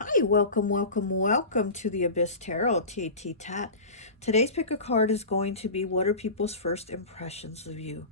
Hi, welcome to the Abyss Tarot, T.A.T. Tat. Today's pick a card is going to be, what are people's first impressions of you?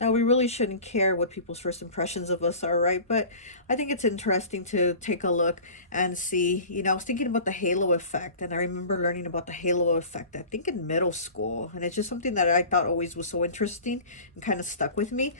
Now, we really shouldn't care what people's first impressions of us are, right? But I think it's interesting to take a look and see. I was thinking about the halo effect, and I remember learning about the halo effect, I think in middle school. And it's just something that I thought always was so interesting and kind of stuck with me.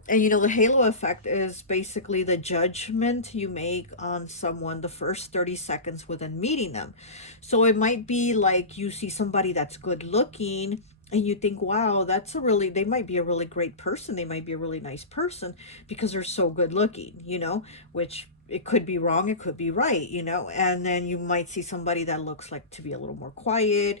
And the halo effect is basically the judgment you make on someone the first 30 seconds within meeting them. So it might be like you see somebody that's good looking and you think, wow, they might be a really great person. They might be a really nice person because they're so good looking, which it could be wrong, it could be right, and then you might see somebody that looks like to be a little more quiet,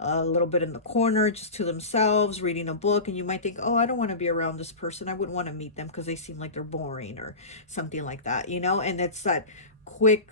a little bit in the corner, just to themselves, reading a book, and you might think, oh, I don't want to be around this person. I wouldn't want to meet them because they seem like they're boring or something like that, and it's that quick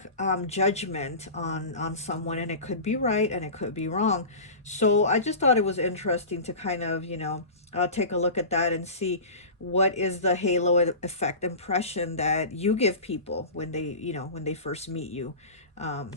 judgment on someone, and it could be right and it could be wrong. So I just thought it was interesting to kind of take a look at that and see what is the halo effect impression that you give people when they first meet you. um,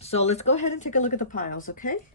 so let's go ahead and take a look at the piles, okay?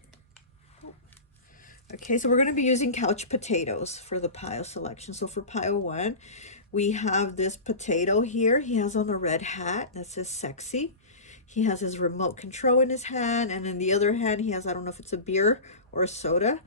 Okay, so we're going to be using couch potatoes for the pile selection. So for pile one, we have this potato here. He has on a red hat that says sexy. He has his remote control in his hand, and in the other hand he has, I don't know if it's a beer or a soda.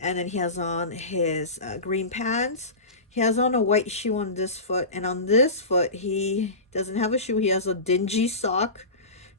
And then he has on his green pants. He has on a white shoe on this foot, and on this foot he doesn't have a shoe. He has a dingy sock.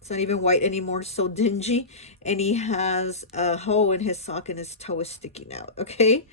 It's not even white anymore, it's so dingy. And he has a hole in his sock and his toe is sticking out, okay?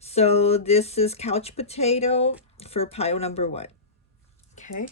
So this is couch potato for pile number one, okay?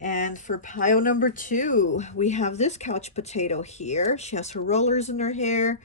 And for pile number two, we have this couch potato here. She has her rollers in her hair.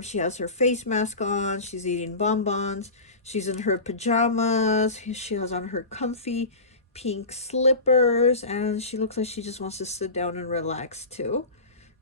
She has her face mask on. She's eating bonbons. She's in her pajamas. She has on her comfy pink slippers. And she looks like she just wants to sit down and relax too.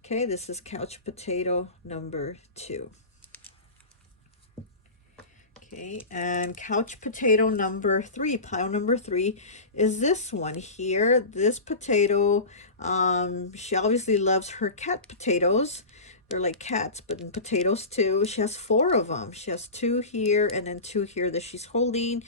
Okay, this is couch potato number two. Okay, and couch potato number three, pile number three, is this one here. This potato, she obviously loves her cat potatoes. They're like cats, but in potatoes too. She has four of them. She has two here and then two here that she's holding.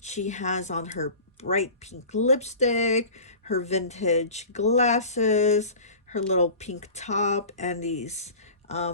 She has on her bright pink lipstick, her vintage glasses, her little pink top, and these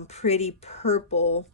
pretty purple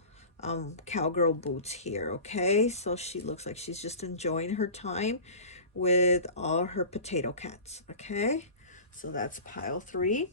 cowgirl boots here. Okay, so she looks like she's just enjoying her time with all her potato cats. Okay, so that's pile three.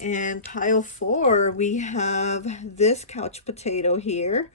And pile four, we have this couch potato here.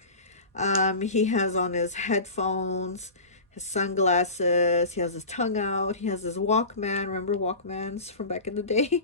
He has on his headphones, his sunglasses, he has his tongue out, he has his Walkman. Remember Walkmans from back in the day?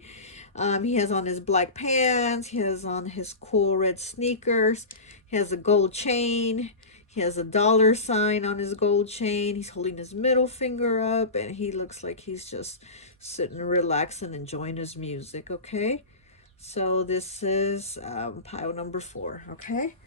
He has on his black pants, he has on his cool red sneakers, he has a gold chain, he has a dollar sign on his gold chain, he's holding his middle finger up, and he looks like he's just sitting relaxing, enjoying his music, okay? So this is pile number four, okay?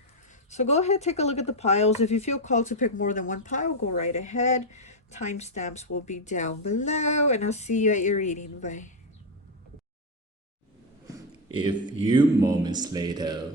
So go ahead, take a look at the piles. If you feel called to pick more than one pile, go right ahead. Timestamps will be down below, and I'll see you at your reading. Bye. A few moments later.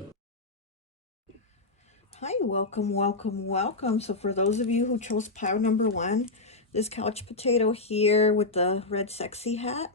Hi, welcome. So for those of you who chose pile number one, this couch potato here with the red sexy hat,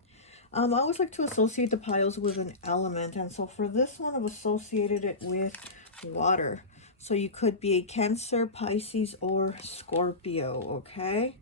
I always like to associate the piles with an element. And so for this one, I've associated it with water. So you could be a Cancer, Pisces, or Scorpio, okay?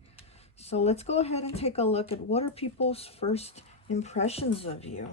So let's go ahead and take a look at what are people's first impressions of you.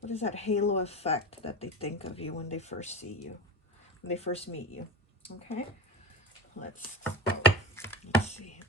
What is that halo effect that they think of you when they first see you, when they first meet you? Okay, let's see.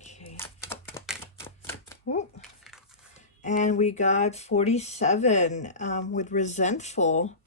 Okay. Whoop. And we got 47 with resentful.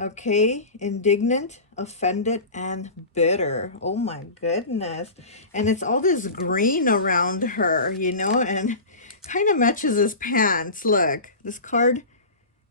Okay, indignant, offended, and bitter. Oh my goodness. And it's all this green around her, you know, and kind of matches his pants. Look, this card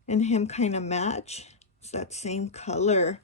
and him kind of match. It's that same color.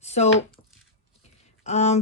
So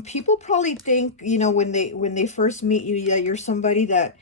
people probably think, you know, when they first meet you, that you're somebody that,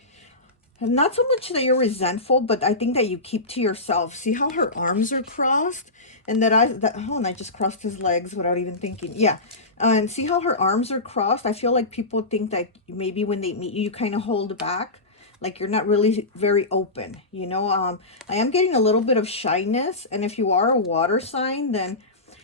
not so much that you're resentful, but I think that you keep to yourself. See how her arms are crossed? And oh, and I just crossed his legs without even thinking. Yeah. And see how her arms are crossed? I feel like people think that maybe when they meet you, you kind of hold back. Like you're not really very open, you know? I am getting a little bit of shyness. And if you are a water sign, then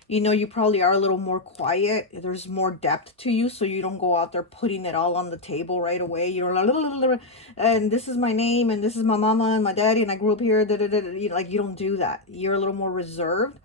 you know, you probably are a little more quiet. There's more depth to you, so you don't go out there putting it all on the table right away. You're like, and this is my name, and this is my mama and my daddy, and I grew up here. Da, da, da, da. You know, like you don't do that. You're a little more reserved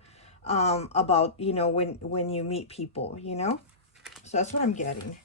about, you know, when you meet people, you know. So that's what I'm getting.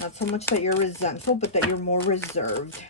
Not so much that you're resentful, but that you're more reserved.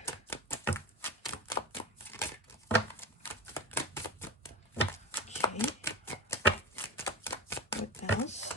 Okay. What else?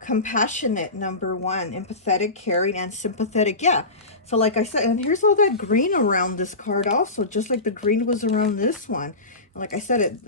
Compassionate, number 1, empathetic, caring, and sympathetic. Yeah, so like I said, and here's all that green around this card also, just like the green was around this one. And like I said,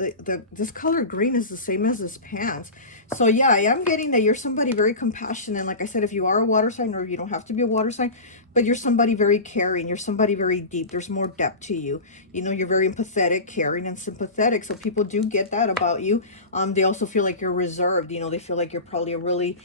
this color green is the same as his pants. So yeah, I am getting that you're somebody very compassionate. Like I said, if you are a water sign, or you don't have to be a water sign, but you're somebody very caring, you're somebody very deep, there's more depth to you. You know, you're very empathetic, caring, and sympathetic. So people do get that about you. They also feel like you're reserved. You know, they feel like you're probably a really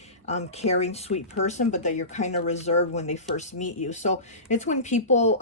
caring, sweet person, but that you're kind of reserved when they first meet you. So it's when people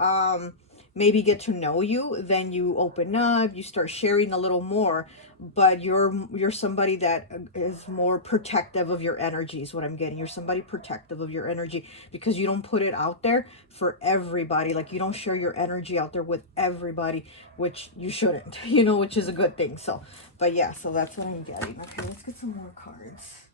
maybe get to know you, then you open up, you start sharing a little more, but you're somebody that is more protective of your energy is what I'm getting. You're somebody protective of your energy because you don't put it out there for everybody. Like you don't share your energy out there with everybody, which you shouldn't, you know, which is a good thing. So, but yeah, so that's what I'm getting. Okay, let's get some more cards.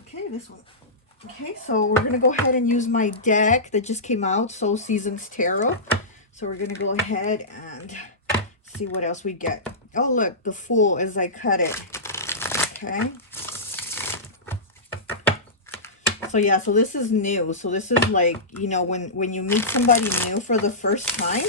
Okay, this one. Okay, so we're going to go ahead and use my deck that just came out, Soul Seasons Tarot. So we're going to go ahead and see what else we get. Oh, look, the Fool as I cut it. Okay. So yeah, so this is new. So this is like, you know, when you meet somebody new for the first time,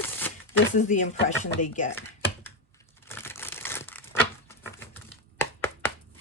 this is the impression they get.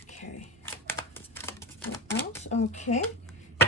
Okay. What else? Okay.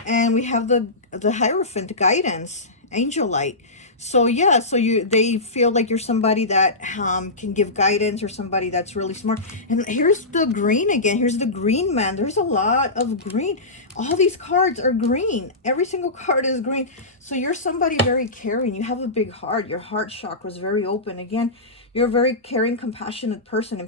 And we have the Hierophant guidance, angel light. So yeah, so they feel like you're somebody that can give guidance, or somebody that's really smart. And here's the green again. Here's the green man. There's a lot of green. All these cards are green. Every single card is green. So you're somebody very caring. You have a big heart. Your heart chakra is very open. Again, you're a very caring, compassionate person, and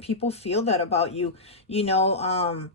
people feel that about you. You know,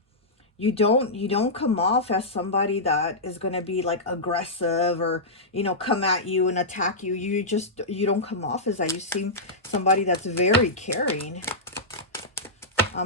you don't come off as somebody that is going to be like aggressive, or you know, come at you and attack you. You don't come off as that. You seem somebody that's very caring,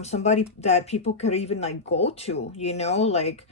somebody that people could even like go to, you know, like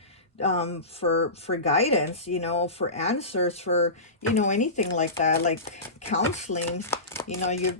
for guidance, you know, for answers, for, you know, anything like that, like counseling. You know, you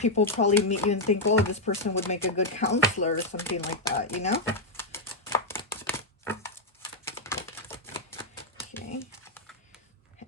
people probably meet you and think, oh, this person would make a good counselor, or something like that, you know.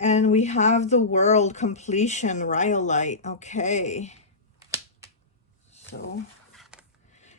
And we have the World, completion, rhyolite. Okay. So,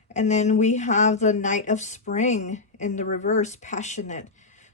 and then we have the Knight of Spring in the reverse, passionate,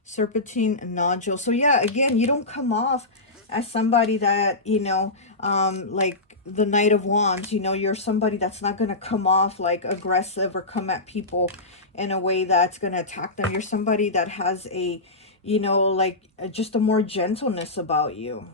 serpentine, nodule. So yeah, again, you don't come off as somebody that, you know, like the Knight of Wands, you know, you're somebody that's not going to come off like aggressive or come at people in a way that's going to attack them. You're somebody that has a, you know, like just a more gentleness about you.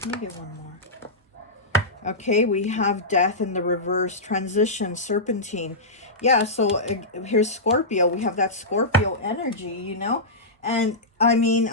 Let me get one more. Okay, we have death in the reverse, transition, serpentine. Yeah, so here's Scorpio. We have that Scorpio energy, you know. And I mean,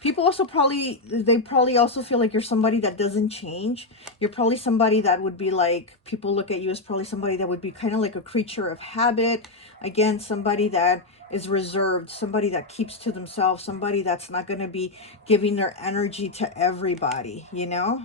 People also probably, they probably also feel like you're somebody that doesn't change. You're probably somebody that would be like, people look at you as probably somebody that would be kind of like a creature of habit. Again, somebody that is reserved, somebody that keeps to themselves, somebody that's not going to be giving their energy to everybody, you know?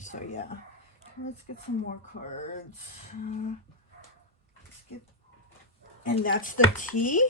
So yeah, let's get some more cards. Let's get, and that's the T.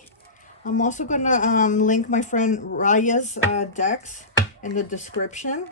I'm also gonna link my friend Raya's decks in the description.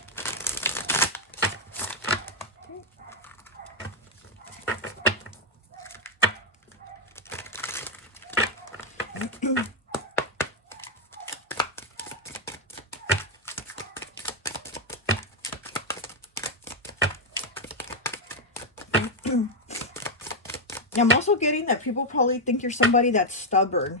I'm also getting that people probably think you're somebody that's stubborn.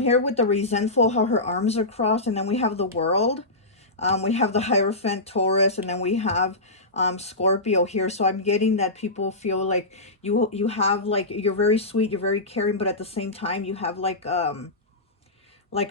Here with the resentful, how her arms are crossed, and then we have the world. We have the Hierophant, Taurus, and then we have Scorpio here. So I'm getting that people feel like you have like, you're very sweet, you're very caring, but at the same time you have like a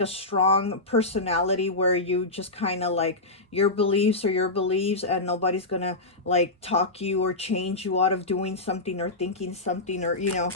strong personality where you just kind of like, your beliefs are your beliefs, and nobody's gonna like talk you or change you out of doing something or thinking something, or you know,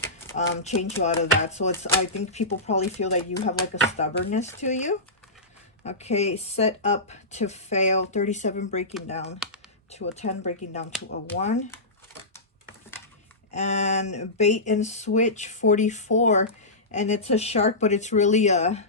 change you out of that. So it's, I think people probably feel that you have like a stubbornness to you. Okay, set up to fail, 37 breaking down to a 10, breaking down to a 1. And bait and switch, 44, and it's a shark, but it's really a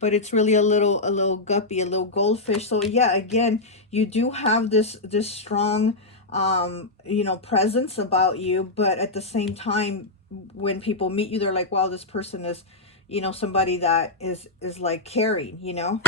little guppy, a little goldfish. So yeah, again, you do have this strong you know, presence about you, but at the same time, when people meet you, they're like, wow, this person is, you know, somebody that is like caring, you know.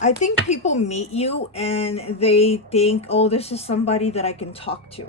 I think people meet you and they think, oh, this is somebody that I can talk to.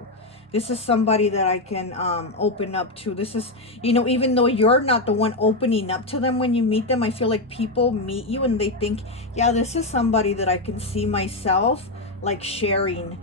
This is somebody that I can open up to. This is, you know, even though you're not the one opening up to them when you meet them, I feel like people meet you and they think, yeah, this is somebody that I can see myself like sharing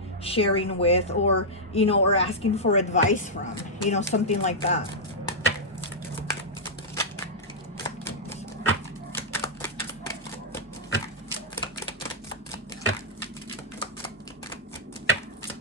with, or, you know, or asking for advice from, you know, something like that.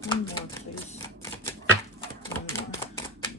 One more, please. One more.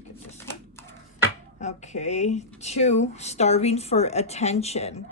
Get this one. Okay, 2, starving for attention.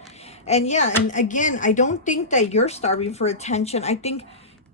And yeah, and again, I don't think that you're starving for attention. I think,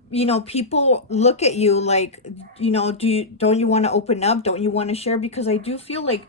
you know, people look at you like, you know, don't you want to open up? Don't you want to share? Because I do feel like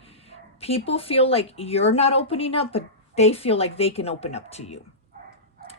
people feel like you're not opening up, but they feel like they can open up to you.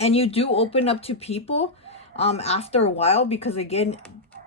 And you do open up to people after a while, because again,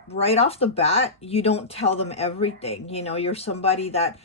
right off the bat, you don't tell them everything. You know, you're somebody that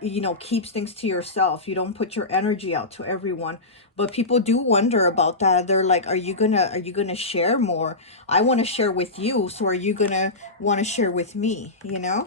you know, keeps things to yourself. You don't put your energy out to everyone. But people do wonder about that. They're like, are you gonna share more? I want to share with you, so are you gonna want to share with me, you know?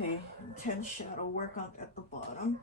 Okay, 10 shadow work on at the bottom.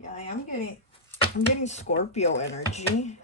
Yeah, I'm getting Scorpio energy.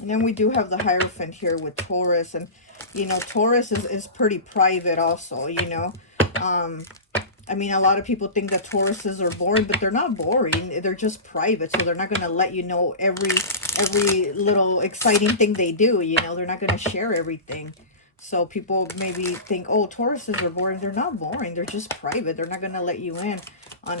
And then we do have the Hierophant here with Taurus. And, you know, Taurus is pretty private also, you know. I mean, a lot of people think that Tauruses are boring, but they're not boring. They're just private, so they're not going to let you know every little exciting thing they do, you know. They're not going to share everything. So people maybe think, oh, Tauruses are boring. They're not boring. They're just private. They're not going to let you in on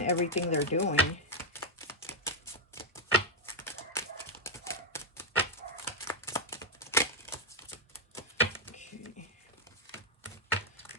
everything they're doing.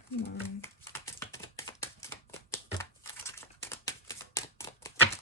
Come on.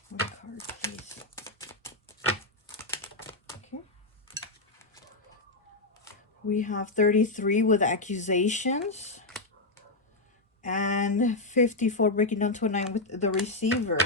One card, please. Okay. We have 33 with accusations. And 54 breaking down to a 9 with the receiver.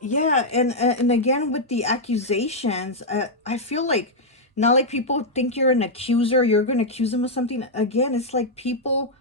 Yeah, and again with the accusations, I feel like, not like people think you're an accuser, you're going to accuse them of something. Again, it's like people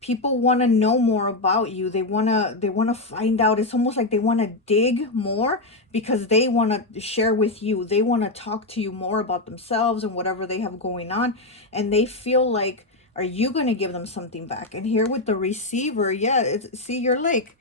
People want to know more about you. They want to find out. It's almost like they want to dig more because they want to share with you. They want to talk to you more about themselves and whatever they have going on, and they feel like, are you going to give them something back? And here with the receiver, yeah, see, you're like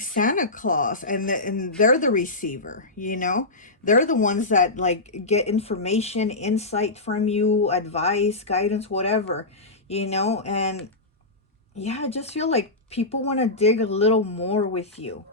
Santa Claus, and they're the receiver, you know? They're the ones that like get information, insight from you, advice, guidance, whatever, you know? And yeah, I just feel like people want to dig a little more with you.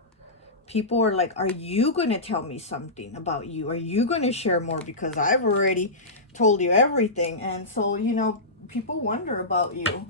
People are like, are you going to tell me something about you? Are you going to share more? Because I've already told you everything. And so, you know, people wonder about you.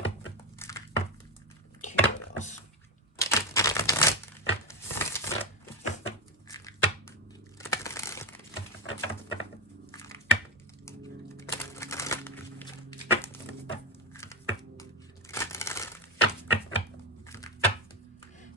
Okay, what else?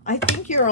I think you're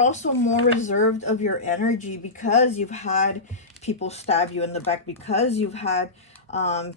also more reserved of your energy because you've had people stab you in the back, because you've had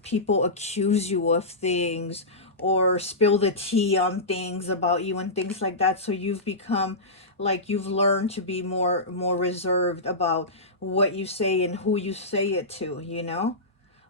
people accuse you of things or spill the tea on things about you and things like that. So you've become like, you've learned to be more reserved about what you say and who you say it to, you know?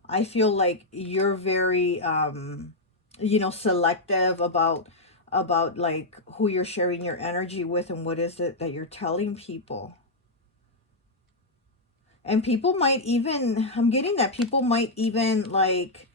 I feel like you're very you know, selective about like who you're sharing your energy with and what is it that you're telling people. And people might even, I'm getting that people might even like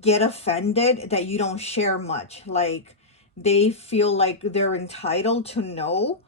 get offended that you don't share much. Like they feel like they're entitled to know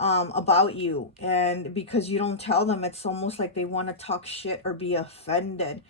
about you, and because you don't tell them, it's almost like they want to talk shit or be offended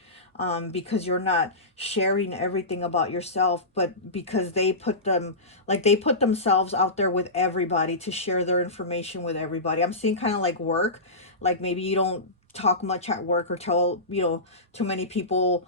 because you're not sharing everything about yourself. But because they put them, like they put themselves out there with everybody to share their information with everybody. I'm seeing kind of like work, like maybe you don't talk much at work or tell, you know, too many people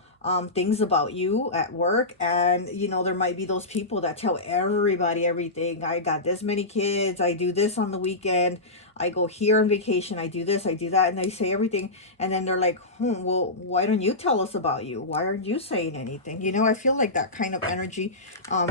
things about you at work. And you know, there might be those people that tell everybody everything. I got this many kids, I do this on the weekend, I go here on vacation, I do this, I do that, and they say everything. And then they're like, well, why don't you tell us about you? Why aren't you saying anything? You know, I feel like that kind of energy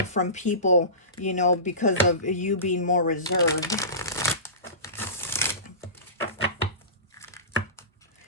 from people, you know, because of you being more reserved.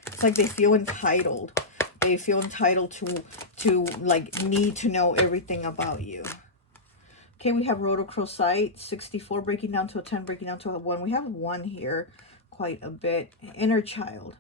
It's like they feel entitled. They feel entitled to like need to know everything about you. Okay, we have rhodochrosite, 64, breaking down to a 10, breaking down to a 1. We have 1 here quite a bit. Inner child.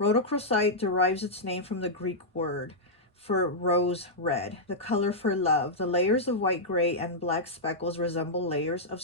Rhodochrosite derives its name from the Greek word for rose red, the color for love. The layers of white, gray, and black speckles resemble layers of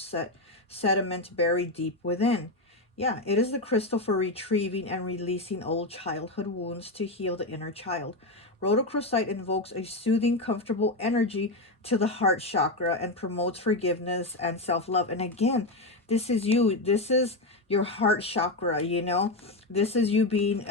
sediment buried deep within. Yeah, it is the crystal for retrieving and releasing old childhood wounds to heal the inner child. Rhodochrosite invokes a soothing, comfortable energy to the heart chakra and promotes forgiveness and self-love. And again, this is you. This is your heart chakra, you know. This is you being,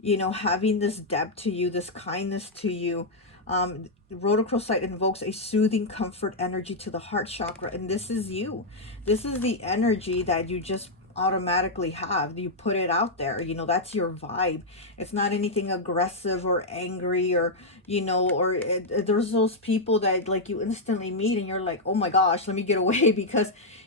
you know, having this depth to you, this kindness to you. Rhodochrosite invokes a soothing comfort energy to the heart chakra, and this is you. This is the energy that you just automatically have. You put it out there, you know, that's your vibe. It's not anything aggressive or angry or, you know, or there's those people that like you instantly meet and you're like, oh my gosh, let me get away, because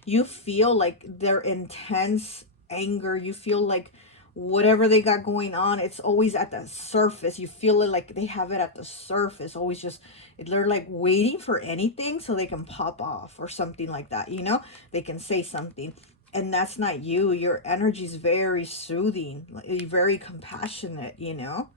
you feel like their intense anger. You feel like whatever they got going on, it's always at the surface. You feel it like they have it at the surface, always just, they're like waiting for anything so they can pop off or something like that, you know, they can say something. And that's not you. Your energy is very soothing, very compassionate, you know.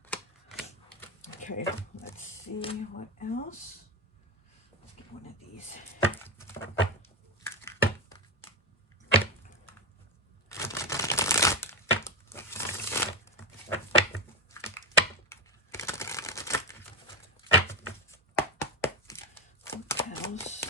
Okay, let's see what else. Let's get one of these. What else?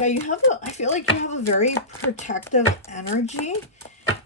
Yeah, you have a, I feel like you have a very protective energy.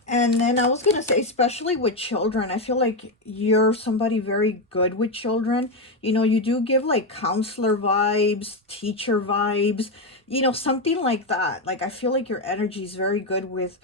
And then I was going to say, especially with children, I feel like you're somebody very good with children. You know, you do give like counselor vibes, teacher vibes, you know, something like that. Like I feel like your energy is very good with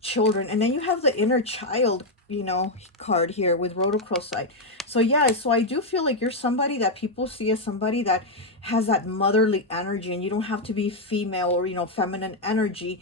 children. And then you have the inner child, you know, card here with rhodochrosite. So yeah, so I do feel like you're somebody that people see as somebody that has that motherly energy, and you don't have to be female or, you know, feminine energy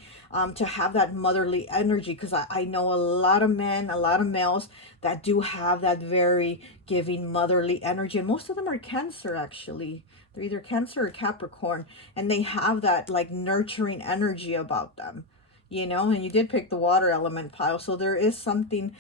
to have that motherly energy, because I know a lot of men, a lot of males that do have that very giving motherly energy, and most of them are Cancer actually. They're either Cancer or Capricorn, and they have that like nurturing energy about them, you know. And you did pick the water element pile, so there is something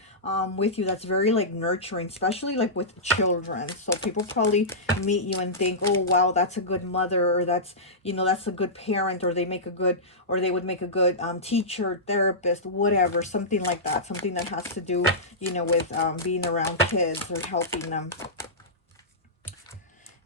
with you that's very like nurturing, especially like with children. So people probably meet you and think, oh wow, that's a good mother, or that's, you know, that's a good parent, or they make a good, or they would make a good teacher, therapist, whatever, something like that, something that has to do, you know, with being around kids or helping them.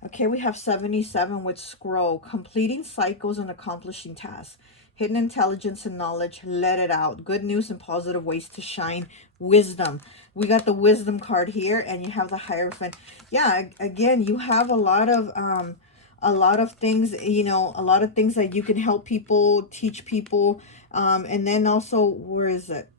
Okay, we have 77 with scroll, completing cycles and accomplishing tasks. Hidden intelligence and knowledge, let it out. Good news and positive ways to shine. Wisdom. We got the wisdom card here, and you have the Hierophant. Yeah, again, you have a lot of things, you know, a lot of things that you can help people, teach people. And then also, where is it?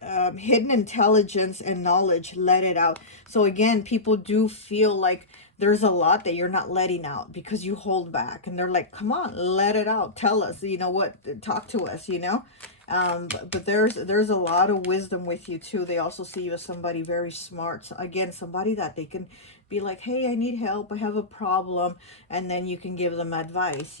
Hidden intelligence and knowledge, let it out. So again, people do feel like there's a lot that you're not letting out because you hold back, and they're like, come on, let it out, tell us, you know what, talk to us, you know. But there's a lot of wisdom with you too. They also see you as somebody very smart, so again, somebody that they can be like, hey, I need help, I have a problem, and then you can give them advice,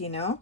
you know.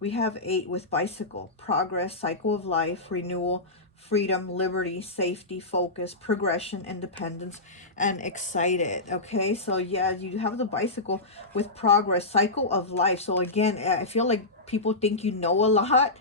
We have 8 with bicycle, progress, cycle of life, renewal, freedom, liberty, safety, focus, progression, independence, and excited. Okay, so yeah, you have the bicycle with progress, cycle of life. So again, I feel like people think you know a lot.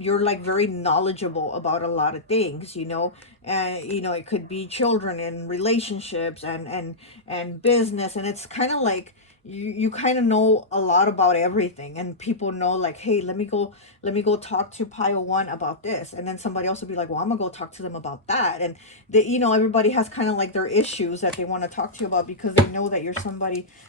You're like very knowledgeable about a lot of things, you know. And you know, it could be children and relationships and business, and it's kind of like you kind of know a lot about everything, and people know like, hey, let me go talk to pile one about this, and then somebody else will be like, well, I'm gonna go talk to them about that. And they, you know, everybody has kind of like their issues that they want to talk to you about, because they know that you're somebody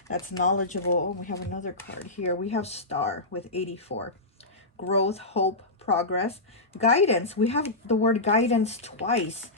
that's knowledgeable. Oh, we have another card here. We have star with 84, growth, hope, progress, guidance. We have the word guidance twice.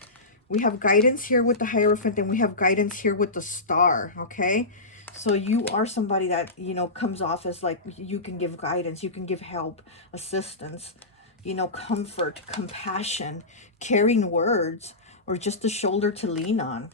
We have guidance here with the Hierophant, and we have guidance here with the star. Okay, so you are somebody that, you know, comes off as like you can give guidance, you can give help, assistance, you know, comfort, compassion, caring words, or just a shoulder to lean on.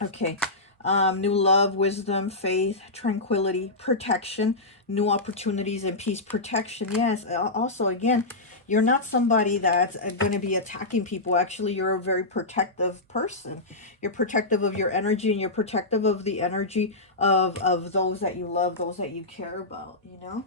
Okay. New love, wisdom, faith, tranquility, protection, new opportunities, and peace. Protection, yes. Also, again, you're not somebody that's going to be attacking people. Actually, you're a very protective person. You're protective of your energy, and you're protective of the energy of those that you love, those that you care about, you know?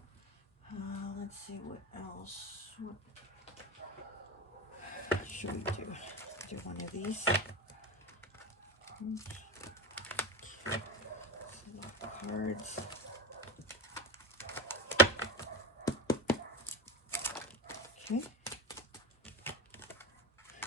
Let's see what else. What should we do? Do one of these. Cards. Okay.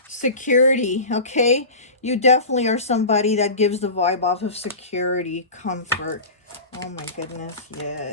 Security, okay? You definitely are somebody that gives the vibe off of security, comfort. Oh my goodness, yeah.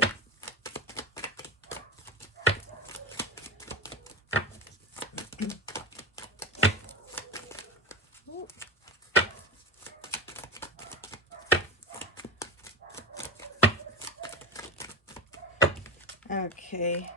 Okay.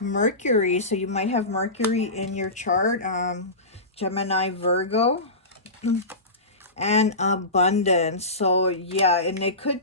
Mercury, so you might have Mercury in your chart. Gemini, Virgo, and abundance. So yeah, and it could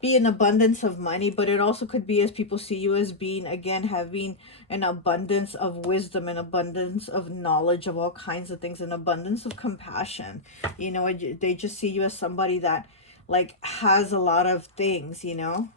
be an abundance of money, but it also could be, as people see you as being, again, having an abundance of wisdom, an abundance of knowledge of all kinds of things, an abundance of compassion. You know, they just see you as somebody that like has a lot of things, you know,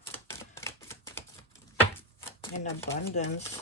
in abundance.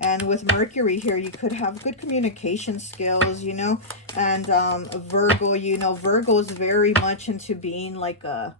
And with Mercury here, you could have good communication skills, you know. And Virgo, you know, Virgo is very much into being like a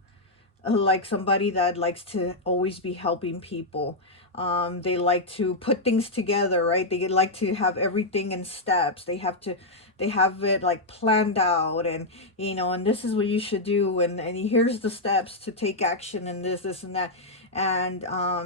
like somebody that likes to always be helping people. They like to put things together, right? They like to have everything in steps. They have it like planned out, and and this is what you should do, and here's the steps to take action, and this and that. And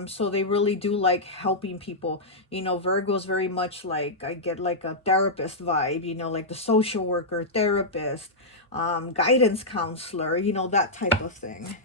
so they really do like helping people. Virgo's very much like, I get like a therapist vibe, like the social worker, therapist, guidance counselor, that type of thing.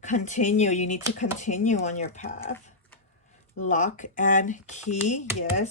Continue. You need to continue on your path. Lock and key. Yes.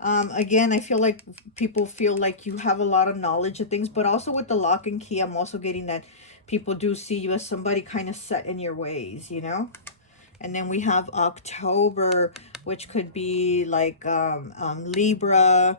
Again, I feel like people feel like you have a lot of knowledge of things, but also with the lock and key, I'm also getting that people do see you as somebody kind of set in your ways, And then we have October, which could be like Libra,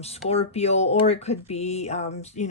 Scorpio, or it could be,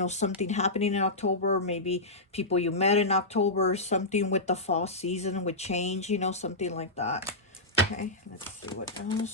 something happening in October. Maybe people you met in October, something with the fall season with change, something like that. Okay, let's see what else.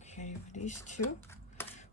Okay, these two.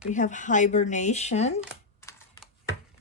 We have hibernation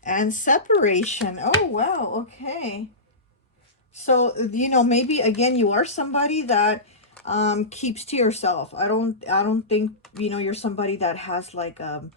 and separation. Oh, wow. Okay. So, maybe again, you are somebody that keeps to yourself. I don't think, you're somebody that has like a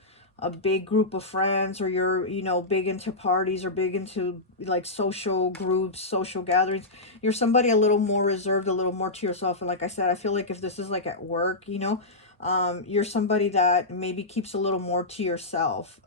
big group of friends, or you're, big into parties, or big into like social groups, social gatherings. You're somebody a little more reserved, a little more to yourself. And like I said, I feel like if this is like at work, you're somebody that maybe keeps a little more to yourself.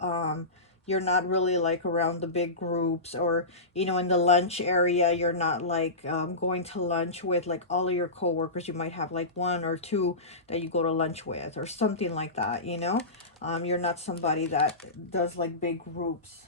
You're not really like around the big groups, or in the lunch area, you're not like going to lunch with like all of your coworkers. You might have like one or two that you go to lunch with, or something like that. You're not somebody that does like big groups.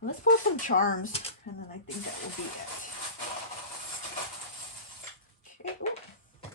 Let's pull some charms, and then I think that will be it. Okay. Ooh.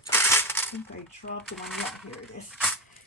I think I dropped it on that. Here it is.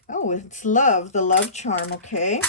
Oh, it's love, the love charm. Okay.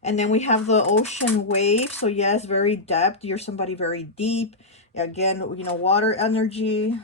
And then we have the ocean wave. So yes, very depth. You're somebody very deep. Again, water energy,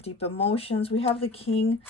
deep emotions. We have the King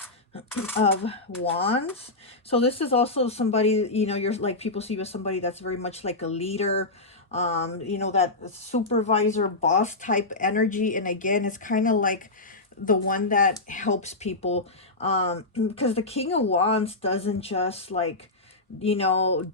of Wands. So this is also somebody, you're like, people see you as somebody that's very much like a leader, that supervisor, boss type energy. And again, it's kind of like the one that helps people, because the King of Wands doesn't just like,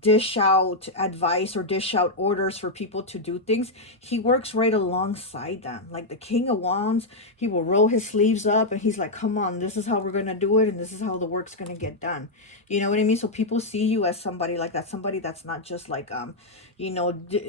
dish out advice or dish out orders for people to do things. He works right alongside them. Like the King of Wands, he will roll his sleeves up and he's like, come on, this is how we're going to do it. And this is how the work's going to get done. You know what I mean? So people see you as somebody like that, somebody that's not just like,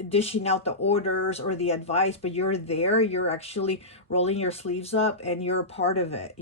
dishing out the orders or the advice, but you're there, you're actually rolling your sleeves up and you're a part of it,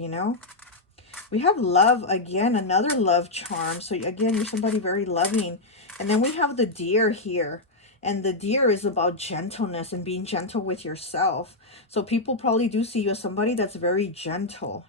We have love again, another love charm. So again, you're somebody very loving. And then we have the deer here. And the deer is about gentleness and being gentle with yourself. So people probably do see you as somebody that's very gentle,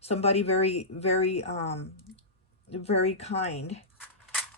somebody very, very, very kind.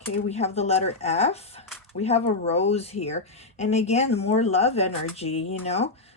Okay, we have the letter F. We have a rose here. And again, more love energy,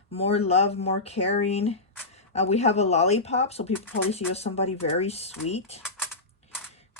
more love, more caring. We have a lollipop, so people probably see you as somebody very sweet.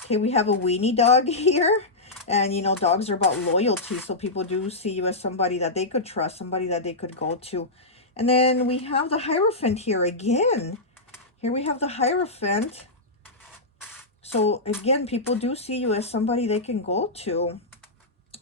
Okay, we have a weenie dog here. And, dogs are about loyalty, so people do see you as somebody that they could trust, somebody that they could go to. And then we have the Hierophant here again. Here we have the Hierophant. So, again, people do see you as somebody they can go to.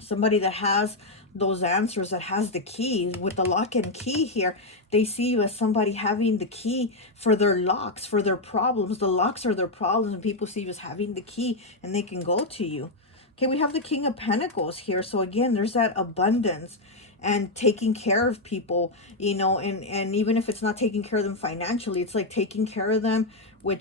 Somebody that has those answers, that has the key. With the lock and key here, they see you as somebody having the key for their locks, for their problems. The locks are their problems, and people see you as having the key, and they can go to you. Okay, we have the King of Pentacles here. So again, there's that abundance and taking care of people, and even if it's not taking care of them financially, it's like taking care of them with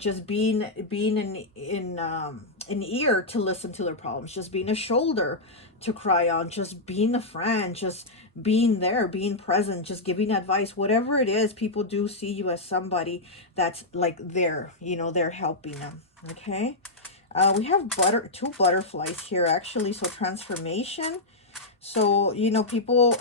just being an ear to listen to their problems, just being a shoulder to cry on, just being a friend, just being there, being present, just giving advice, whatever it is. People do see you as somebody that's like there, they're helping them. Okay. We have two butterflies here, actually. So transformation. So, people,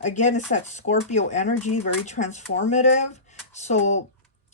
again, it's that Scorpio energy, very transformative. So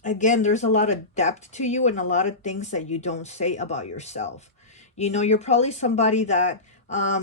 again, there's a lot of depth to you and a lot of things that you don't say about yourself. You know, you're probably somebody that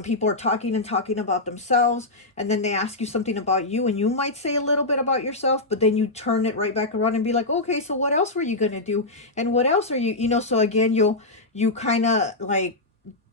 people are talking and talking about themselves, and then they ask you something about you, and you might say a little bit about yourself, but then you turn it right back around and be like, okay, so what else were you gonna do? And what else are you, you know, so again, you kind of like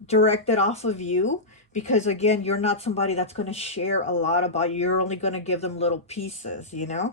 direct it off of you, because again, you're not somebody that's going to share a lot about you. You're only going to give them little pieces, you know.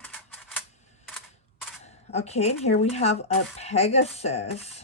Okay, and here we have a Pegasus.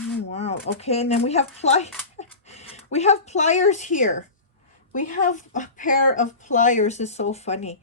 Oh, wow. Okay, and then we have we have pliers here. We have a pair of pliers. It's so funny.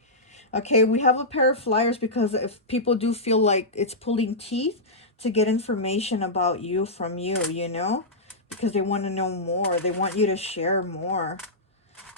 Okay, we have a pair of pliers because if people do feel like it's pulling teeth to get information about you from you, you know, because they want to know more. They want you to share more.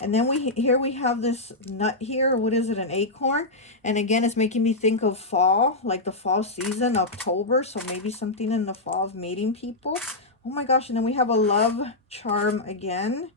And then here we have this nut here. What is it? An acorn. And again, it's making me think of fall, like the fall season, October. So maybe something in the fall of meeting people. Oh my gosh. And then we have a love charm again.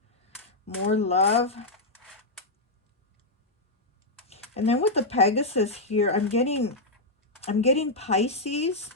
More love. And then with the Pegasus here, I'm getting Pisces.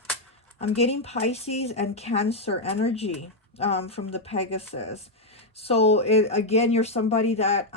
I'm getting Pisces and Cancer energy from the Pegasus. So again, you're somebody that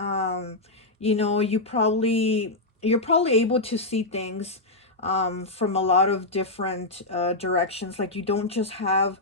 you know, you're probably able to see things from a lot of different directions. Like you don't just have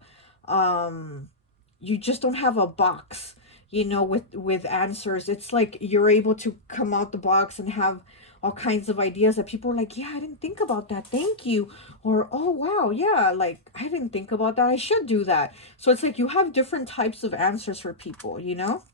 you just don't have a box, you know, with answers. It's like you're able to come out the box and have all kinds of ideas that people are like, yeah, I didn't think about that, thank you. Or, oh wow, yeah, like I didn't think about that, I should do that. So it's like you have different types of answers for people, you know.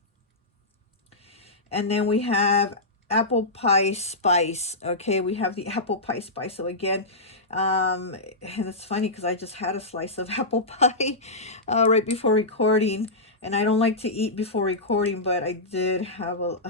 And then we have apple pie spice. Okay, we have the apple pie spice. So again, and it's funny because I just had a slice of apple pie right before recording. And I don't like to eat before recording, but I did have a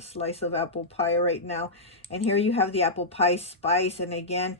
slice of apple pie right now. And here you have the apple pie spice. And again,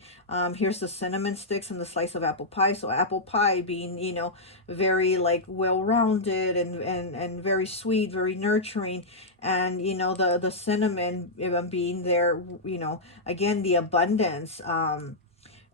here's the cinnamon sticks and the slice of apple pie. So apple pie being, you know, very like well-rounded and very sweet, very nurturing. And, you know, the cinnamon being there, you know, again, the abundance,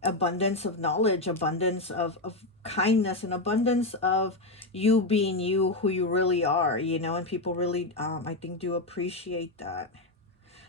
abundance of knowledge, abundance of kindness, and abundance of you being you, who you really are, you know. And people really I think do appreciate that.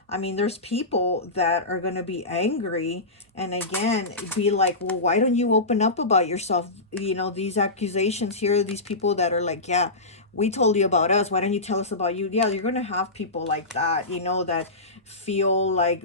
I mean, there's people that are going to be angry and again be like, well, why don't you open up about yourself? You know, these accusations here, these people that are like, yeah, we told you about us, why don't you tell us about you? Yeah, you're going to have people like that, you know, that feel like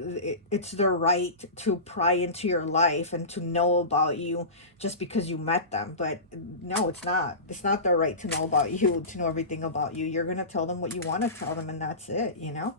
it's their right to pry into your life and to know about you just because you met them. But no, it's not. It's not their right to know about you, to know everything about you. You're going to tell them what you want to tell them, and that's it, you know.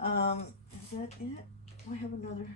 Is that it? Oh, I have another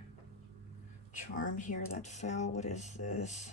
charm here that fell. What is this?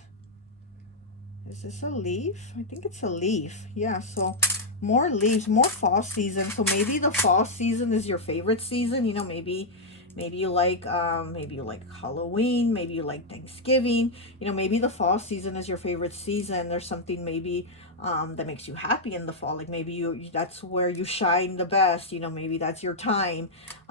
Is this a leaf? I think it's a leaf. Yeah, so more leaves, more fall season. So maybe the fall season is your favorite season. You know, maybe you like Halloween, maybe you like Thanksgiving. You know, maybe the fall season is your favorite season. There's something maybe that makes you happy in the fall. Like maybe that's where you shine the best. You know, maybe that's your time.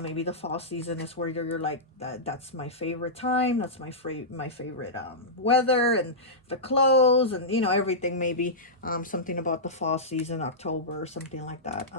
Maybe the fall season is where you're like that's my favorite time. That's my favorite weather and the clothes and, you know, everything. Maybe something about the fall season, October or something like that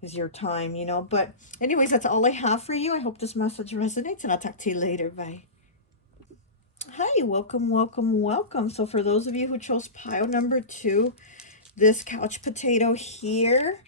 is your time, you know. But anyways, that's all I have for you. I hope this message resonates, and I'll talk to you later. Bye. Hi, welcome, welcome, welcome. So for those of you who chose pile number 2, this couch potato here,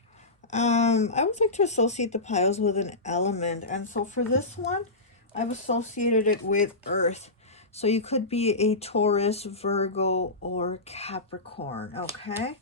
I would like to associate the piles with an element. And so for this one, I've associated it with earth. So you could be a Taurus, Virgo, or Capricorn, okay?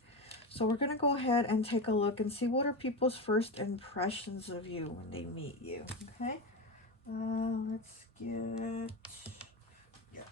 So we're going to go ahead and take a look and see what are people's first impressions of you when they meet you, okay?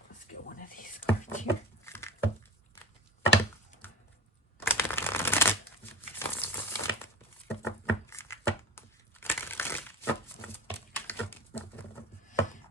Let's get one of these cards here.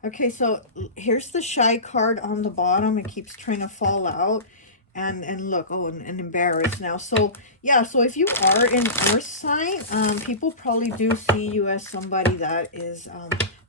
Okay, so here's the shy card on the bottom. It keeps trying to fall out. And look, oh, and embarrassed now. So yeah, so if you are an earth sign, people probably do see you as somebody that is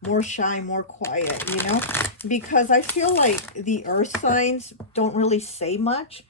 more shy, more quiet, you know, because I feel like the earth signs don't really say much,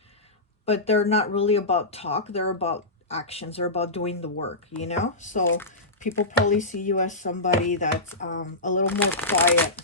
but they're not really about talk. They're about actions. They're about doing the work, you know. So people probably see you as somebody that's a little more quiet,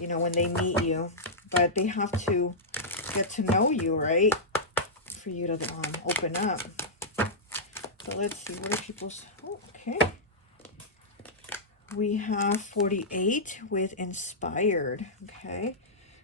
you know, when they meet you, but they have to get to know you, right, for you to open up. So let's see, what are people's, oh, okay. We have 48 with inspired, okay.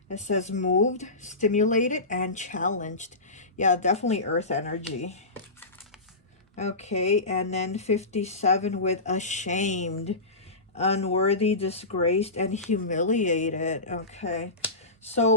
It says moved, stimulated, and challenged. Yeah, definitely earth energy. Okay, and then 57 with ashamed, unworthy, disgraced, and humiliated. Okay, so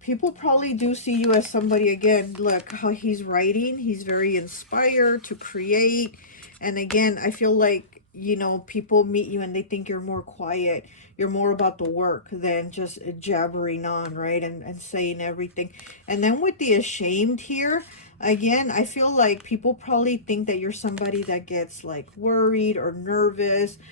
people probably do see you as somebody, again, look how he's writing. He's very inspired to create. And again, I feel like, you know, people meet you and they think you're more quiet. You're more about the work than just jabbering on, right? And saying everything. And then with the ashamed here, again, I feel like people probably think that you're somebody that gets like worried or nervous,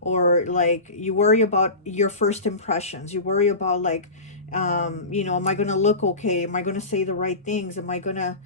or like you worry about your first impressions. You worry about like, you know, am I going to look okay? Am I going to say the right things? Am I going to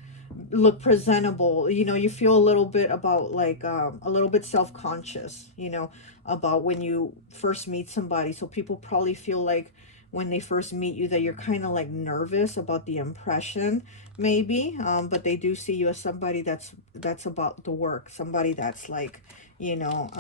look presentable? You know, you feel a little bit about like a little bit self-conscious, you know, about when you first meet somebody. So people probably feel like when they first meet you that you're kind of like nervous about the impression, maybe, but they do see you as somebody that's about the work, somebody that's like, you know,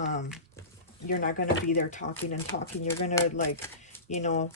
you're not going to be there talking and talking. You're going to like, you know,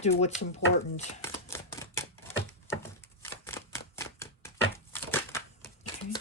do what's important. Okay.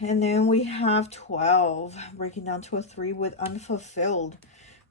And then we have 12, breaking down to a 3 with unfulfilled,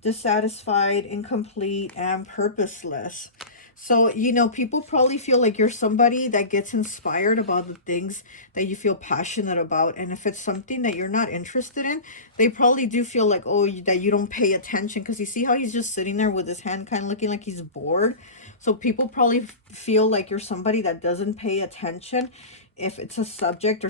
dissatisfied, incomplete, and purposeless. So, you know, people probably feel like you're somebody that gets inspired about the things that you feel passionate about. And if it's something that you're not interested in, they probably do feel like, oh, that you don't pay attention. Because you see how he's just sitting there with his hand kind of looking like he's bored. So people probably feel like you're somebody that doesn't pay attention if it's a subject or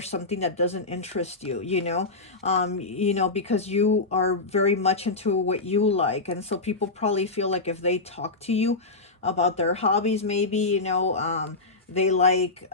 something that doesn't interest you, you know, because you are very much into what you like. And so people probably feel like if they talk to you about their hobbies, maybe, you know, they like,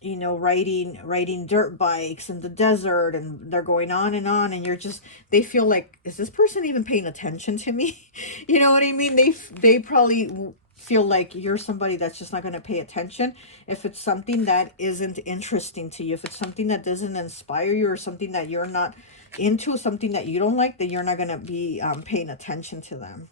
you know, riding dirt bikes in the desert, and they're going on, and you're just, they feel like, is this person even paying attention to me? You know what I mean? They probably feel like you're somebody that's just not going to pay attention if it's something that isn't interesting to you, if it's something that doesn't inspire you, or something that you're not into, something that you don't like, then you're not going to be paying attention to them.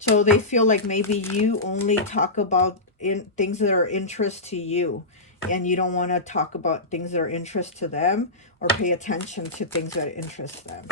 So they feel like maybe you only talk about things that are interest to you, and you don't want to talk about things that are interest to them, or pay attention to things that interest them.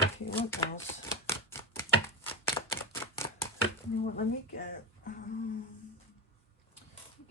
Okay, what else? You know what, let me get one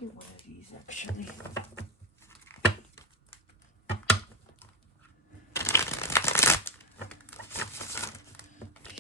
of these actually.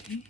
Okay.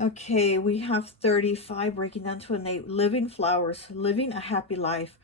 Okay, we have 35, breaking down to an 8. Living flowers, living a happy life,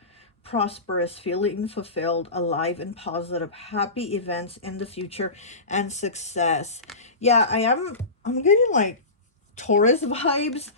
prosperous, feeling fulfilled, alive and positive, happy events in the future, and success. Yeah, I'm getting like Taurus vibes,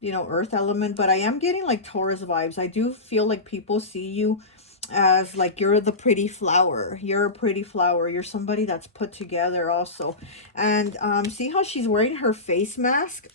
you know, earth element, but I am getting like Taurus vibes. I do feel like people see you as like you're the pretty flower. You're a pretty flower. You're somebody that's put together also. And see how she's wearing her face mask?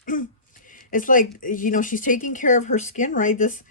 It's like, you know, she's taking care of her skin, right? This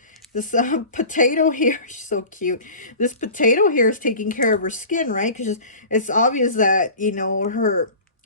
potato here, she's so cute. This potato here is taking care of her skin, right? Because it's obvious that, you know,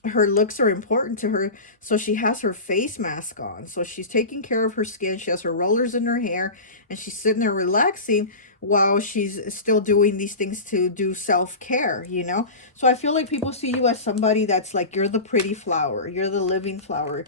her looks are important to her, so she has her face mask on, so she's taking care of her skin. She has her rollers in her hair, and she's sitting there relaxing while she's still doing these things to do self-care, you know. So I feel like people see you as somebody that's like, you're the pretty flower, you're the living flower,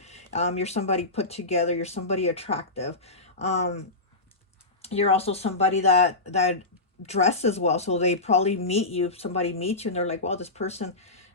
you're somebody put together, you're somebody attractive, you're also somebody that dresses well. So they probably meet you, if somebody meets you and they're like, well, this person,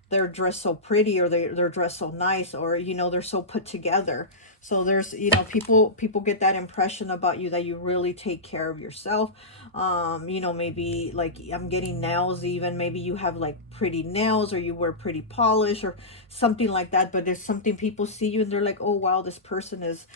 they're dressed so pretty, or they're dressed so nice, or you know, they're so put together. So there's, you know, people get that impression about you, that you really take care of yourself. You know, maybe like, I'm getting nails, even maybe you have like pretty nails, or you wear pretty polish or something like that. But there's something, people see you and they're like, oh wow, this person is,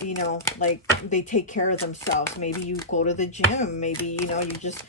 you know, like they take care of themselves. Maybe you go to the gym, maybe, you know, you just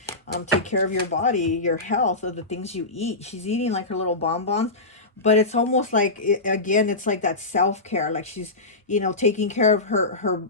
take care of your body, your health, or the things you eat. She's eating like her little bonbons, but it's almost like, again, it's like that self-care, like she's, you know, taking care of her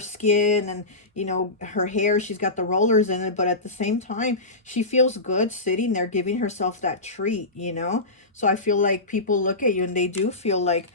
skin, and you know, her hair, she's got the rollers in it, but at the same time she feels good sitting there giving herself that treat, you know. So I feel like people look at you and they do feel like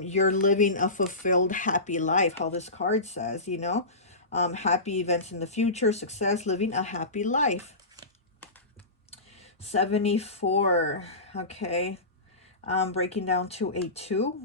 you're living a fulfilled, happy life, how this card says, you know. Happy events in the future, success, living a happy life. 74. Okay. Breaking down to a 2.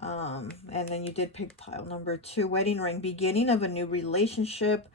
And then you did pick pile number 2. Wedding ring. Beginning of a new relationship.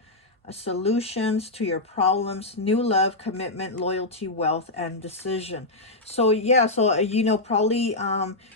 Solutions to your problems. New love, commitment, loyalty, wealth, and decision. So yeah, so you know, probably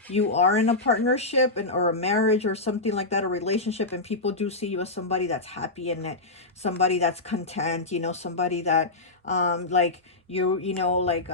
you are in a partnership, and or a marriage or something like that, a relationship, and people do see you as somebody that's happy in it, somebody that's content, you know, somebody that like you know, like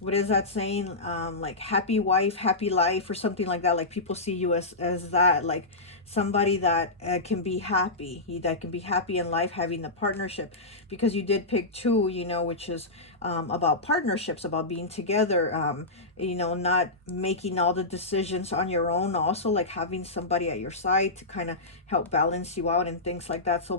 what is that saying, like happy wife, happy life, or something like that. Like people see you as that, like somebody that can be happy, that can be happy in life, having the partnership. Because you did pick 2, you know, which is about partnerships, about being together, you know, not making all the decisions on your own, also like having somebody at your side to kind of help balance you out and things like that. So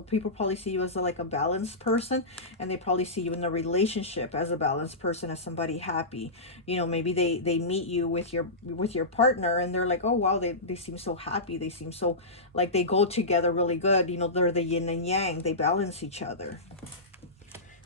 people probably see you as like a balanced person, and they probably see you in a relationship as a balanced person, as somebody happy. You know, maybe they meet you with your partner, and they're like, oh wow, they seem so happy, they seem so like they go together really good, you know, they're the yin and yang, they balance each other.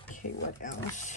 Okay, what else?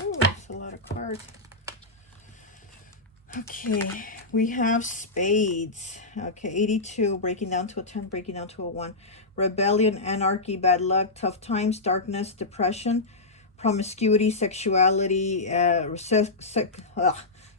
Oh, that's a lot of cards. Okay, we have spades. Okay, 82, breaking down to a 10, breaking down to a 1. Rebellion, anarchy, bad luck, tough times, darkness, depression, promiscuity, sexuality,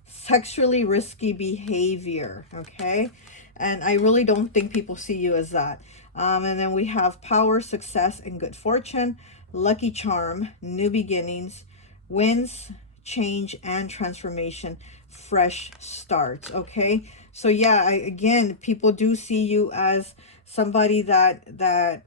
sexually risky behavior. Okay, and I really don't think people see you as that. And then we have power, success, and good fortune, lucky charm, new beginnings, wins, change, and transformation, fresh starts. Okay, so yeah, again, people do see you as somebody that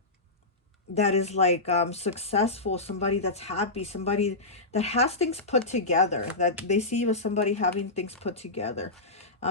is like successful, somebody that's happy, somebody that has things put together, that they see you as somebody having things put together.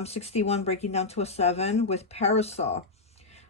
61, breaking down to a 7, with parasol.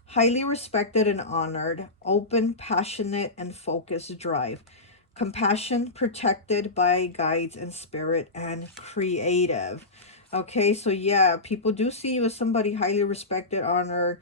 Highly respected and honored, open, passionate, and focused drive. Compassion, protected by guides and spirit, and creative. Okay, so yeah, people do see you as somebody highly respected, honored,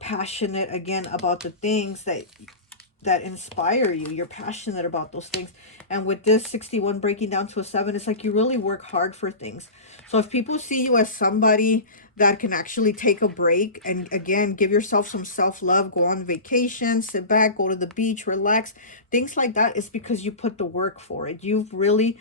passionate, again, about the things that inspire you. You're passionate about those things. And with this 61 breaking down to a 7, it's like you really work hard for things. So if people see you as somebody that can actually take a break and again give yourself some self-love, go on vacation, sit back, go to the beach, relax, things like that, is because you put the work for it. You've really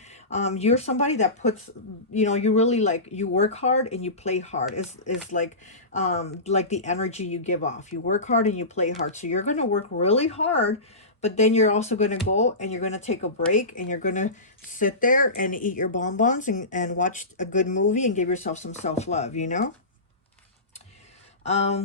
you're somebody that puts, you know, you really like, you work hard and you play hard. Is like the energy you give off. You work hard and you play hard. So you're going to work really hard, but then you're also going to go and you're going to take a break, and you're going to sit there and eat your bonbons and watch a good movie and give yourself some self-love, you know.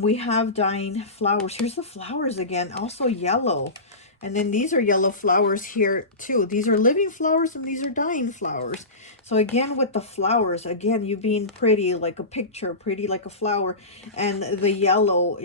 We have dying flowers. Here's the flowers again, also yellow. And then these are yellow flowers here too. These are living flowers and these are dying flowers. So again, with the flowers, again, you being pretty like a picture, pretty like a flower, and the yellow,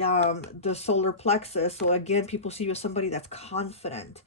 the solar plexus. So again, people see you as somebody that's confident.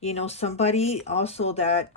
You know, somebody also that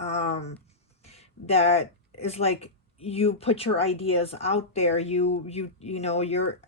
that is like, you put your ideas out there, you know, you're,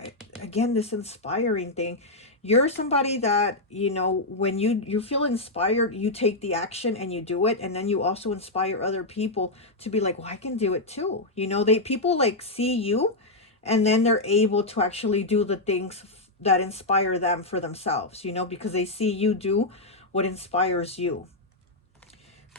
again, this inspiring thing. You're somebody that, you know, when you feel inspired, you take the action and you do it, and then you also inspire other people to be like, well, I can do it too. You know, they, people like see you, and then they're able to actually do the things that inspire them for themselves, you know, because they see you do what inspires you.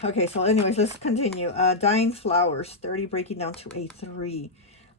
Okay, so anyways, let's continue. Dying flowers, 30, breaking down to a 3.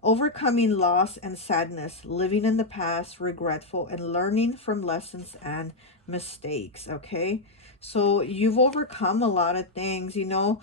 Overcoming loss and sadness, living in the past, regretful, and learning from lessons and mistakes. Okay, so you've overcome a lot of things, you know,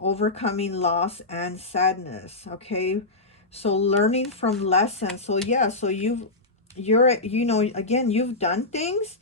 overcoming loss and sadness. Okay, so learning from lessons. So yeah, so you're, you know, again, you've done things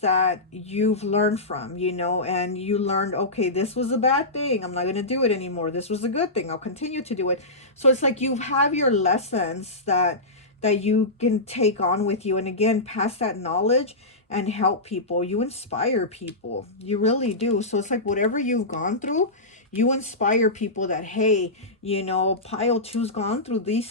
that you've learned from, you know, and you learned, okay, this was a bad thing, I'm not going to do it anymore. This was a good thing, I'll continue to do it. So it's like you have your lessons that you can take on with you, and again, pass that knowledge and help people. You inspire people, you really do. So it's like whatever you've gone through, you inspire people that, hey, you know, pile two's gone through these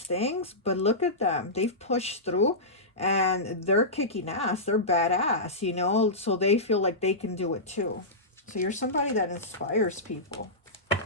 things, but look at them, they've pushed through and they're kicking ass, they're badass, you know, so they feel like they can do it too. So you're somebody that inspires people. Okay,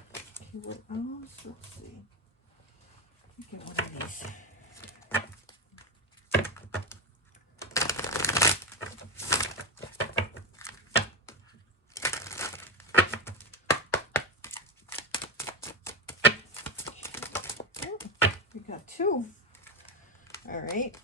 what else? Let's see. Let me get one of these. Oh, we got two. All right.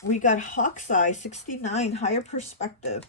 We got Hawk's Eye 69, higher perspective.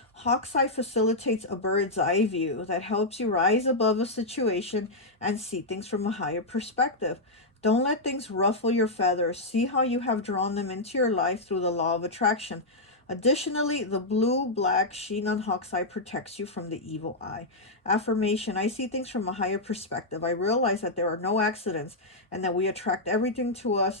Hawk's Eye facilitates a bird's eye view that helps you rise above a situation and see things from a higher perspective. Don't let things ruffle your feathers. See how you have drawn them into your life through the law of attraction. Additionally, the blue-black sheen on Hawk's Eye protects you from the evil eye. Affirmation: I see things from a higher perspective. I realize that there are no accidents and that we attract everything to us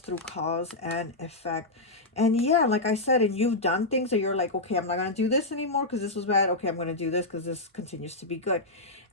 through cause and effect. And yeah, like I said, and you've done things that you're like, okay, I'm not going to do this anymore because this was bad. Okay, I'm going to do this because this continues to be good.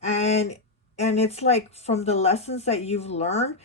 And it's like from the lessons that you've learned,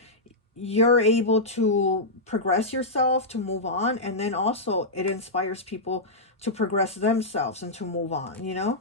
you're able to progress yourself, to move on. And then also it inspires people to progress themselves and to move on, you know.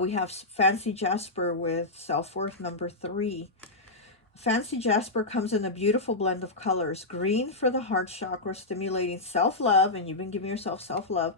We have Fancy Jasper with Self-Worth number 3. Fancy Jasper comes in a beautiful blend of colors. Green for the heart chakra, stimulating self-love, and you've been giving yourself self-love.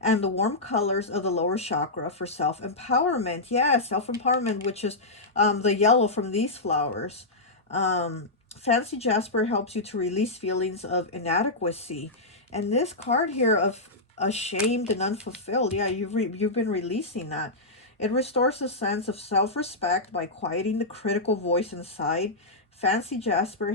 And the warm colors of the lower chakra for self-empowerment. Yeah, self-empowerment, which is the yellow from these flowers. Fancy Jasper helps you to release feelings of inadequacy. And this card here of ashamed and unfulfilled, yeah, you've been releasing that. It restores a sense of self-respect by quieting the critical voice inside. Fancy Jasper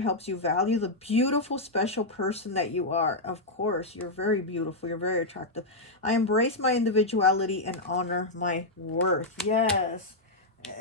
helps you value the beautiful, special person that you are. Of course, you're very beautiful. You're very attractive. I embrace my individuality and honor my worth. Yes,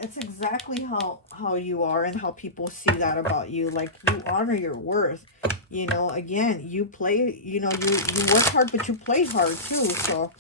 it's exactly how you are and how people see that about you. Like, you honor your worth. You know, again, you play, you know, you work hard, but you play hard too. So,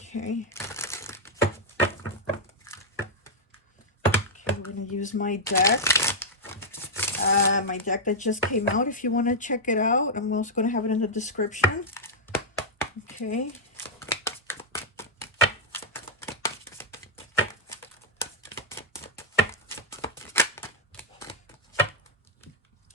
okay. We're going to use my deck. My deck that just came out, if you want to check it out. I'm also going to have it in the description. Okay.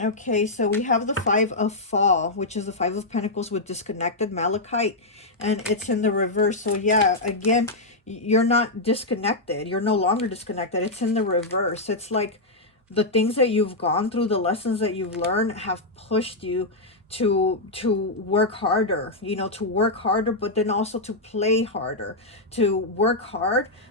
Okay, so we have the Five of Fall, which is the Five of Pentacles with disconnected malachite, and it's in the reverse. So yeah, again, you're not disconnected. You're no longer disconnected. It's in the reverse. It's like the things that you've gone through, the lessons that you've learned have pushed you to work harder, you know, to work harder, but then also to play harder, to work hard,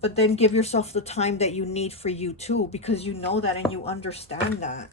but then give yourself the time that you need for you too, because you know that and you understand that.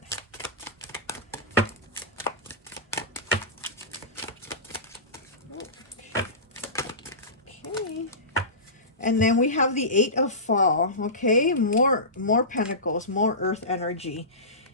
And then we have the Eight of Fall, okay? More pentacles, more earth energy.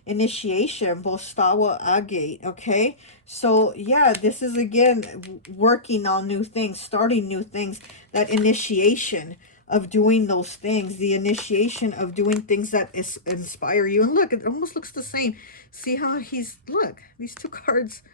Initiation, Bostawa Agate, okay? So, yeah, this is, again, working on new things, starting new things. That initiation of doing those things, the initiation of doing things that inspire you. And look, it almost looks the same. See how look, these two cards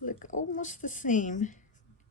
look almost the same.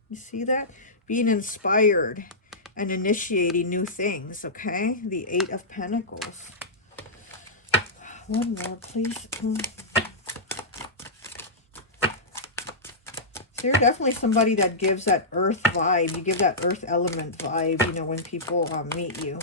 You see that? Being inspired and initiating new things, okay? The Eight of Pentacles. One more, please. So you're definitely somebody that gives that earth vibe. You give that earth element vibe, you know, when people meet you.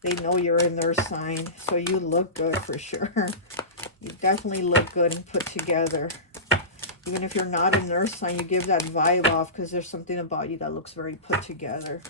They know you're in their sign, so you look good for sure. You definitely look good and put together. Even if you're not in their sign, you give that vibe off because there's something about you that looks very put together.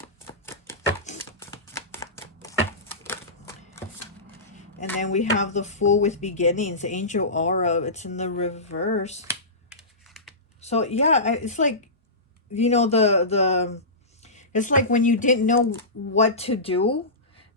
And then we have the Fool with beginnings, angel aura. It's in the reverse. So yeah, it's like, you know, it's like when you didn't know what to do,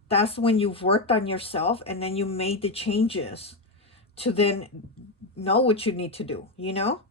that's when you've worked on yourself and then you made the changes to then know what you need to do, you know?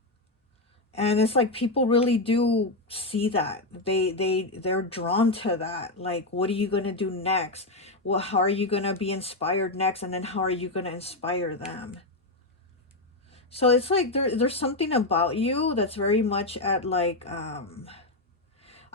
And it's like people really do see that. They're drawn to that. Like, what are you going to do next? Well, how are you going to be inspired next? And then how are you going to inspire them? So it's like there's something about you that's very much at like, I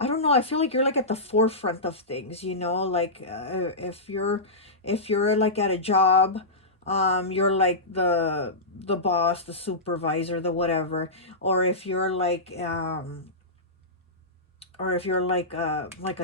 don't know, I feel like you're like at the forefront of things, you know, like if you're like at a job, you're like the boss, the supervisor, the whatever. Or if you're like a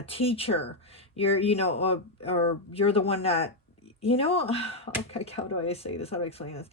teacher, you're, you know, or you're the one that, you know, okay, how do I say this? How do I explain this?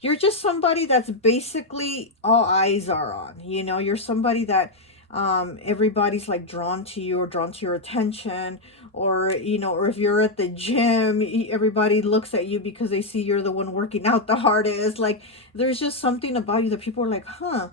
You're just somebody that's basically all eyes are on, you know. You're somebody that everybody's like drawn to you or drawn to your attention, or, you know, or if you're at the gym, everybody looks at you because they see you're the one working out the hardest. Like, there's just something about you that people are like, huh,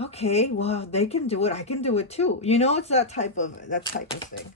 okay, well, they can do it, I can do it too, you know. It's that type of thing.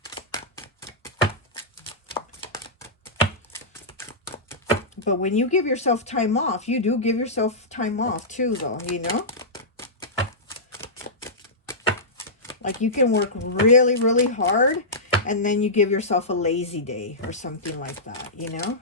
But when you give yourself time off, you do give yourself time off too, though, you know? Like, you can work really, really hard, and then you give yourself a lazy day or something like that, you know?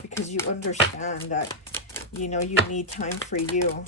Because you understand that, you know, you need time for you.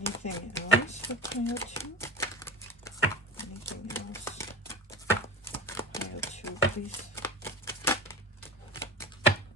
Anything else for Clair 2? Anything else? Clair 2, please.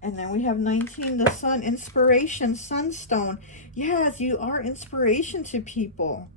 And then we have 19, the Sun, inspiration, Sunstone. Yes, you are inspiration to people.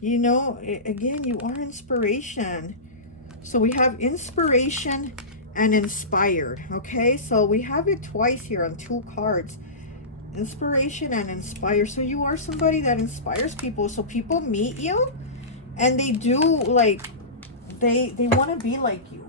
You know, again, you are inspiration. So we have inspiration and inspired, okay? So we have it twice here on two cards. Inspiration and inspire. So you are somebody that inspires people. So people meet you and they do, like, they want to be like you,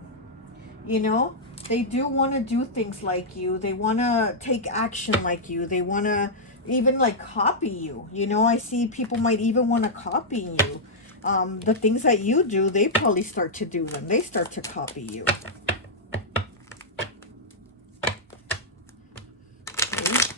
you know? They do want to do things like you. They want to take action like you. They want to even like copy you, you know? I see people might even want to copy you. The things that you do, they probably start to do them. They start to copy you. Okay.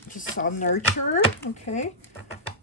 Just saw nurturer, okay?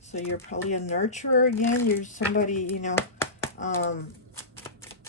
So you're probably a nurturer again. You're somebody, you know,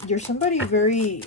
you're somebody very,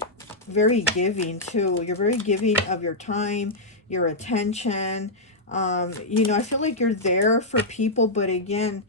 very giving too. You're very giving of your time, your attention. You know, I feel like you're there for people, but again,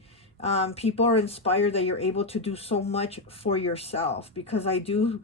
people are inspired that you're able to do so much for yourself, because I do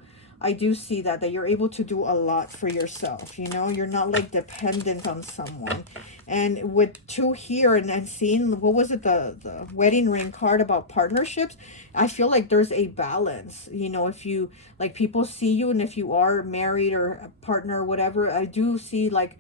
see that you're able to do a lot for yourself. You know, you're not like dependent on someone. And with two here, and then seeing, what was it, the wedding ring card about partnerships, I feel like there's a balance. You know, if you, like, people see you, and if you are married or a partner or whatever, I do see, like,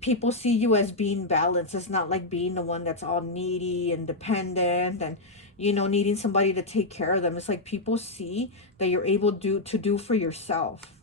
people see you as being balanced. It's not like being the one that's all needy and dependent and, you know, needing somebody to take care of them. It's like people see that you're able to do for yourself.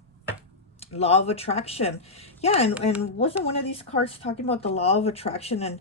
Law of attraction. Yeah, and wasn't one of these cards talking about the law of attraction? And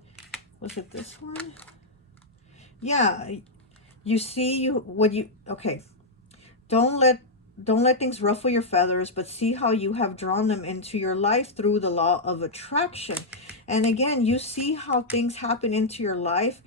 was it this one? Yeah, you see, okay. Don't let don't let things ruffle your feathers, but see how you have drawn them into your life through the law of attraction. And again, you see how things happen into your life,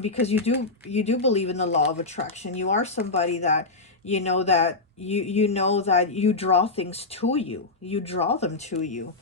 because you do believe in the law of attraction. You are somebody that you know that you draw things to you. You draw them to you.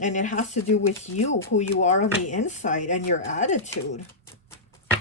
And it has to do with you, who you are on the inside, and your attitude. Okay,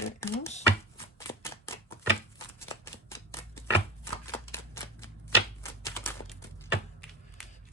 what else?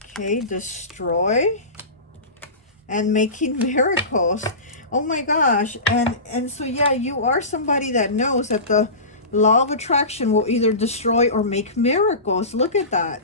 Okay, destroy and making miracles. Oh my gosh. And so yeah, you are somebody that knows that the law of attraction will either destroy or make miracles. Look at that.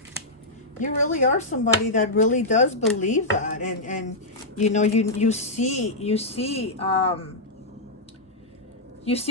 You really are somebody that really does believe that. And you see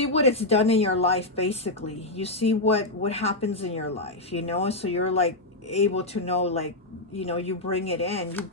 what it's done in your life. Basically, you see what happens in your life, so you're like able to know, like, you bring it in,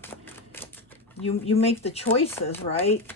you make the choices, right,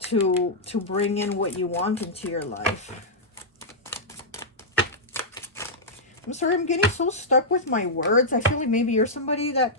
to bring in what you want into your life. I'm sorry, I'm getting so stuck with my words. I feel like maybe you're somebody that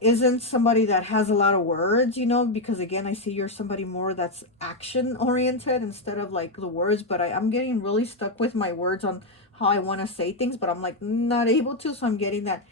isn't somebody that has a lot of words, because again, I see you're somebody more that's action oriented instead of like the words. But I'm getting really stuck with my words on how I want to say things, but I'm like not able to. So I'm getting that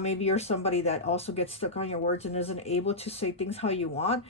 maybe you're somebody that also gets stuck on your words and isn't able to say things how you want,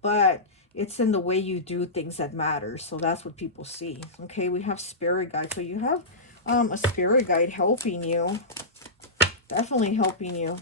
but it's in the way you do things that matters. So that's what people see. Okay, we have spirit guide. So you have a spirit guide helping you, definitely helping you.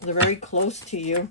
They're very close to you,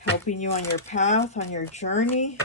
helping you on your path, on your journey.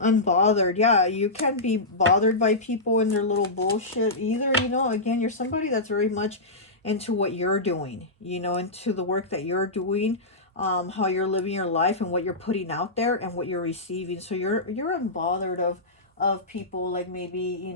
Unbothered. Yeah, you can't be bothered by people and their little bullshit either. Again, you're somebody that's very much into what you're doing, into the work that you're doing, how you're living your life and what you're putting out there and what you're receiving. So you're unbothered of people, like maybe,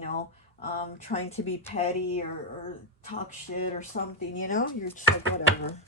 trying to be petty or talk shit or something, you're just like, whatever.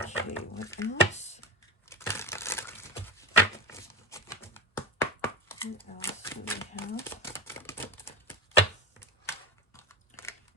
Okay, what else? What else do we have?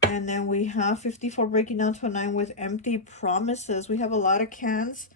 And then we have 54 breaking down to a 9 with empty promises. We have a lot of cans,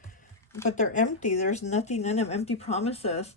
but they're empty. There's nothing in them. Empty promises.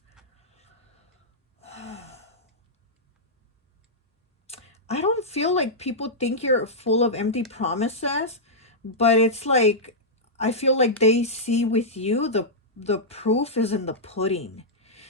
I don't feel like people think you're full of empty promises, but it's like, I feel like they see with you the proof is in the pudding.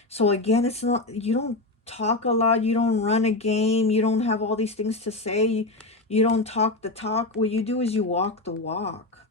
So again, it's not, you don't talk a lot, you don't run a game, you don't have all these things to say, you don't talk the talk. What you do is you walk the walk.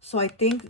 So I think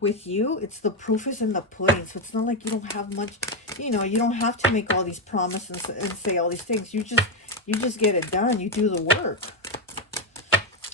with you, it's the proof is in the pudding. So it's not like you don't have much, you don't have to make all these promises and say all these things. You just get it done. You do the work.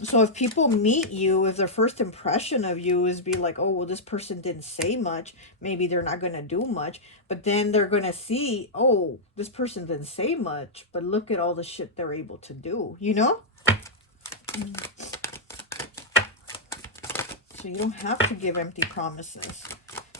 So if people meet you, if their first impression of you is be like, oh, well, this person didn't say much, maybe they're not going to do much. But then they're going to see, oh, this person didn't say much, but look at all the shit they're able to do, So you don't have to give empty promises.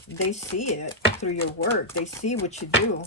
They see it through your work. They see what you do.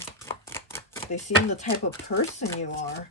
They see the type of person you are.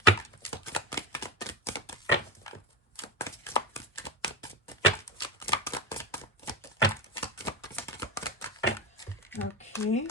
Okay.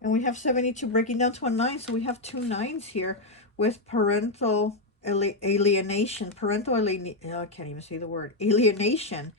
And we have 72 breaking down to a 9. So we have 2 9s here with parental alienation. Parental alienation. Oh, I can't even say the word. Alienation.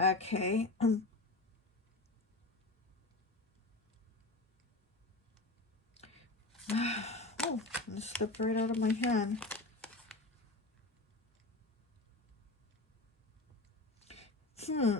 Okay. Oh, it slipped right out of my hand.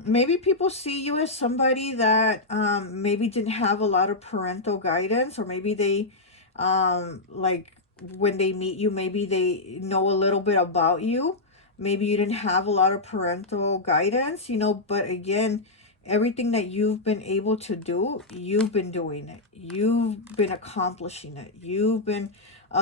Maybe people see you as somebody that maybe didn't have a lot of parental guidance, or maybe they like when they meet you, maybe they know a little bit about you. Maybe you didn't have a lot of parental guidance, but again, everything that you've been able to do, you've been doing it. You've been accomplishing it. You've been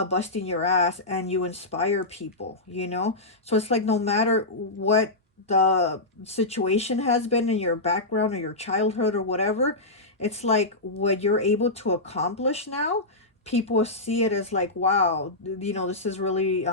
busting your ass, and you inspire people, you know? So it's like no matter what the situation has been in your background or your childhood or whatever, it's like what you're able to accomplish now, people see it as like, wow, you know, this is really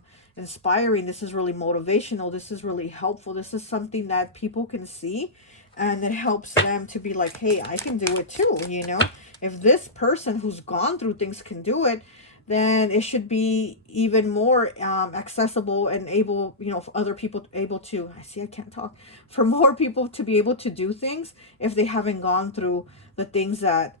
inspiring, this is really motivational, this is really helpful, this is something that people can see, and it helps them to be like, hey, I can do it too, you know? If this person who's gone through things can do it, then it should be even more accessible and able, you know, for other people able to, I can't talk, for more people to be able to do things if they haven't gone through the things that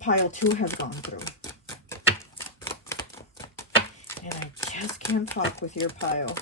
pile 2 has gone through. And I just can't talk with your pile.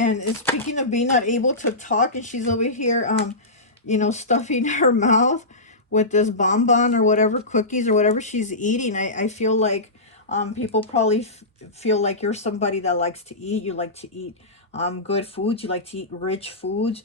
And speaking of being not able to talk, and she's over here, you know, stuffing her mouth with this bonbon or whatever, cookies or whatever she's eating. I feel like people probably feel like you're somebody that likes to eat. You like to eat good foods. You like to eat rich foods.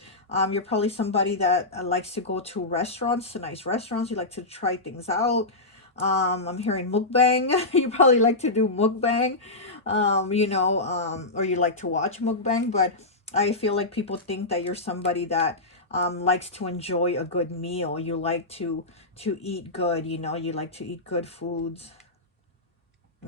You're probably somebody that likes to go to restaurants, to nice restaurants. You like to try things out. I'm hearing mukbang. You probably like to do mukbang. You know, or you like to watch mukbang, but I feel like people think that you're somebody that likes to enjoy a good meal. You like to eat good, you know, you like to eat good foods.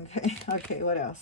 Okay, okay, what else?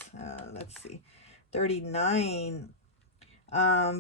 Let's see. 39.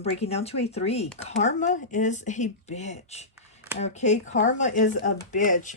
Breaking down to a 3. Karma is a bitch. Okay, karma is a bitch.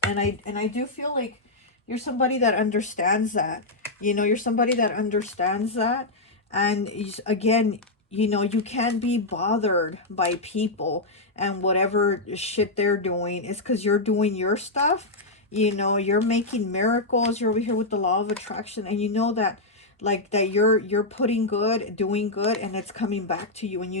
And I do feel like you're somebody that understands that. You know, you're somebody that understands that. And again, you know, you can't be bothered by people and whatever shit they're doing. It's because you're doing your stuff. You know, you're making miracles. You're over here with the law of attraction. And you know that, like, that you're putting good, doing good, and it's coming back to you. And you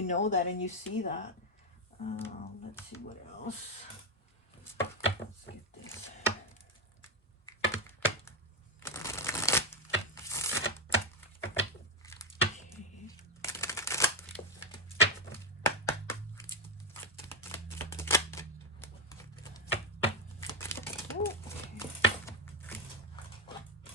know that, and you see that. Let's see what else. Let's get this.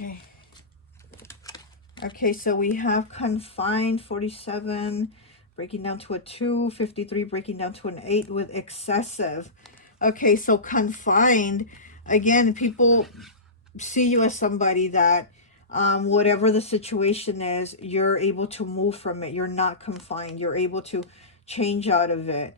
Okay. Okay, so we have confined, 47, breaking down to a 2, 53, breaking down to an 8 with excessive. Okay, so confined, again, people see you as somebody that whatever the situation is, you're able to move from it. You're not confined. You're able to change out of it.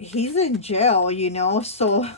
He's in jail, you know, so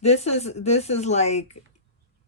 this is like,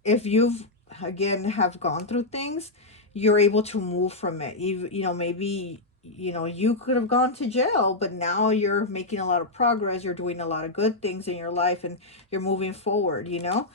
if you've again have gone through things, you're able to move from it. You know, maybe, you know, you could have gone to jail, but now you're making a lot of progress. You're doing a lot of good things in your life, and you're moving forward, you know.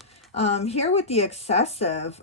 Here with the excessive,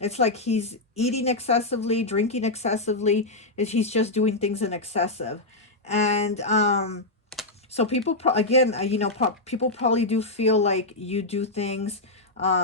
it's like he's eating excessively, drinking excessively. He's just doing things in excessive. And so people again, you know, people probably do feel like you do things,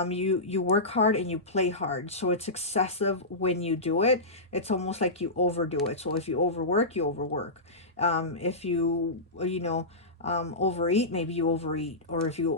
you work hard and you play hard, so it's excessive when you do it. It's almost like you overdo it. So if you overwork, you overwork. If you know, overeat, maybe you overeat. Or if you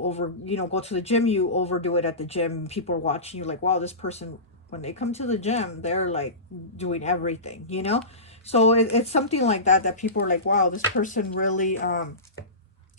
you know, go to the gym, you overdo it at the gym. People are watching you like, wow, this person, when they come to the gym, they're like doing everything, you know. So it's something like that, that people are like, wow, this person really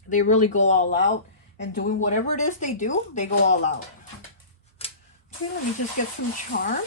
they really go all out, and doing whatever it is they do, they go all out. Okay, let me just get some charms.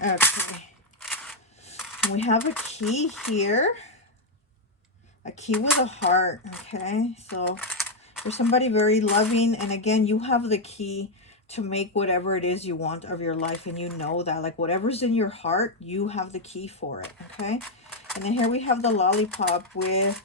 Okay. We have a key here. A key with a heart. Okay, so there's somebody very loving, and again, you have the key to make whatever it is you want of your life, and you know that, like, whatever's in your heart, you have the key for it. Okay, and then here we have the lollipop with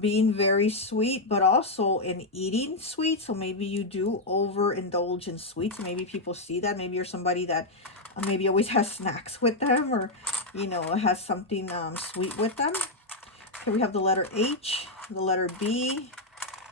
being very sweet, but also in eating sweet. So maybe you do overindulge in sweets. Maybe people see that. Maybe you're somebody that maybe always has snacks with them, or, you know, has something sweet with them. Here we have the letter H, the letter B,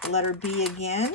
the letter B again,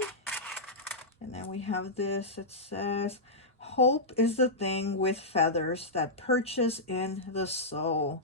And then we have this, it says, hope is the thing with feathers that perches in the soul.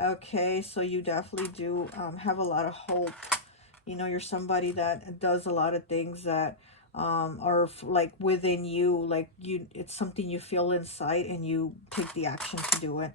Okay, so you definitely do have a lot of hope. You know, you're somebody that does a lot of things that are like within you, like you, it's something you feel inside and you take the action to do it.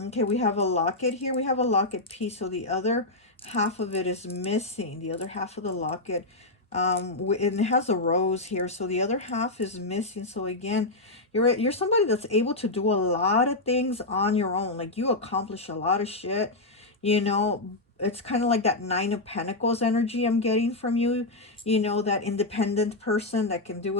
Okay, we have a locket here. We have a locket piece, so the other half of it is missing. The other half of the locket, and it has a rose here, so the other half is missing. So again, you're somebody that's able to do a lot of things on your own. Like you accomplish a lot of shit, you know. It's kind of like that Nine of Pentacles energy I'm getting from you. You know, that independent person that can do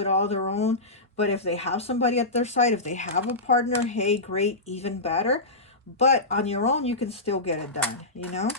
it all their own. But if they have somebody at their side, if they have a partner, hey, great, even better. But on your own, you can still get it done, you know?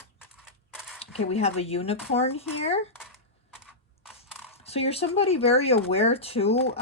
Okay, we have a unicorn here. So you're somebody very aware too.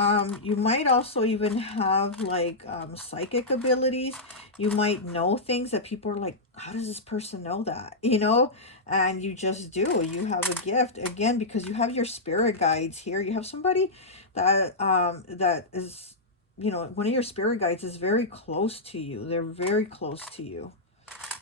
You might also even have like psychic abilities. You might know things that people are like, how does this person know that? You know, and you just do. You have a gift again because you have your spirit guides here. You have somebody that that is, you know, one of your spirit guides is very close to you. They're very close to you.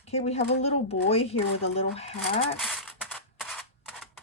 Okay, we have a little boy here with a little hat.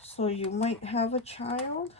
So you might have a child.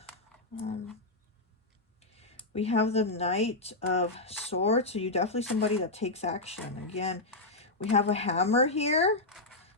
We have the Knight of Swords, so you're definitely somebody that takes action. Again, we have a hammer here.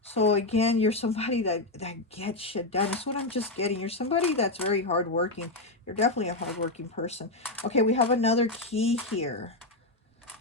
So again, you're somebody that gets shit done. That's what I'm just getting. You're somebody that's very hardworking. You're definitely a hardworking person. Okay, we have another key here.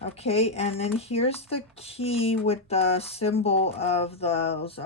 Okay, and then here's the key with the symbol of those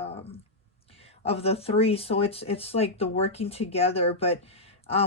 of the three. So it's like the working together, but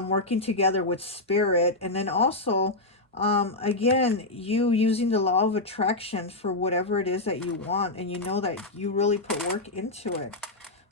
working together with spirit. And then also again, you using the law of attraction for whatever it is that you want, and you know that you really put work into it.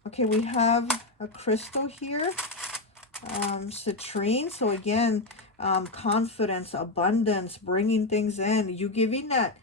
Okay, we have a crystal here, citrine. So again, confidence, abundance, bringing things in, you giving that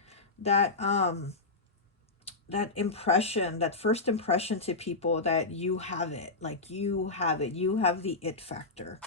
that impression, that first impression to people that you have it, like you have it, you have the it factor.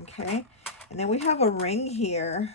Okay, and then we have a ring here.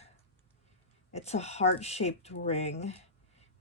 It's a heart-shaped ring,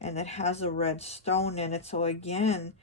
and it has a red stone in it. So again,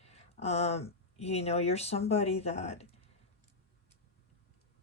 you know, you're somebody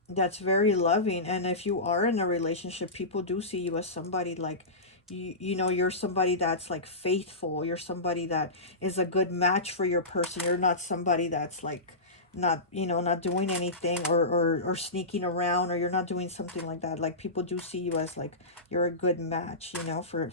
that's very loving, and if you are in a relationship, people do see you as somebody like you know, you're somebody that's like faithful. You're somebody that is a good match for your person. You're not somebody that's like not, you know, not doing anything or sneaking around, or you're not doing something like that. Like people do see you as like you're a good match, you know, for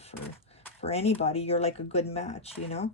anybody. You're like a good match, you know.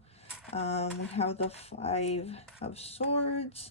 We have the Five of Swords.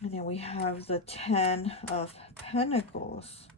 And then we have the Ten of Pentacles.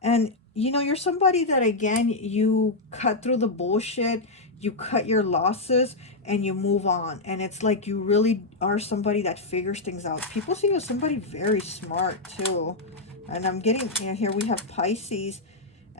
And, you know, you're somebody that, again, you cut through the bullshit, you cut your losses, and you move on. And it's like you really are somebody that figures things out. People see you as somebody very smart, too. And I'm getting, you know, here we have Pisces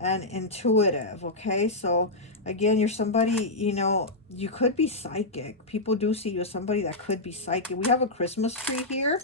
and intuitive, okay? So, again, you're somebody, you know, you could be psychic. People do see you as somebody that could be psychic. We have a Christmas tree here.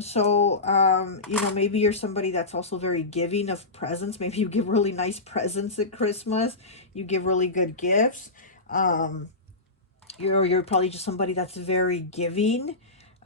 So, you know, maybe you're somebody that's also very giving of presents. Maybe you give really nice presents at Christmas. You give really good gifts. You're probably just somebody that's very giving.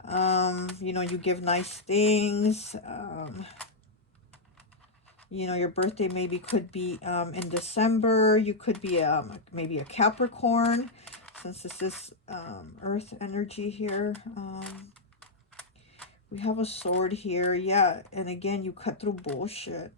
You know, you give nice things. You know, your birthday maybe could be in December. You could be maybe a Capricorn, since this is Earth energy here. We have a sword here, yeah, and again, you cut through bullshit.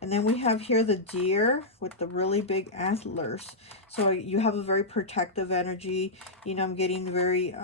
And then we have here the deer with the really big antlers. So you have a very protective energy. You know, I'm getting very,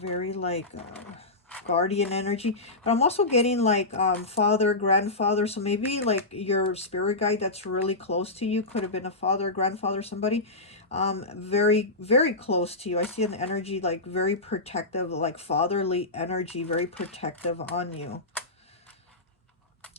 very like guardian energy. But I'm also getting like father, grandfather. So maybe like your spirit guide that's really close to you could have been a father, grandfather, somebody very, very close to you. I see an energy like very protective, like fatherly energy, very protective on you.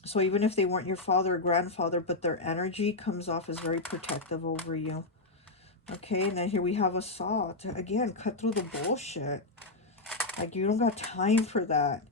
So even if they weren't your father or grandfather, but their energy comes off as very protective over you. Okay, and then here we have a saw to, again, cut through the bullshit. Like, you don't got time for that.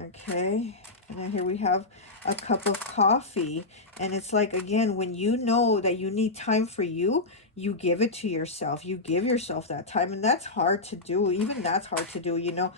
Okay, and then here we have a cup of coffee. And it's like, again, when you know that you need time for you, you give it to yourself. You give yourself that time, and that's hard to do. Even that's hard to do, you know.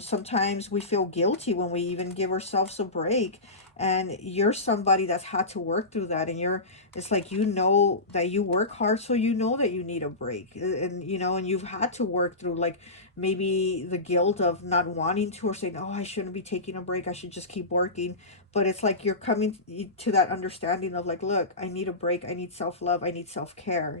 Sometimes we feel guilty when we even give ourselves a break. And you're somebody that's had to work through that, and it's like, you know that you work hard, so you know that you need a break. And you know, and you've had to work through, like, maybe the guilt of not wanting to, or saying, oh, I shouldn't be taking a break, I should just keep working. But it's like you're coming to that understanding of, like, look, I need a break, I need self-love, I need self-care,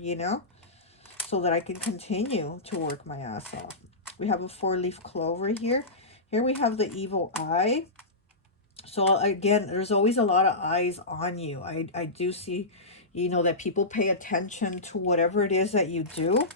you know, so that I can continue to work my ass off. We have a 4-leaf clover here. Here we have the evil eye. So again, there's always a lot of eyes on you. I do see, you know, that people pay attention to whatever it is that you do,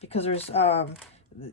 because there's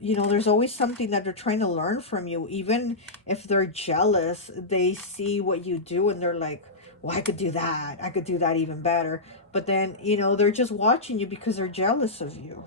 you know, there's always something that they're trying to learn from you. Even if they're jealous, they see what you do and they're like, well, I could do that, I could do that even better. But then, you know, they're just watching you because they're jealous of you.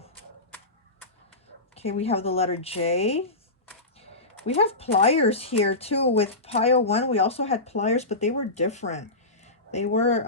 Okay, we have the letter J. We have pliers here too. With pile 1, we also had pliers, but they were different. They were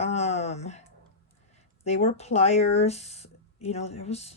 pliers, you know, there was,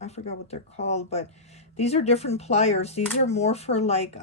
I forgot what they're called, but these are different pliers. These are more for like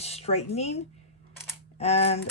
straightening. And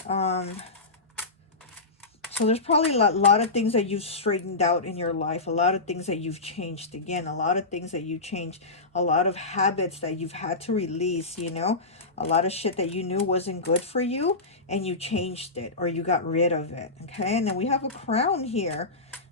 so there's probably a lot of things that you've straightened out in your life, a lot of things that you've changed. Again, a lot of things that you've changed, a lot of habits that you've had to release, you know, a lot of shit that you knew wasn't good for you, and you changed it, or you got rid of it. Okay, and then we have a crown here,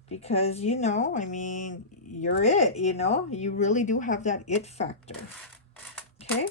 because, you know, I mean, you're it, you know, you really do have that it factor. Okay,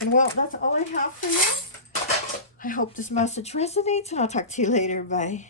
and well, that's all I have for you. I hope this message resonates, and I'll talk to you later. Bye.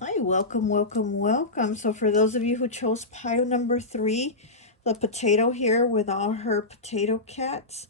Hi, welcome, welcome, welcome. So for those of you who chose pile number 3, the potato here with all her potato cats,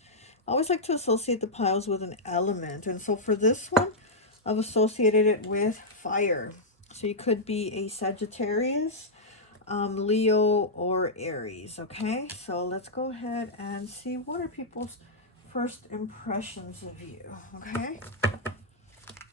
I always like to associate the piles with an element. And so for this one, I've associated it with fire. So you could be a Sagittarius, Leo, or Aries. Okay, so let's go ahead and see what are people's first impressions of you. Okay.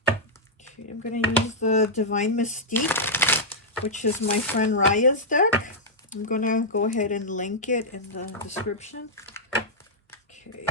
Okay, I'm going to use the Divine Mystique, which is my friend Raya's deck. I'm going to go ahead and link it in the description. Okay.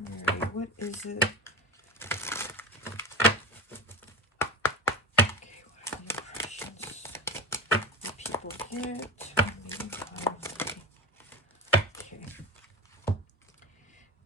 Alright, what is it? Okay, what are the impressions that people get? Okay.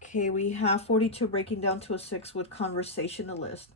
Okay, we have 42 breaking down to a 6 with conversationalist.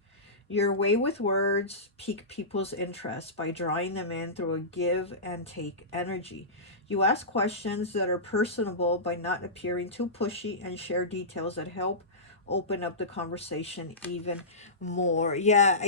Your way with words pique people's interest by drawing them in through a give and take energy. You ask questions that are personable by not appearing too pushy, and share details that help open up the conversation even more. Yeah,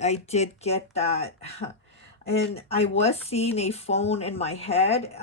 I did get that. And I was seeing a phone in my head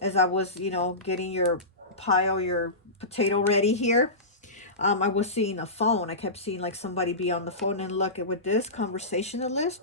as I was, you know, getting your potato ready here. I was seeing a phone. I kept seeing like somebody be on the phone, and look at with this conversationalist,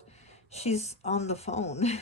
she's on the phone.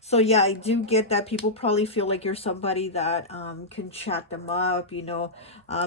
So yeah, I do get that people probably feel like you're somebody that can chat them up, you know,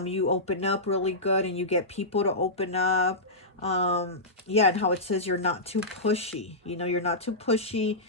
you open up really good and you get people to open up. Yeah, and how it says you're not too pushy, you know, you're not too pushy.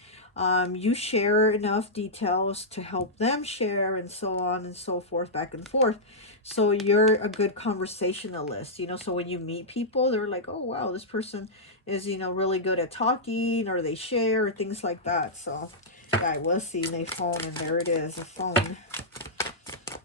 You share enough details to help them share, and so on and so forth, back and forth. So you're a good conversationalist, you know, so when you meet people, they're like, oh, wow, this person is, you know, really good at talking, or they share, or things like that. So yeah, I was seeing a phone, and there it is, a phone.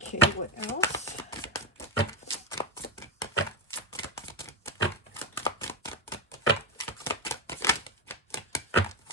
Okay, what else?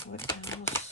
What else?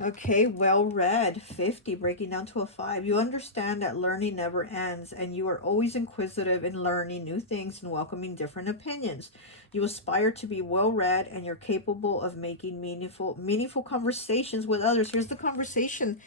Okay, well read. 50, breaking down to a 5. You understand that learning never ends, and you are always inquisitive in learning new things and welcoming different opinions. You aspire to be well read, and you're capable of making meaningful conversations with others. Here's the conversation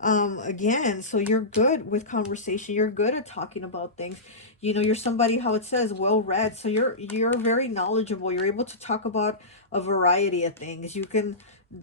Again, so you're good with conversation, you're good at talking about things. You know, you're somebody, how it says, well read, so you're very knowledgeable. You're able to talk about a variety of things. You can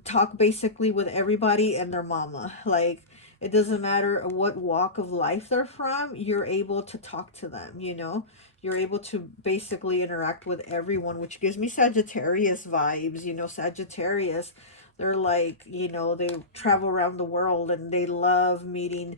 talk basically with everybody and their mama. Like, it doesn't matter what walk of life they're from, you're able to talk to them, you know. You're able to basically interact with everyone, which gives me Sagittarius vibes. You know, Sagittarius, they're like, you know, they travel around the world and they love meeting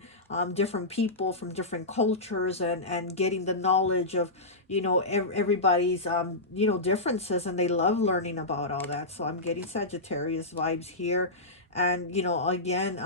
different people from different cultures, and getting the knowledge of, you know, everybody's, you know, differences, and they love learning about all that. So I'm getting Sagittarius vibes here. And, you know, again,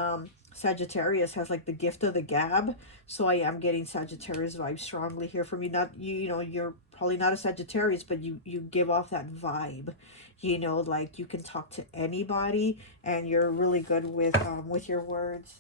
Sagittarius has like the gift of the gab. So I am getting Sagittarius vibes strongly here from you. Not you, you know, you're probably not a Sagittarius, but you give off that vibe. You know, like you can talk to anybody, and you're really good with your words.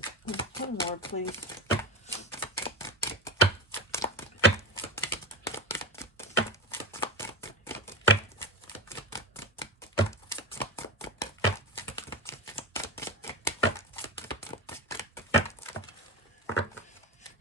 One more, please.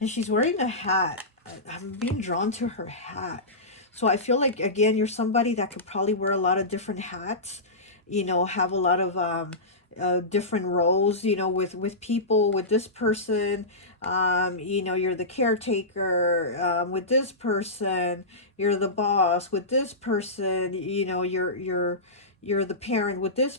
And she's wearing a hat. I'm being drawn to her hat. So I feel like, again, you're somebody that could probably wear a lot of different hats, you know, have a lot of different roles, you know, with people. With this person, you know, you're the caretaker. With this person, you're the boss. With this person, you know, you're the parent. With this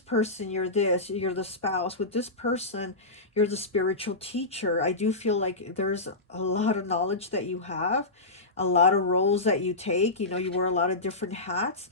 person, you're this, you're the spouse. With this person, you're the spiritual teacher. I do feel like there's a lot of knowledge that you have, a lot of roles that you take. You know, you wear a lot of different hats.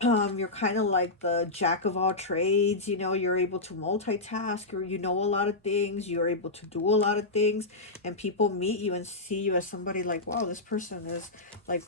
You're kind of like the jack of all trades. You know, you're able to multitask, or you know a lot of things. You're able to do a lot of things, and people meet you and see you as somebody like, wow, this person is like,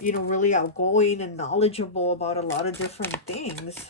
you know, really outgoing and knowledgeable about a lot of different things.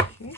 Okay.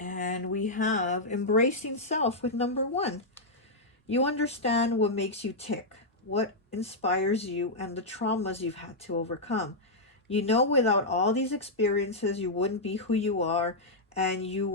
And we have embracing self with number 1. You understand what makes you tick, what inspires you, and the traumas you've had to overcome. You know, without all these experiences, you wouldn't be who you are, and you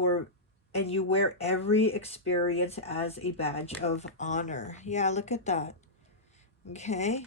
wear every experience as a badge of honor. Yeah, look at that. Okay?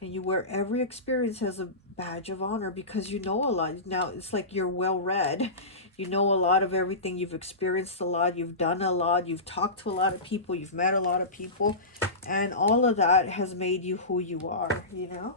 And you wear every experience as a badge of honor because you know a lot. Now it's like you're well read. You know a lot of everything. You've experienced a lot. You've done a lot. You've talked to a lot of people. You've met a lot of people. And all of that has made you who you are, you know?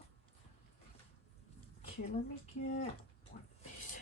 Okay, let me get one of these.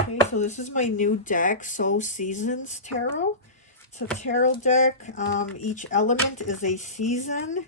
Okay, so this is my new deck, Soul Seasons Tarot. It's a tarot deck. Each element is a season.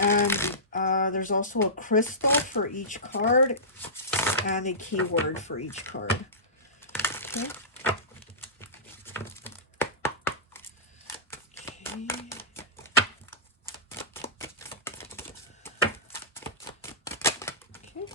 And there's also a crystal for each card and a keyword for each card. Okay. Okay. Okay.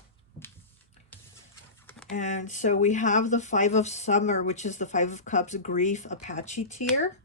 And so we have the 5 of Summer, which is the 5 of Cups, grief, Apache tear.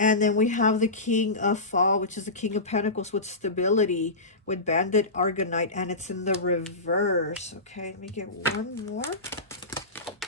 And then we have the King of Fall, which is the King of Pentacles with stability, with Bandit Argonite, and it's in the reverse. Okay, let me get one more.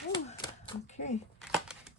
Oh, okay.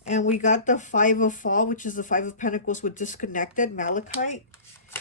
And we got the 5 of Fall, which is the 5 of Pentacles with disconnected, Malachite.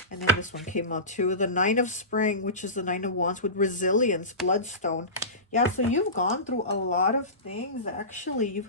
And then this one came out too. The 9 of Spring, which is the 9 of Wands with resilience, Bloodstone. Yeah, so you've gone through a lot of things, actually.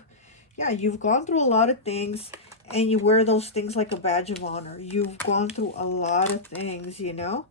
You've gone through a lot of things. And you wear those things like a badge of honor. You've gone through a lot of things, you know.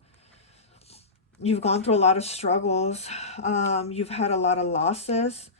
You've gone through a lot of struggles. You've had a lot of losses.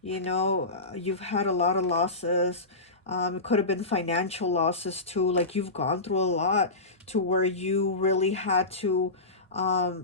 You know, you've had a lot of losses. It could have been financial losses too. Like, you've gone through a lot to where you really had to,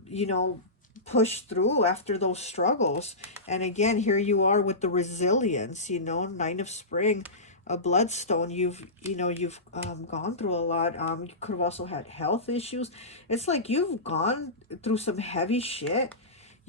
you know, push through after those struggles. And again, here you are with the resilience, you know, 9 of Spring. A Bloodstone. You've gone through a lot. You could have also had health issues. It's like you've gone through some heavy shit.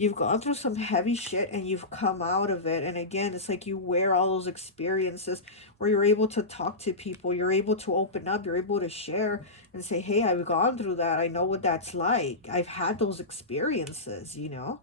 you've gone through some heavy shit and you've come out of it. And again, it's like you wear all those experiences where you're able to talk to people, you're able to open up, you're able to share and say, hey, I've gone through that, I know what that's like, I've had those experiences, you know.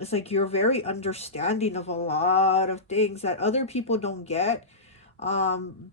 It's like you're very understanding of a lot of things that other people don't get,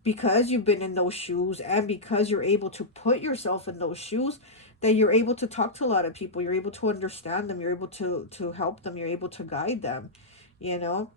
because you've been in those shoes and because you're able to put yourself in those shoes, that you're able to talk to a lot of people, you're able to understand them, you're able to help them, you're able to guide them, you know.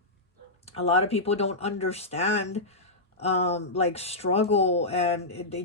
A lot of people don't understand, like struggle, and they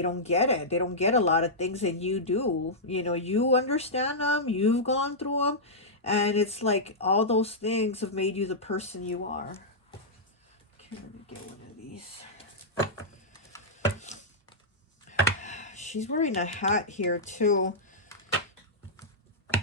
don't get it, they don't get a lot of things, and you do, you know, you understand them, you've gone through them, and it's like all those things have made you the person you are. Okay, let me get one of these. She's wearing a hat here too.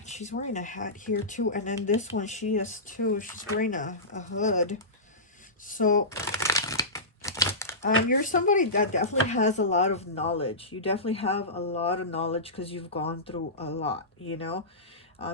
She's wearing a hat here too. And then this one, she is too. She's wearing a hood. So, you're somebody that definitely has a lot of knowledge. You definitely have a lot of knowledge because you've gone through a lot, you know.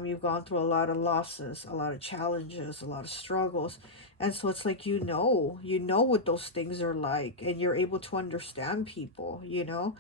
You've gone through a lot of losses, a lot of challenges, a lot of struggles. And so it's like, you know what those things are like, and you're able to understand people, you know.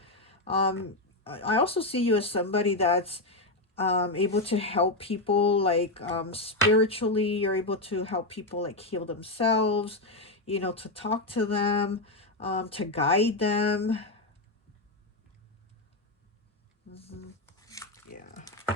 I also see you as somebody that's able to help people, like spiritually. You're able to help people like heal themselves, you know, to talk to them, to guide them. Yeah.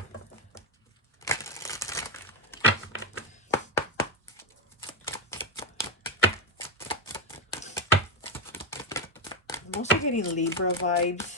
I'm also getting Libra vibes.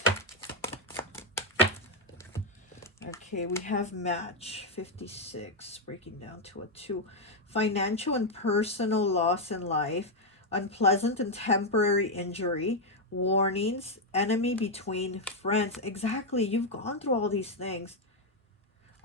Okay, we have match 56, breaking down to a 2. Financial and personal loss in life, unpleasant and temporary injury, warnings, enemy between friends. Exactly, you've gone through all these things.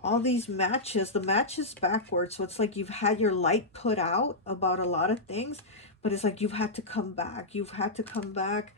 All these matches, the match is backwards, so it's like you've had your light put out about a lot of things, but it's like you've had to come back. You've had to come back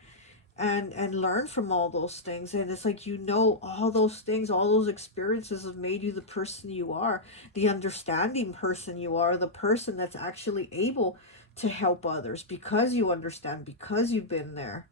and learn from all those things, and it's like, you know, all those things, all those experiences have made you the person you are, the understanding person you are, the person that's actually able to help others because you understand, because you've been there.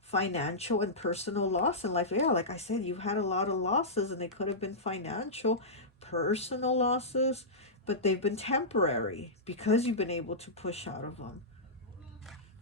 Financial and personal loss in life, yeah, like I said, you've had a lot of losses, and they could have been financial, personal losses, but they've been temporary because you've been able to push out of them.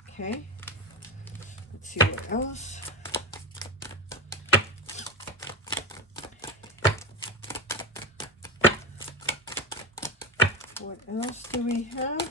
Okay, let's see what else. What else do we have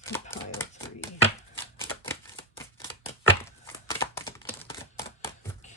for pile 3?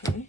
Okay.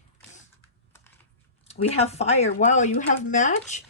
We have fire. Wow, you have match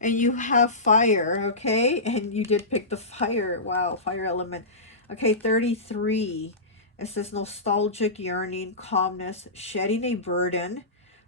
and you have fire, okay? And you did pick the fire. Wow, fire element. Okay, 33. It says nostalgic yearning, calmness, shedding a burden,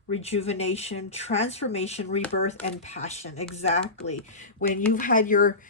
rejuvenation, transformation, rebirth, and passion. Exactly. When you've had your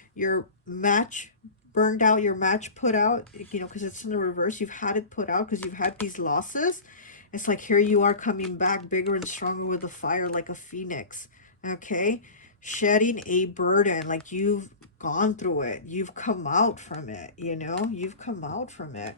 match burned out, your match put out, you know, because it's in the reverse, you've had it put out because you've had these losses. It's like here you are coming back bigger and stronger with the fire, like a phoenix. Okay, shedding a burden, like you've gone through it, you've come out from it, you know, you've come out from it.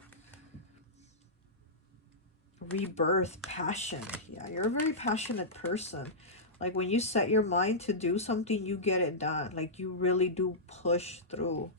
Rebirth, passion. Yeah, you're a very passionate person. Like when you set your mind to do something, you get it done. Like you really do push through.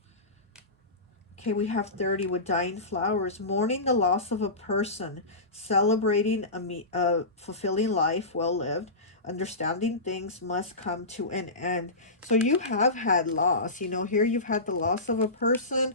Okay, we have 30 with dying flowers. Mourning the loss of a person. Celebrating a fulfilling life well lived. Understanding things must come to an end. So you have had loss. You know, here you've had the loss of a person.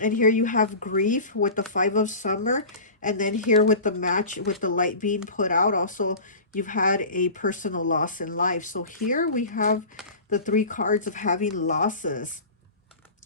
And here you have grief with the 5 of summer. And then here with the match, with the light being put out, also you've had a personal loss in life. So here we have the 3 cards of having losses.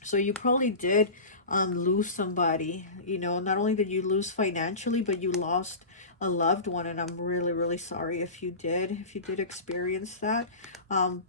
So you probably did lose somebody. You know, not only did you lose financially, but you lost a loved one. And I'm really, really sorry if you did experience that.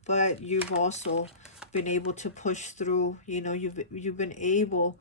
But you've also been able to push through. You know, you've been able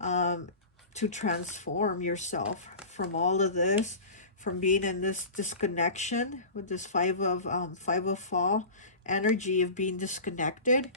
to transform yourself from all of this, from being in this disconnection with this five of fall energy of being disconnected.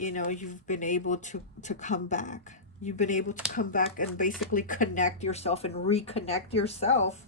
you know, you've been able to come back. You've been able to come back and basically connect yourself and reconnect yourself.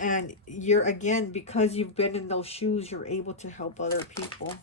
And you're, again, because you've been in those shoes, you're able to help other people.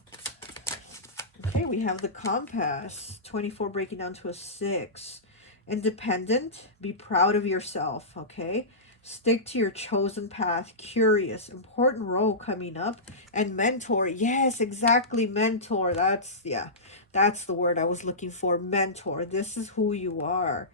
Okay, we have the compass, 24 breaking down to a 6. Independent, be proud of yourself, okay? Stick to your chosen path. Curious, important role coming up. And mentor, yes, exactly, mentor. That's, yeah, that's the word I was looking for, mentor. This is who you are.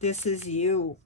This is you.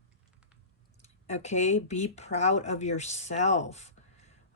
Okay, be proud of yourself.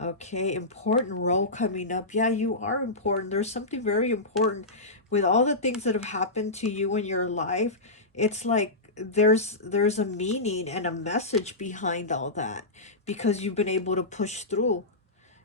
Okay, important role coming up. Yeah, you are important. There's something very important with all the things that have happened to you in your life. It's like there's a meaning and a message behind all that because you've been able to push through.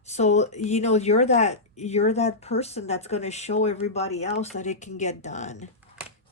So, you know, you're that person that's going to show everybody else that it can get done,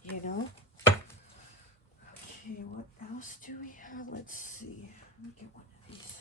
you know? Okay, what else do we have? Let's see. Let me get one of these.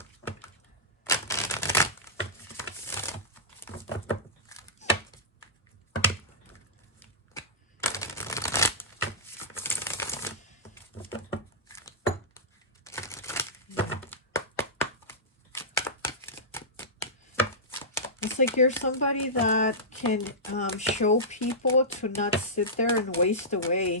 It's like you're somebody that can show people to not sit there and waste away,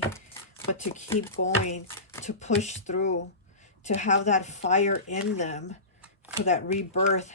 but to keep going, to push through, to have that fire in them for that rebirth,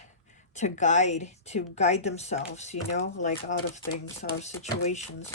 to guide themselves, you know, like out of things, out of situations.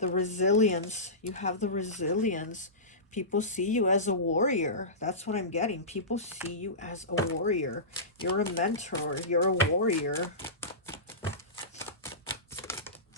The resilience, you have the resilience. People see you as a warrior. That's what I'm getting. People see you as a warrior. You're a mentor. You're a warrior.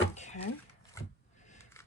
Okay.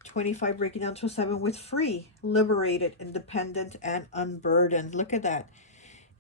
25 breaking down to a 7 with free, liberated, independent, and unburdened. Look at that.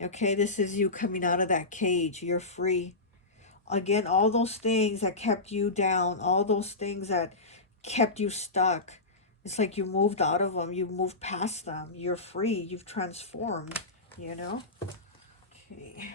Okay, this is you coming out of that cage. You're free. Again, all those things that kept you down, all those things that kept you stuck. It's like you moved out of them. You moved past them. You're free. You've transformed, you know? Okay.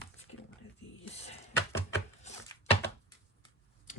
Let's get one of these.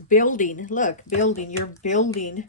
Building. Look, building. You're building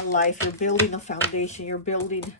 a life. You're building a foundation. You're building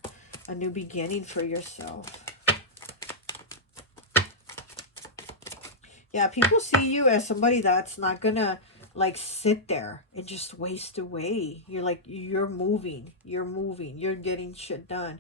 a new beginning for yourself. Yeah, people see you as somebody that's not gonna like sit there and just waste away. You're like, you're moving, you're getting shit done,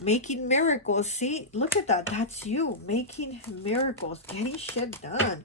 making miracles. See, look at that. That's you making miracles, getting shit done.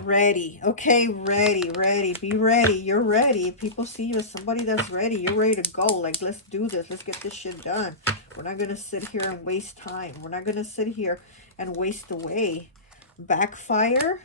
Ready. Okay, ready. Be ready. You're ready. People see you as somebody that's ready. You're ready to go. Like, let's do this. Let's get this shit done. We're not going to sit here and waste time. We're not going to sit here and waste away. Backfire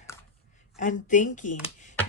and thinking.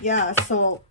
Yeah, so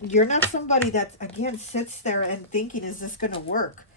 you're not somebody that, again, sits there and thinking, is this going to work?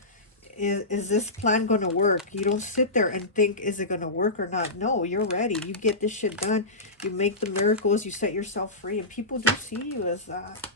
Is this plan going to work? You don't sit there and think, is it going to work or not? No, you're ready. You get this shit done. You make the miracles. You set yourself free. And people do see you as that.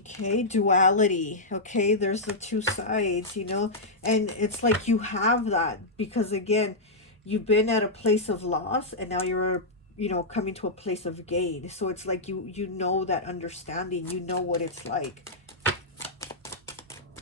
Okay, duality. Okay, there's the two sides, you know. And it's like you have that because, again, you've been at a place of loss and now you're, you know, coming to a place of gain. So it's like you know that understanding. You know what it's like.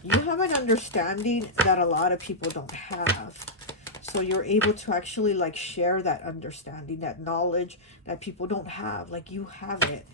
You have an understanding that a lot of people don't have. So you're able to actually like share that understanding, that knowledge that people don't have. Like you have it.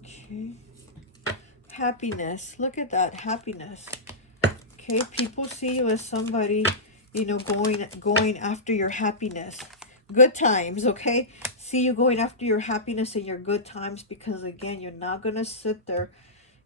Okay. Happiness. Look at that. Happiness. Okay, people see you as somebody, you know, going after your happiness. Good times, okay? See you going after your happiness and your good times because, again, you're not going to sit there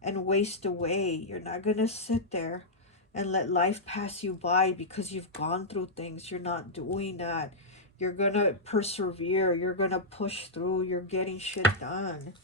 and waste away. You're not going to sit there and let life pass you by because you've gone through things. You're not doing that. You're going to persevere. You're going to push through. You're getting shit done.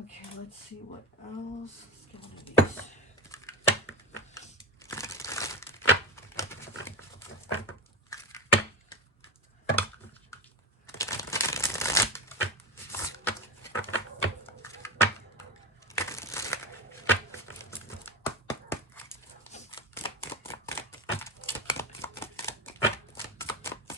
Okay, let's see what else. Let's get one of these.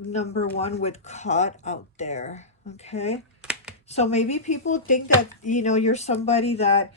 number one with caught out there. Okay. So maybe people think that, you know, you're somebody that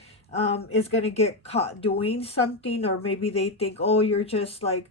is going to get caught doing something, or maybe they think, oh, you're just like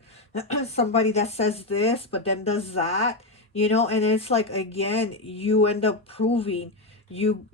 somebody that says this, but then does that, you know, and it's like, again, you end up proving you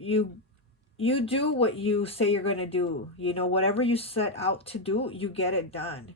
do what you say you're going to do. You know, whatever you set out to do, you get it done.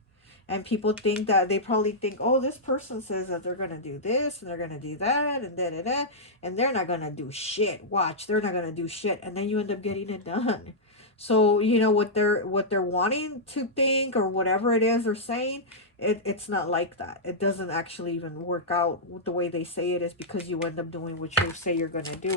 And people think that, they probably think, oh, this person says that they're going to do this and they're going to do that and da da da, and they're not going to do shit. Watch, they're not going to do shit. And then you end up getting it done. So, you know, what they're wanting to think, or whatever it is they're saying, it's not like that. It doesn't actually even work out the way they say it is, because you end up doing what you say you're going to do.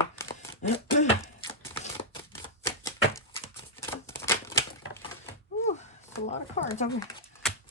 A lot of cards. I'm gonna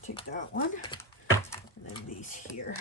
take that one, and then these here.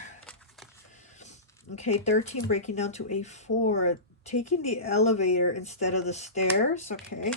Okay, 13 breaking down to a 4, taking the elevator instead of the stairs. Okay,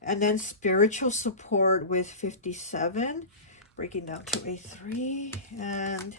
and then spiritual support with 57 breaking down to a 3, and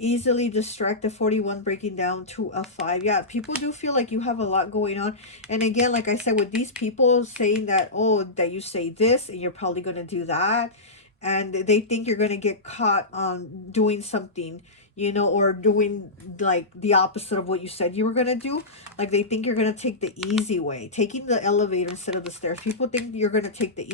easily distracted 41 breaking down to a 5. Yeah, people do feel like you have a lot going on. And again, like I said, with these people saying that, oh, that you say this and you're probably going to do that, and they think you're going to get caught on doing something, you know, or doing like the opposite of what you said you were going to do. Like, they think you're going to take the easy way, taking the elevator instead of the stairs. People think you're going to take the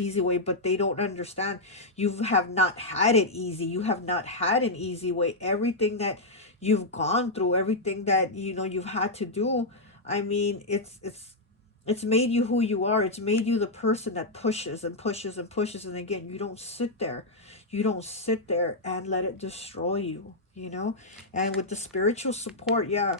easy way, but they don't understand. You have not had it easy. You have not had an easy way. Everything that you've gone through, everything that, you know, you've had to do, I mean, it's made you who you are. It's made you the person that pushes and pushes and pushes. And again, you don't sit there. You don't sit there and let it destroy you, you know. And with the spiritual support, yeah,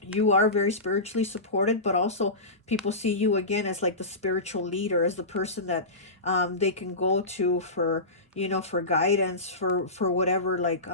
you are very spiritually supported, but also people see you again as like the spiritual leader, as the person that they can go to for, you know, for guidance, for whatever, like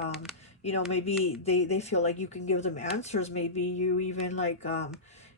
you know, maybe they feel like you can give them answers. Maybe you even like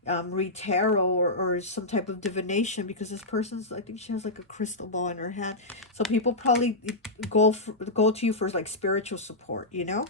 read tarot, or some type of divination, because this person's, I think she has like a crystal ball in her hand. So people probably go to you for like spiritual support, you know.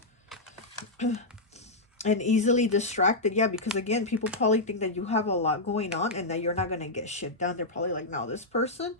And easily distracted, yeah, because again, people probably think that you have a lot going on and that you're not going to get shit done. They're probably like, no, this person,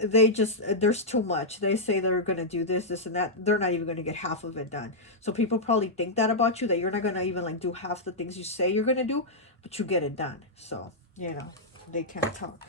they just, there's too much. They say they're going to do this and that, they're not even going to get half of it done. So people probably think that about you, that you're not going to even like do half the things you say you're going to do, but you get it done. So, you know, they can't talk.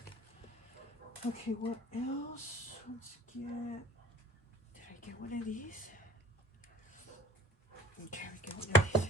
Okay, what else? Let's get, did I get one of these? Okay, we get one of these.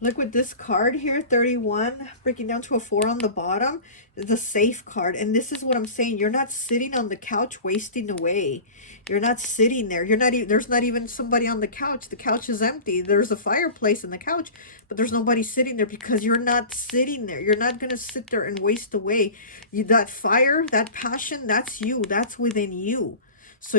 Look, with this card here, 31, breaking down to a 4 on the bottom, the safe card. And this is what I'm saying. You're not sitting on the couch wasting away. You're not sitting there. You're not even, there's not even somebody on the couch. The couch is empty. There's a fireplace in the couch, but there's nobody sitting there, because you're not sitting there. You're not going to sit there and waste away. That fire, that passion, that's you. That's within you. So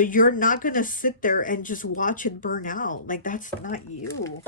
you're not going to sit there and just watch it burn out. Like, that's not you.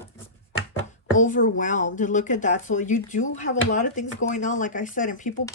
Overwhelmed. Look at that. So you do have a lot of things going on, like I said, and people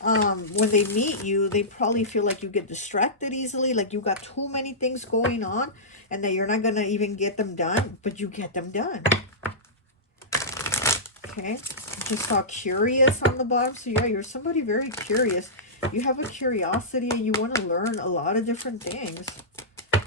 when they meet you, they probably feel like you get distracted easily, like you got too many things going on, and that you're not gonna even get them done, but you get them done. Okay, just saw curious on the bottom. So yeah, you're somebody very curious. You have a curiosity and you want to learn a lot of different things.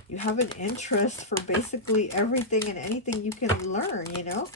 You have an interest for basically everything and anything you can learn, you know.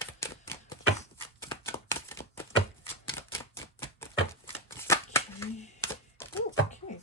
Okay. Oh, okay.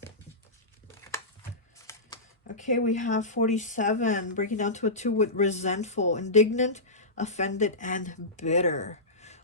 Okay, we have 47, breaking down to a 2 with resentful, indignant, offended, and bitter.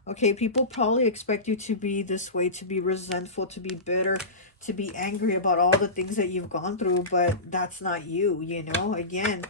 Okay, people probably expect you to be this way, to be resentful, to be bitter, to be angry about all the things that you've gone through, but that's not you, you know. Again,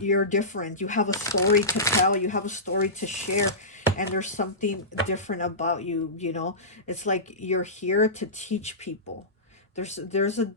you're different. You have a story to tell. You have a story to share, and there's something different about you, you know. It's like you're here to teach people. There's a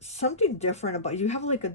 something different about you. You have like a,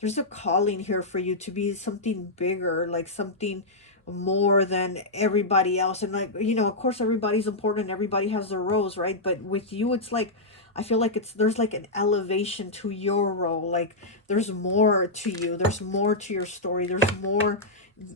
there's a calling here for you to be something bigger, like something more than everybody else. And like, you know, of course everybody's important, everybody has their roles, right? But with you, it's like, I feel like there's like an elevation to your role. Like there's more to you, there's more to your story, there's more,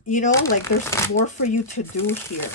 you know, like there's more for you to do here.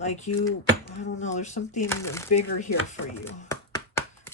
Like you, I don't know, there's something bigger here for you,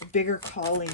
a bigger calling.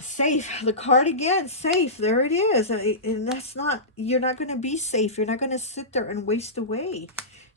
Safe, the card again, safe, there it is. And that's not, you're not going to be safe. You're not going to sit there and waste away.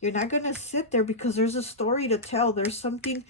You're not going to sit there because there's a story to tell. There's something,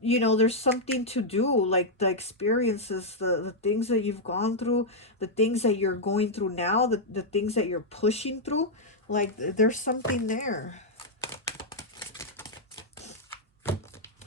you know, there's something to do, like the experiences, the things that you've gone through, the things that you're going through now, the things that you're pushing through, like there's something there.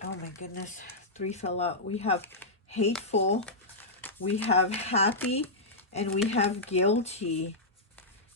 Oh my goodness, 3 fell out. We have hateful, we have happy, and we have guilty.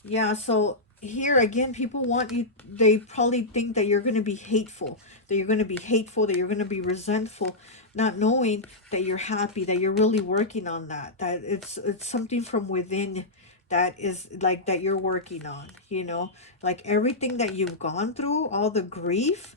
Yeah, so here again, people want you, they probably think that you're going to be hateful, that you're going to be hateful, that you're going to be resentful, not knowing that you're happy, that you're really working on that, that it's something from within that is like that you're working on, you know, like everything that you've gone through, all the grief,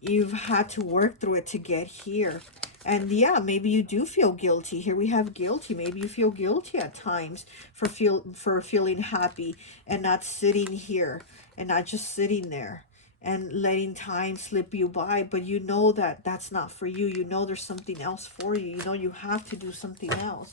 you've had to work through it to get here. And yeah, maybe you do feel guilty. Here we have guilty. Maybe you feel guilty at times for feeling happy and not sitting here and not just sitting there and letting time slip you by. But you know that that's not for you. You know there's something else for you. You know you have to do something else.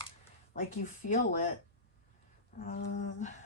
Like you feel it.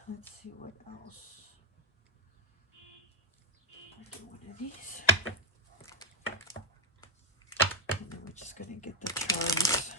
Let's see what else. I'll do one of these. And then we're just going to get the charms.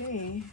Okay.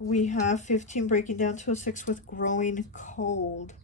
We have 15 breaking down to a 6 with growing cold.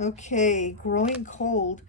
Okay, growing cold.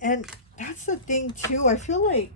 And that's the thing too. I feel like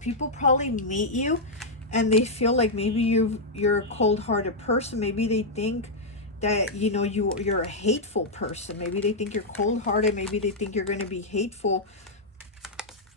people probably meet you and they feel like maybe you're a cold-hearted person. Maybe they think that, you know, you're a hateful person. Maybe they think you're cold-hearted. Maybe they think you're going to be hateful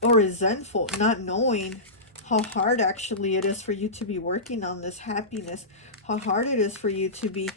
or resentful, not knowing how hard actually it is for you to be working on this happiness, how hard it is for you to be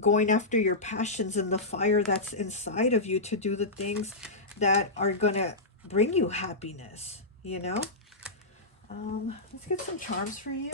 going after your passions and the fire that's inside of you to do the things that are gonna bring you happiness, you know. Let's get some charms for you.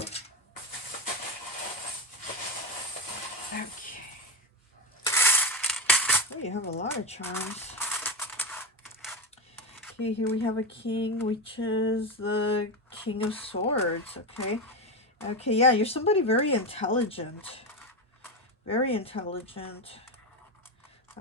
Okay. Oh, you have a lot of charms. Okay, here we have a king, which is the King of Swords, okay? Okay, yeah, you're somebody very intelligent. Very intelligent.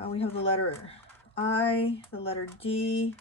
We have the letter I, the letter D.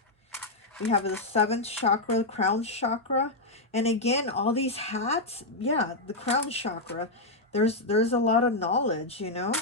We have the 7th chakra, the crown chakra. And again, all these hats, yeah, the crown chakra. There's a lot of knowledge, you know?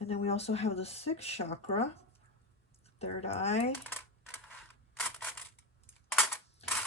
And then we also have the 6th chakra, 3rd eye.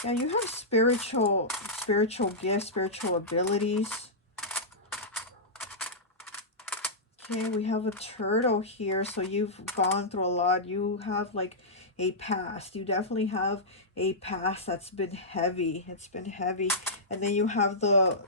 Yeah, you have spiritual gifts, spiritual abilities. Okay, we have a turtle here, so you've gone through a lot. You have like a past. You definitely have a past that's been heavy. It's been heavy. And then you have the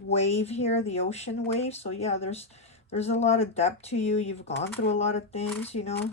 wave here, the ocean wave. So yeah, there's a lot of depth to you. You've gone through a lot of things, you know.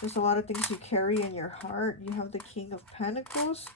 There's a lot of things you carry in your heart. You have the King of Pentacles.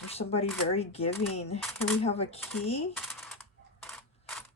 You're somebody very giving. Here we have a key.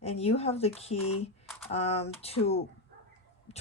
And you have the key to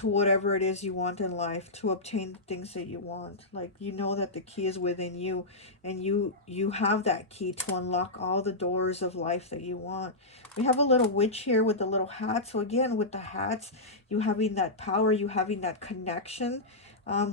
whatever it is you want in life, to obtain the things that you want. Like, you know that the key is within you, and you have that key to unlock all the doors of life that you want. We have a little witch here with the little hat. So again, with the hats, you having that power, you having that connection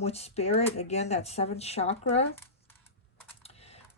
with spirit. Again, that 7th chakra.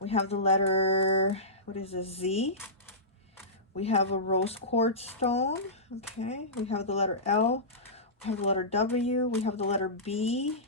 We have the letter, what is this, Z? We have a rose quartz stone. Okay, we have the letter L. We have the letter W. We have the letter B.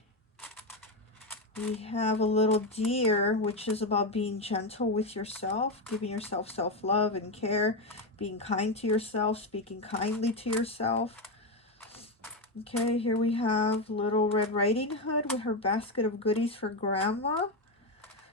We have a little deer, which is about being gentle with yourself, giving yourself self-love and care, being kind to yourself, speaking kindly to yourself. Okay, here we have Little Red Riding Hood with her basket of goodies for grandma.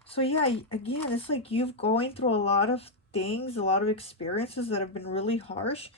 So yeah, again, it's like you've going through a lot of things, a lot of experiences that have been really harsh.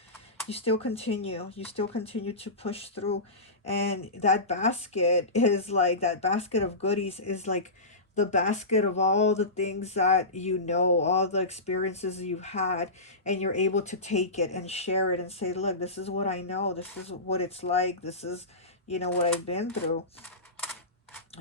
You still continue. You still continue to push through. And that basket is like, that basket of goodies is like the basket of all the things that you know, all the experiences you've had, and you're able to take it and share it and say, look, this is what I know. This is what it's like. This is, you know, what I've been through.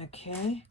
Okay.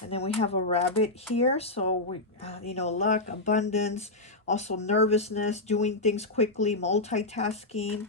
And then we have a rabbit here. So we, you know, luck, abundance, also nervousness, doing things quickly, multitasking.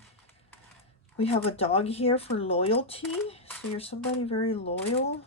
We have a dog here for loyalty. So you're somebody very loyal.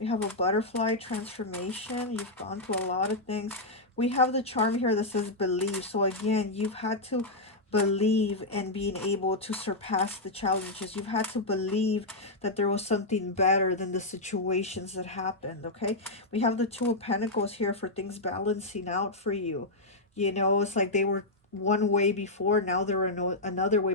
We have a butterfly transformation. You've gone through a lot of things. We have the charm here that says believe. So again, you've had to believe in being able to surpass the challenges. You've had to believe that there was something better than the situations that happened. Okay. We have the Two of Pentacles here for things balancing out for you. You know, it's like they were one way before, now they're another way,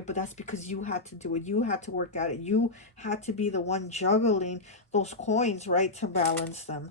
but that's because you had to do it. You had to work at it. You had to be the one juggling those coins, right, to balance them.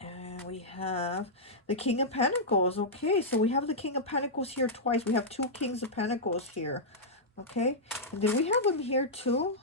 And we have the King of Pentacles. Okay, so we have the King of Pentacles here twice. We have two Kings of Pentacles here. Okay, and then we have them here too.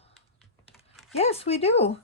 Yes, we do.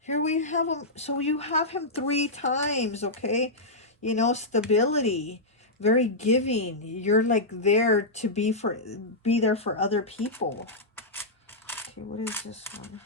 Here we have him. So you have him 3 times, okay? You know, stability, very giving. You're like there to be there for other people. Okay, what is this one?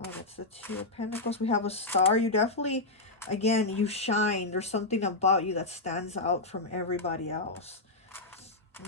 Oh, that's the Two of Pentacles. We have a star. You definitely, again, you shine. There's something about you that stands out from everybody else.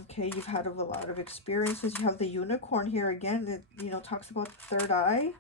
Okay, you've had a lot of experiences. You have the unicorn here again that, you know, talks about the third eye,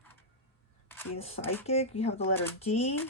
being psychic. You have the letter D.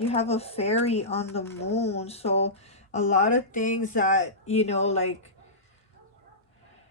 You have a fairy on the moon. So a lot of things that, you know, like,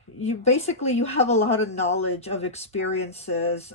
you basically, you have a lot of knowledge of experiences.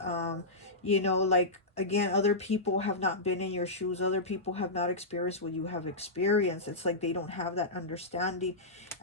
You know, like, again, other people have not been in your shoes. Other people have not experienced what you have experienced. It's like they don't have that understanding.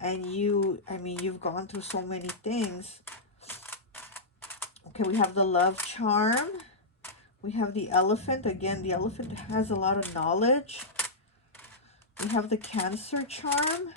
And you, I mean, you've gone through so many things. Okay, we have the love charm. We have the elephant. Again, the elephant has a lot of knowledge. We have the Cancer charm.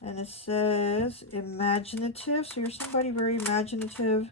And it says imaginative. So you're somebody very imaginative.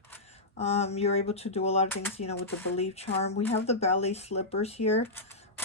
You're able to do a lot of things, you know, with the belief charm. We have the ballet slippers here.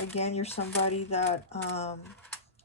Again, you're somebody that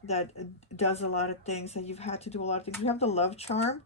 that does a lot of things, and you've had to do a lot of things. We have the love charm.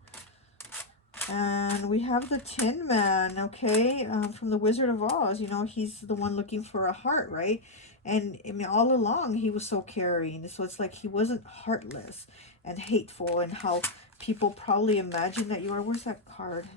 And we have the Tin Man, okay, from the Wizard of Oz. You know, he's the one looking for a heart, right? And I mean, all along he was so caring. So it's like he wasn't heartless and hateful, and how people probably imagine that you are. Where's that card?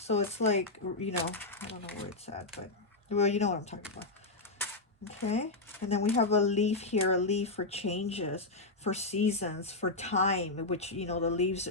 So it's like, you know, I don't know where it's at, but, well, you know what I'm talking about. Okay, and then we have a leaf here, a leaf for changes, for seasons, for time, which, you know, the leaves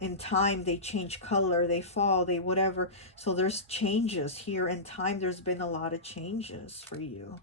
in time, they change color, they fall, they whatever. So there's changes here in time. There's been a lot of changes for you.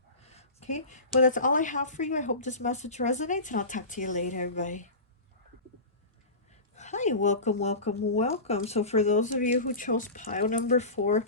Okay, well, that's all I have for you. I hope this message resonates, and I'll talk to you later. Bye. Hi, welcome, welcome, welcome. So for those of you who chose pile number 4,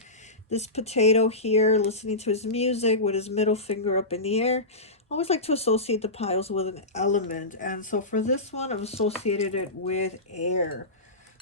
this potato here, listening to his music with his middle finger up in the air, I always like to associate the piles with an element. And so for this one, I've associated it with air.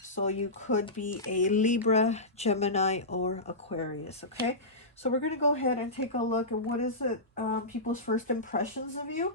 So you could be a Libra, Gemini, or Aquarius, okay? So we're going to go ahead and take a look at what is it, people's first impressions of you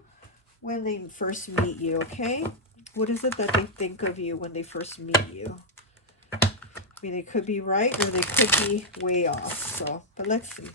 when they first meet you, okay? What is it that they think of you when they first meet you? I mean, they could be right or they could be way off. So, but let's see.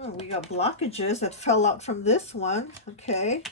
Oh, we got blockages that fell out from this one. Okay.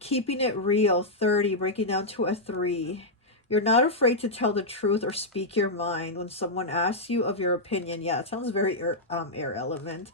Keeping it real, 30, breaking down to a 3. You're not afraid to tell the truth or speak your mind when someone asks you of your opinion. Yeah, it sounds very air element.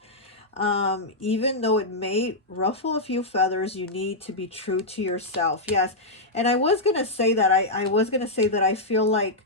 Even though it may ruffle a few feathers, you need to be true to yourself. Yes. And I was going to say that, I was going to say that I feel like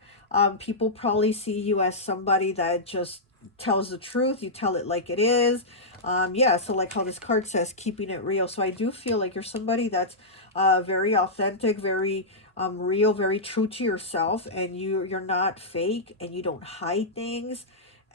People probably see you as somebody that just tells the truth. You tell it like it is. Yeah, so like how this card says, keeping it real. So I do feel like you're somebody that's very authentic, very real, very true to yourself, and you're not fake, and you don't hide things,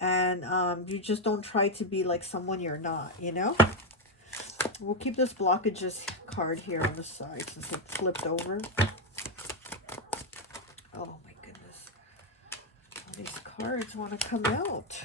and you just don't try to be like someone you're not, you know? We'll keep this blockages card here on the side since it flipped over. Oh my goodness. These cards want to come out.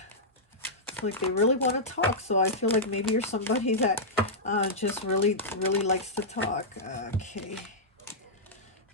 It's like they really want to talk. So I feel like maybe you're somebody that just really likes to talk. Okay.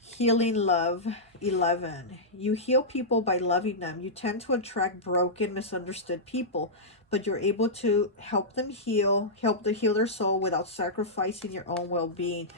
Healing love, 11. You heal people by loving them. You tend to attract broken, misunderstood people, but you're able to help them heal their soul without sacrificing your own well-being.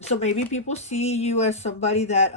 So maybe people see you as somebody that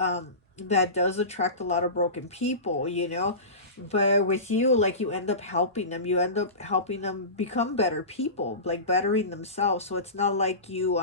that does attract a lot of broken people, you know, but with you, like, you end up helping them. You end up helping them become better people, like bettering themselves. So it's not like you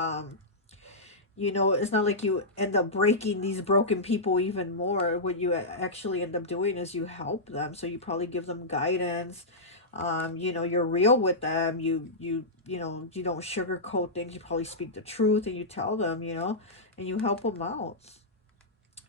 you know, it's not like you end up breaking these broken people even more. What you actually end up doing is you help them. So you probably give them guidance. You know, you're real with them. You know, you don't sugarcoat things. You probably speak the truth, and you tell them, you know, and you help them out.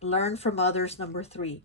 Learn from others, number 3.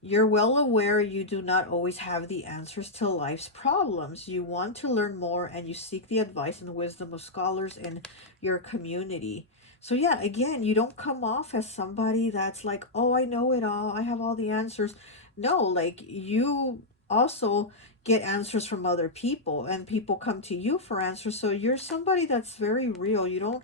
You're well aware you do not always have the answers to life's problems. You want to learn more, and you seek the advice and wisdom of scholars in your community. So yeah, again, you don't come off as somebody that's like, oh, I know it all, I have all the answers. No, like, you also get answers from other people, and people come to you for answers. So you're somebody that's very real. You don't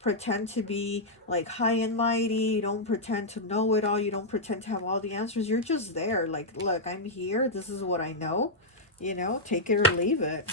pretend to be like high and mighty. You don't pretend to know it all. You don't pretend to have all the answers. You're just there. Like, look, I'm here. This is what I know. You know, take it or leave it.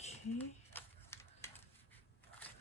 Okay.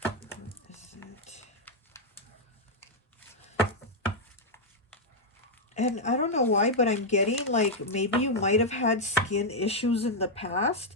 What is it? And I don't know why, but I'm getting like maybe you might have had skin issues in the past.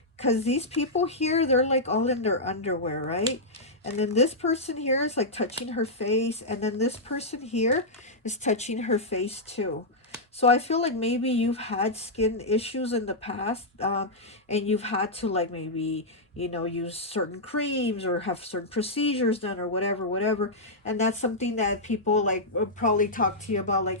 Because these people here, they're like all in their underwear, right? And then this person here is like touching her face. And then this person here is touching her face too. So I feel like maybe you've had skin issues in the past. And you've had to like maybe, you know, use certain creams or have certain procedures done or whatever. And that's something that people like will probably talk to you about, like,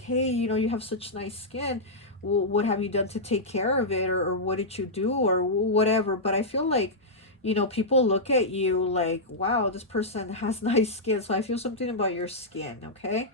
hey, you know, you have such nice skin. What have you done to take care of it, or what did you do, or whatever. But I feel like, you know, people look at you like, wow, this person has nice skin. So I feel something about your skin. Okay.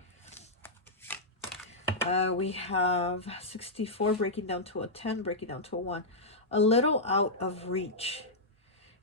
We have 64 breaking down to a 10, breaking down to a 1. A little out of reach.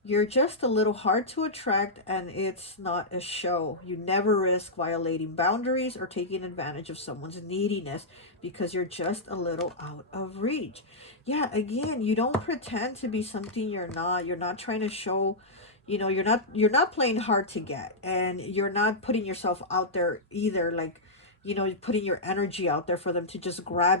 You're just a little hard to attract, and it's not a show. You never risk violating boundaries or taking advantage of someone's neediness because you're just a little out of reach. Yeah, again, you don't pretend to be something you're not. You're not trying to show, you know, you're not playing hard to get, and you're not putting yourself out there either, like, you know, putting your energy out there for them to just grab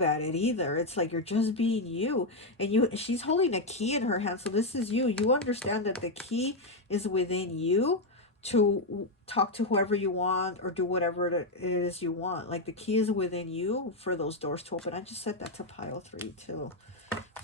at it either. It's like you're just being you. And she's holding a key in her hand, so this is you. You understand that the key is within you to talk to whoever you want or do whatever it is you want. Like, the key is within you for those doors to open. I just set that to pile 3 too.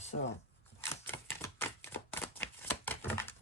So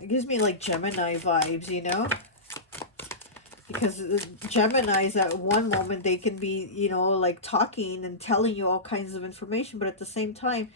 it gives me like Gemini vibes, you know, because Geminis at one moment they can be, you know, like talking and telling you all kinds of information, but at the same time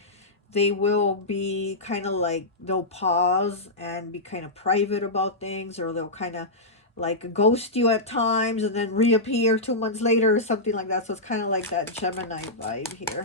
they will be kind of like, they'll pause and be kind of private about things, or they'll kind of like ghost you at times and then reappear 2 months later or something like that. So it's kind of like that Gemini vibe here.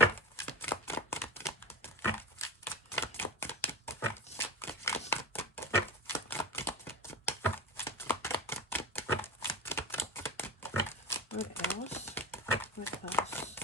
What else? What else?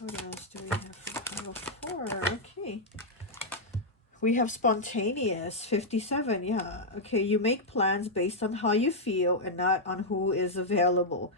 What else do we have for pile 4? Okay. We have spontaneous, 57. Yeah. Okay. You make plans based on how you feel and not on who is available.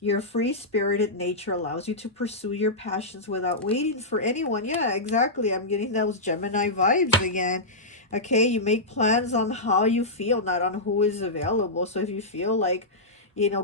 Your free-spirited nature allows you to pursue your passions without waiting for anyone. Yeah, exactly. I'm getting those Gemini vibes again. Okay, you make plans on how you feel, not on who is available. So if you feel like,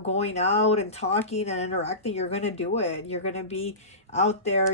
going out and talking and interacting, you're gonna do it. You're gonna be out there,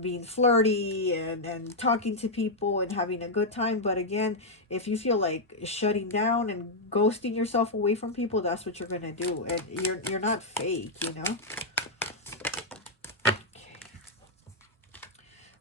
being flirty and talking to people and having a good time. But again, if you feel like shutting down and ghosting yourself away from people, that's what you're gonna do. And you're not fake.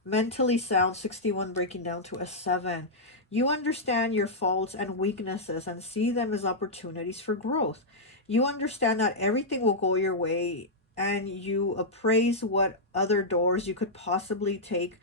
Mentally sound, 61, breaking down to a 7. You understand your faults and weaknesses and see them as opportunities for growth. You understand that everything will go your way, and you appraise what other doors you could possibly take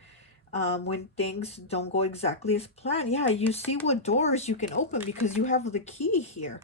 when things don't go exactly as planned. Yeah, you see what doors you can open because you have the key here.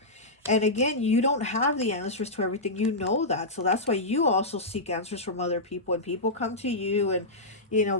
And again, you don't have the answers to everything. You know that. So that's why you also seek answers from other people, and people come to you, and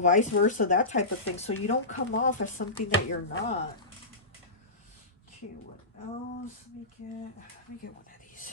vice versa, that type of thing. So you don't come off as something that you're not. Okay, what else? Let me get one of these.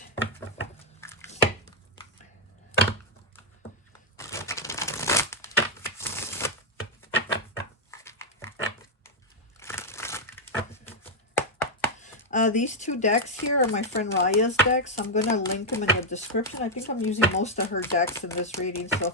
These two decks here are my friend Raya's decks. I'm going to link them in the description. I think I'm using most of her decks in this reading. So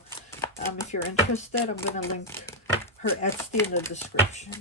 if you're interested, I'm going to link her Etsy in the description.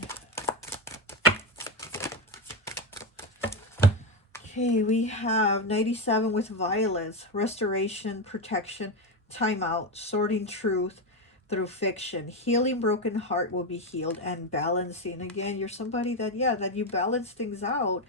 Okay, we have 97 with violence, restoration, protection, timeout, sorting truth through fiction. Healing broken heart will be healed, and balancing. Again, you're somebody that, that you balance things out.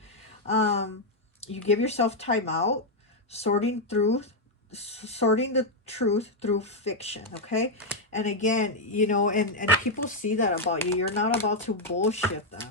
You give yourself time out, sorting the truth through fiction. Okay, and again, and people see that about you. You're not about to bullshit them.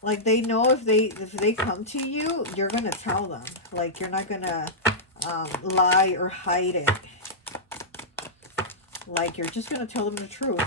Like, they know if they come to you, you're gonna tell them. Like, you're not gonna lie or hide it. Like, you're just gonna tell them the truth.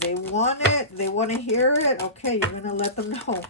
They want it, they want to hear it, okay, you're gonna let them know.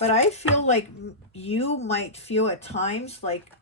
But I feel like you might feel at times like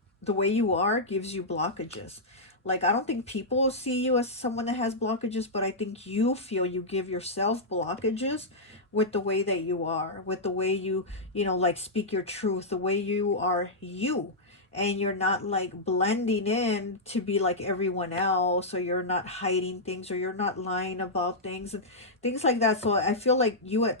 the way you are gives you blockages. Like, I don't think people see you as someone that has blockages, but I think you feel you give yourself blockages with the way that you are, with the way you, like, speak your truth, the way you are you. And you're not like blending in to be like everyone else, or you're not hiding things, or you're not lying about things and things like that. So I feel like you at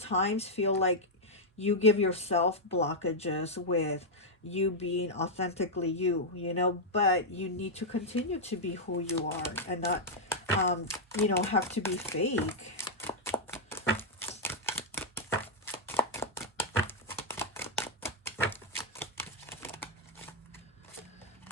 times feel like you give yourself blockages with you being authentically you, but you need to continue to be who you are and not, have to be fake.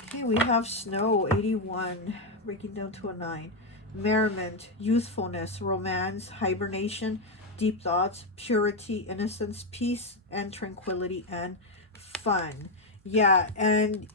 Okay, we have snow, 81, breaking down to a 9. Merriment, youthfulness, romance, hibernation, deep thoughts, purity, innocence, peace, and tranquility, and fun. Yeah, and,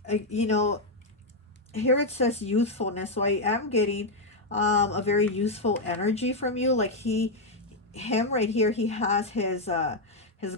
here it says youthfulness, so I am getting a very youthful energy from you. Like, him right here, he has his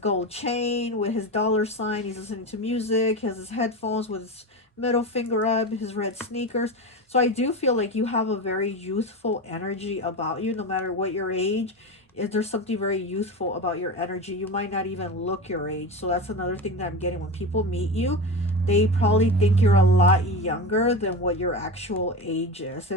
gold chain with his dollar sign. He's listening to music. He has his headphones with his middle finger up, his red sneakers. So I do feel like you have a very youthful energy about you, no matter what your age. Is there something very youthful about your energy? You might not even look your age. So that's another thing that I'm getting. When people meet you, they probably think you're a lot younger than what your actual age is.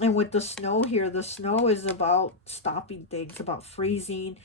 And with the snow here, the snow is about stopping things, about freezing,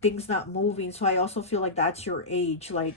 things not moving. So I also feel like that's your age, like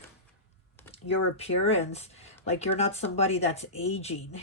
your appearance. Like, you're not somebody that's aging.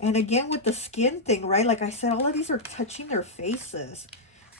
And again, with the skin thing, right? Like I said, all of these are touching their faces.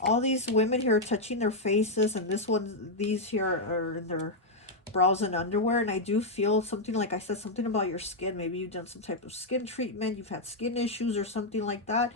All these women here are touching their faces, and these here are in their brows and underwear. And I do feel something, like I said, something about your skin. Maybe you've done some type of skin treatment, you've had skin issues or something like that,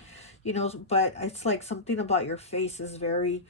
but it's like something about your face is very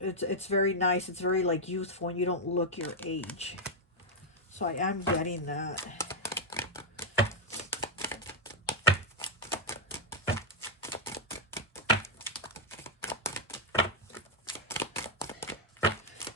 it's very nice. It's very like youthful, and you don't look your age. So I am getting that.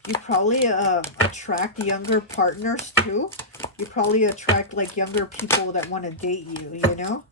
You probably attract younger partners too. You probably attract like younger people that want to date you, you know.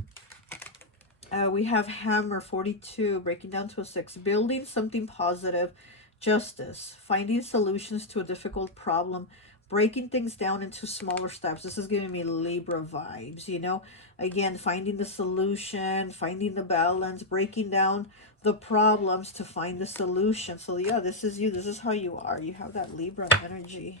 We have Hammer 42, breaking down to a 6. Building something positive. Justice. Finding solutions to a difficult problem. Breaking things down into smaller steps. This is giving me Libra vibes, you know. Again, finding the solution, finding the balance, breaking down the problems to find the solution. So yeah, this is you. This is how you are. You have that Libra energy.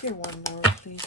Get one more, please.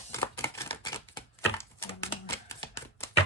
One more.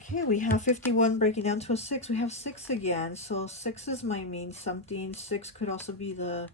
Okay, we have 51 breaking down to a 6. We have 6 again. So 6 is my mean something. 6 could also be the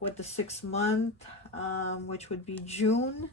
6th month, which would be June,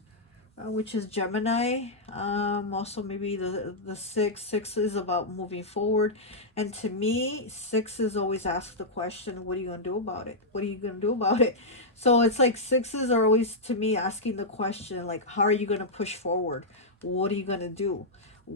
which is Gemini. Also maybe the 6. 6 is about moving forward. And to me, 6 is always ask the question, what are you going to do about it? What are you going to do about it? So it's like 6s are always, to me, asking the question, like, how are you going to push forward? What are you going to do?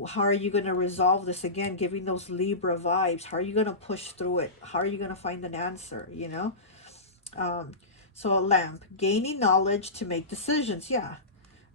How are you going to resolve this? Again, giving those Libra vibes. How are you going to push through it? How are you going to find an answer, you know? So a lamp, gaining knowledge to make decisions. Yeah.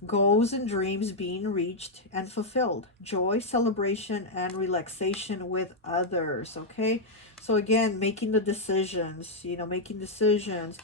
Goals and dreams being reached and fulfilled. Joy, celebration, and relaxation with others. Okay. So again, making the decisions, you know, making decisions.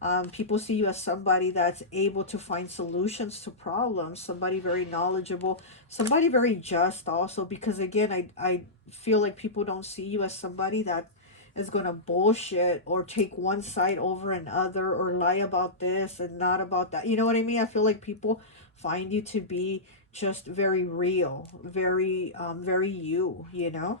People see you as somebody that's able to find solutions to problems, somebody very knowledgeable, somebody very just also, because again, I feel like people don't see you as somebody that is going to bullshit or take one side over another or lie about this and not about that. You know what I mean? I feel like people find you to be just very real, very, very you know?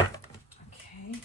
Okay.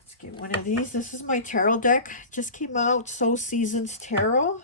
Let's get one of these. This is my tarot deck. Just came out, Soul Seasons Tarot.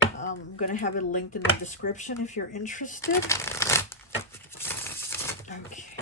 I'm going to have it linked in the description if you're interested. Okay.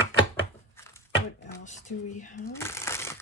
What else do we have?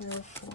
Powerful.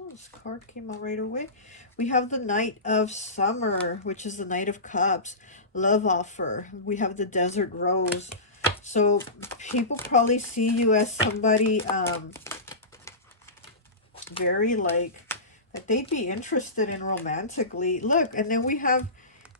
Oh, this card came out right away. We have the Knight of Summer, which is the Knight of Cups. Love offer. We have the Desert Rose. So people probably see you as somebody very like that they'd be interested in romantically. Look, and then we have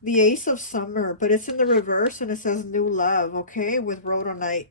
the Ace of Summer, but it's in the reverse and it says new love, okay, with Rhodonite.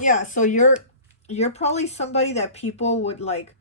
Yeah, so you're probably somebody that people would like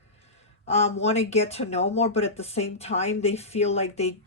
want to get to know more, but at the same time they feel like they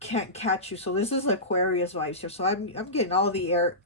can't catch you. So this is Aquarius vibes here. So I'm getting all the air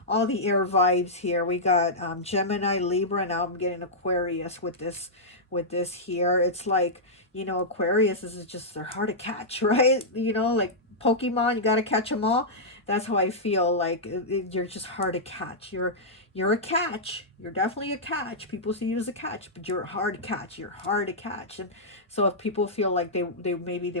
vibes here. We got Gemini, Libra, and now I'm getting Aquarius with this here. It's like, you know, Aquarius is just, they're hard to catch, right? You know, like Pokemon, you got to catch them all. That's how I feel. Like you're just hard to catch. You're a catch. You're definitely a catch. People see you as a catch, but you're hard to catch. You're hard to catch. And so if people feel like they maybe they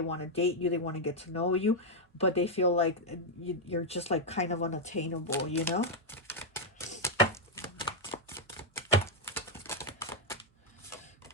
want to date you, they want to get to know you, but they feel like you're just like kind of unattainable, you know?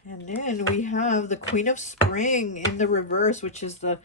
And then we have the Queen of Spring in the reverse, which is the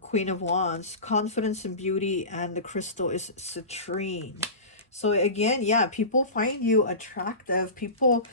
Queen of Wands. Confidence and beauty, and the crystal is citrine. So again, yeah, people find you attractive. People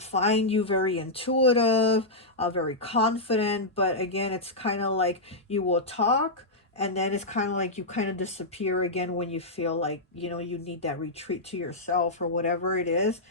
find you very intuitive, very confident. But again, it's kind of like you will talk, and then it's kind of like you kind of disappear again when you feel like, you know, you need that retreat to yourself or whatever it is.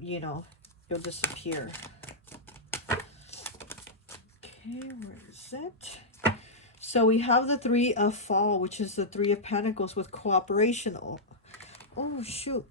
You know, you'll disappear. Okay, where is it? So we have the Three of Fall, which is the Three of Pentacles with cooperation. Oh, shoot.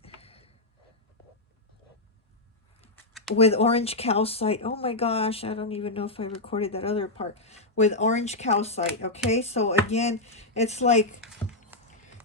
With orange calcite. Oh my gosh, I don't even know if I recorded that other part. With orange calcite, okay? So again, it's like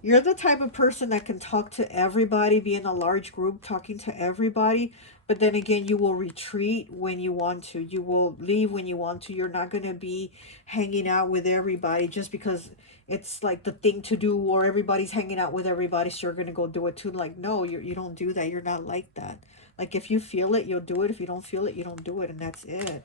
you're the type of person that can talk to everybody, be in a large group talking to everybody, but then again, you will retreat when you want to. You will leave when you want to. You're not going to be hanging out with everybody just because it's like the thing to do, or everybody's hanging out with everybody, so you're going to go do it too. Like, no, you don't do that. You're not like that. Like, if you feel it, you'll do it. If you don't feel it, you don't do it, and that's it.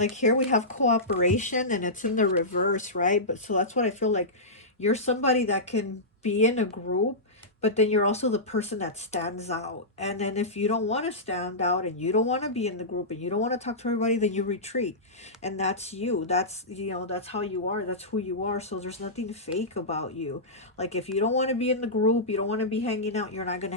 Like here we have cooperation and it's in the reverse, right? But so that's what I feel like. You're somebody that can be in a group, but then you're also the person that stands out. And then if you don't want to stand out and you don't want to be in the group and you don't want to talk to everybody, then you retreat. And that's you. That's, you know, that's how you are. That's who you are. So there's nothing fake about you. Like if you don't want to be in the group, you don't want to be hanging out, you're not going to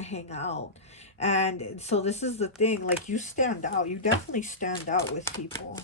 hang out. And so this is the thing, like you stand out. You definitely stand out with people.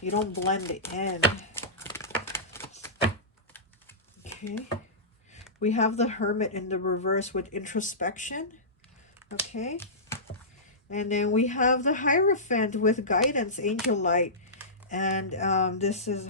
You don't blend it in. Okay. We have the Hermit in the reverse with introspection. Okay. And then we have the Hierophant with guidance, angel light. And this is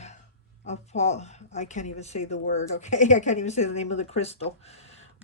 a Paul. I can't even say the word. Okay. I can't even say the name of the crystal.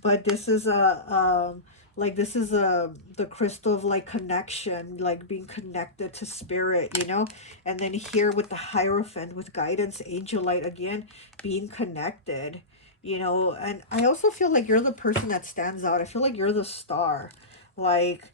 But this is a like this is the crystal of like connection, like being connected to spirit, you know. And then here with the Hierophant with guidance, angel light, again being connected, you know. And I also feel like you're the person that stands out. I feel like you're the star. Like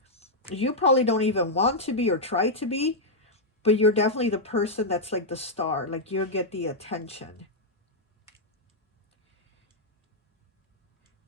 you probably don't even want to be or try to be, but you're definitely the person that's like the star, like you get the attention.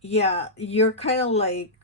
Yeah, you're kind of like,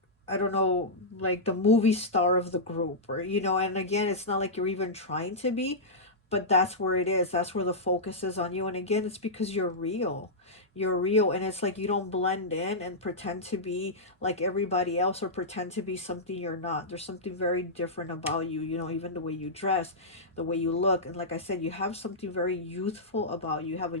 I don't know, like the movie star of the group, or you know. And again, it's not like you're even trying to be, but that's where it is. That's where the focus is on you. And again, it's because you're real. You're real, and it's like you don't blend in and pretend to be like everybody else or pretend to be something you're not. There's something very different about you, you know, even the way you dress, the way you look. And like I said, you have something very youthful about you. You have a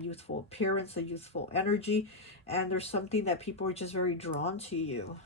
youthful appearance, a youthful energy, and there's something that people are just very drawn to you.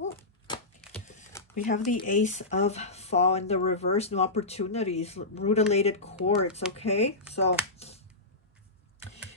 Oh, we have the Ace of Fall in the reverse, new opportunities, rutilated quartz. Okay, so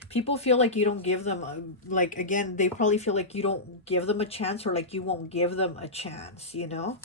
people feel like you don't give them like, again, they probably feel like you don't give them a chance, or like you won't give them a chance, you know.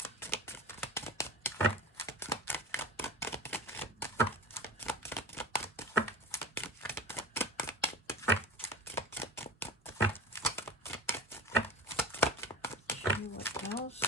Okay, what else?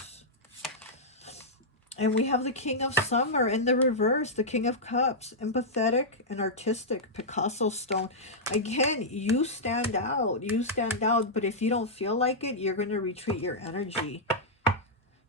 And we have the King of Summer in the reverse, the King of Cups, empathetic and artistic, Picasso stone. Again, you stand out. You stand out, but if you don't feel like it, you're going to retreat your energy.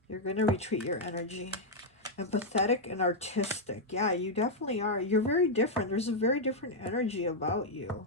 You're going to retreat your energy. Empathetic and artistic. Yeah, you definitely are. You're very different. There's a very different energy about you.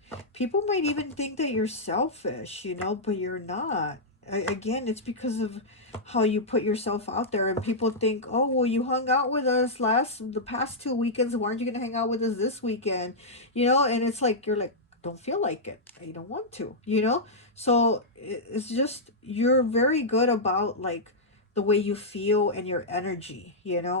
People might even think that you're selfish, you know, but you're not. Again, it's because of how you put yourself out there, and people think, oh, well, you hung out with us the past 2 weekends, why aren't you going to hang out with us this weekend, you know? And it's like, you're like, don't feel like it, you don't want to, you know. So it's just, you're very good about like the way you feel and your energy, you know.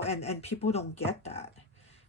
And people don't get that.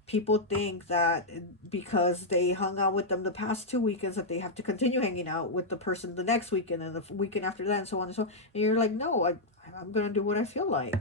People think that because they hung out with them the past 2 weekends that they have to continue hanging out with the person the next weekend and the weekend after that and so on and so on. And you're like, no, I'm going to do what I feel like.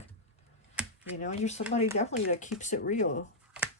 You know, you're somebody definitely that keeps it real.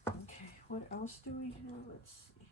Okay, what else do we have? Let's see.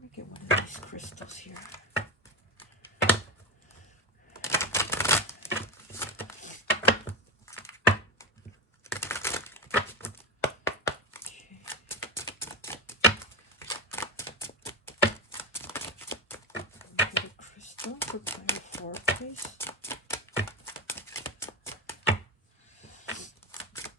Let me get one of these crystals here. For player 4, please.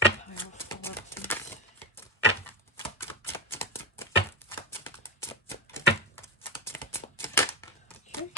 Pile 4, please. Okay.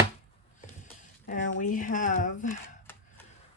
And we have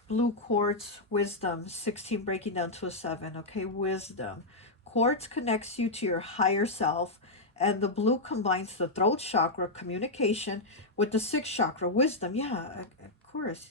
blue quartz, wisdom, 16 breaking down to a 7. Okay, wisdom. Quartz connects you to your higher self, and the blue combines the throat chakra, communication, with the 6th chakra, wisdom. Yeah, of course.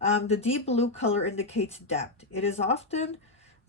The deep blue color indicates depth. It is often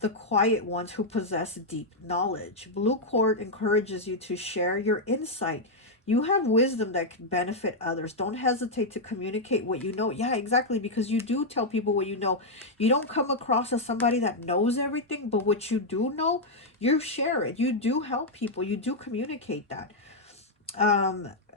the quiet ones who possess deep knowledge. Blue quartz encourages you to share your insight. You have wisdom that can benefit others. Don't hesitate to communicate what you know. Yeah, exactly, because you do tell people what you know. You don't come across as somebody that knows everything, but what you do know, you share it. You do help people. You do communicate that.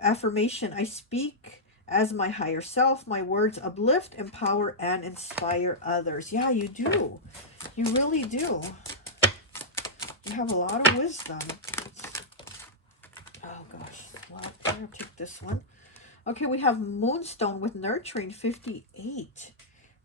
Affirmation. I speak as my higher self. My words uplift, empower, and inspire others. Yeah, you do. You really do. You have a lot of wisdom. Oh gosh, a lot. I'll take this one. Okay, we have Moonstone with Nurturing 58.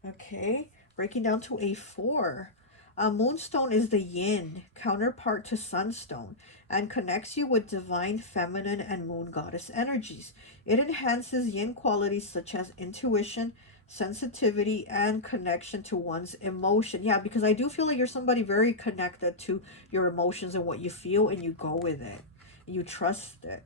Okay, breaking down to a 4. Moonstone is the yin counterpart to Sunstone and connects you with divine feminine and moon goddess energies. It enhances yin qualities such as intuition, sensitivity, and connection to one's emotion. Yeah, because I do feel like you're somebody very connected to your emotions and what you feel, and you go with it. You trust it.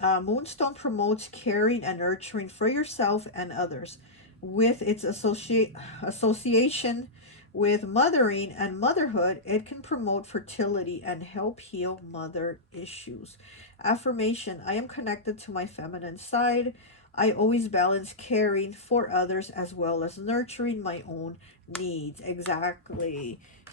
Moonstone promotes caring and nurturing for yourself and others. With its association with mothering and motherhood, it can promote fertility and help heal mother issues. Affirmation: I am connected to my feminine side. I always balance caring for others as well as nurturing my own needs. Exactly.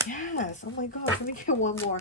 Yes. Oh my gosh. Let me get one more.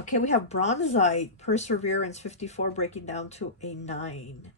Okay, we have Bronzite, Perseverance 54, breaking down to a 9.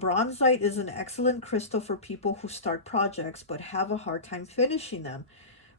Bronzite is an excellent crystal for people who start projects but have a hard time finishing them.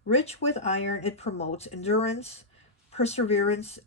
Rich with iron, it promotes endurance, perseverance,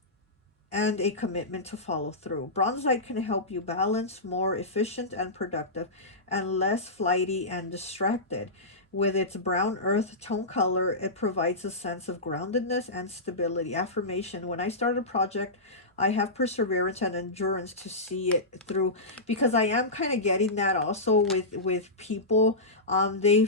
and a commitment to follow through. Bronzite can help you balance, more efficient and productive, and less flighty and distracted. With its brown earth tone color, it provides a sense of groundedness and stability. Affirmation: when I start a project, I have perseverance and endurance to see it through. Because I am kind of getting that also with people. They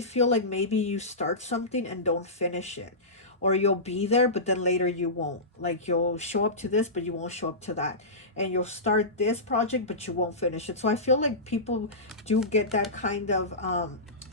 feel like maybe you start something and don't finish it, or you'll be there but then later you won't. Like, you'll show up to this but you won't show up to that, and you'll start this project but you won't finish it. So I feel like people do get that kind of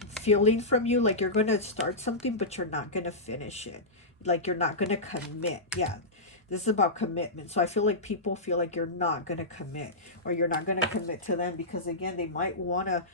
feeling from you, like you're going to start something but you're not going to finish it, like you're not going to commit. Yeah, this is about commitment. So I feel like people feel like you're not going to commit, or you're not going to commit to them, because again, they might want to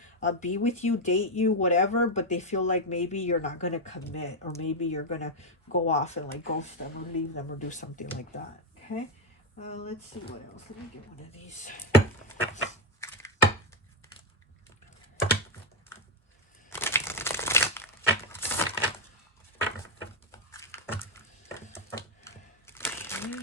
be with you, date you, whatever, but they feel like maybe you're not going to commit, or maybe you're going to go off and like ghost them or leave them or do something like that. Okay, let's see what else. Let me get one of these.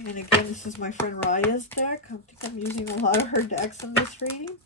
And again, this is my friend Raya's deck. I think I'm using a lot of her decks in this reading.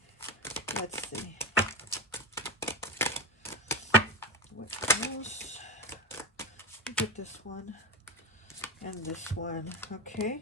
Let's see. What else? Get this one and this one. Okay.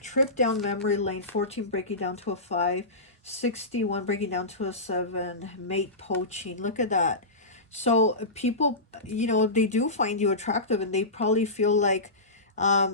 Trip down memory lane, 14 breaking down to a 5, 61 breaking down to a 7, mate poaching. Look at that. So people, they do find you attractive, and they probably feel like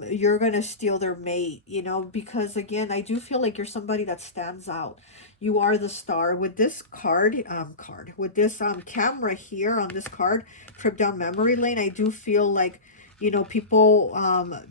you're gonna steal their mate, because again, I do feel like you're somebody that stands out. You are the star. With this with this camera here on this card, trip down memory lane, I do feel like, people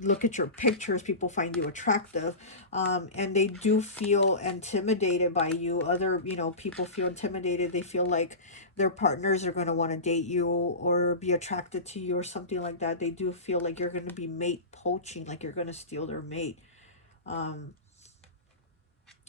look at your pictures, people find you attractive, and they do feel intimidated by you. Other, people feel intimidated. They feel like their partners are going to want to date you or be attracted to you or something like that. They do feel like you're going to be mate poaching, like you're going to steal their mate.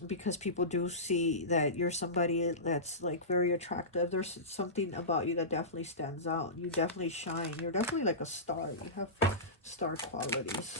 Because people do see that you're somebody that's like very attractive. There's something about you that definitely stands out. You definitely shine. You're definitely like a star. You have star qualities.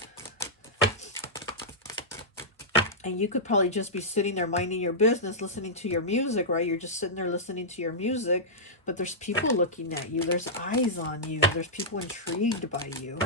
And you could probably just be sitting there minding your business, listening to your music, right? You're just sitting there listening to your music, but there's people looking at you. There's eyes on you. There's people intrigued by you.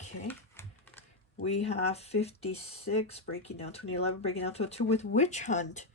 Okay. We have 56 breaking down to an 11, breaking down to a 2 with Witch Hunt.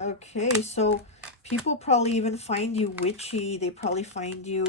Okay, so people probably even find you witchy. They probably find you,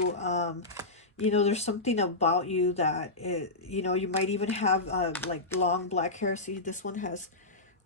there's something about you that, you might even have like long black hair. See, this one has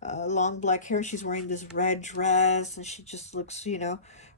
long black hair. She's wearing this red dress and she just looks,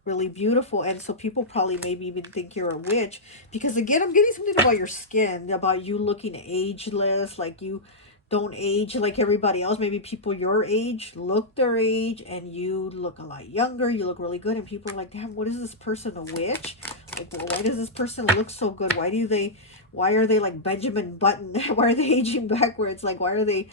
really beautiful. And so people probably maybe even think you're a witch, because again, I'm getting something about your skin, about you looking ageless, like you don't age like everybody else. Maybe people your age look their age and you look a lot younger. You look really good, and people are like, damn, what is this person, a witch? Like, well, why does this person look so good? Why are they like Benjamin Button? Why are they aging backwards? Like, why are they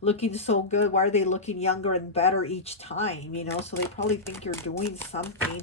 looking so good? Why are they looking younger and better each time? You know, so they probably think you're doing something.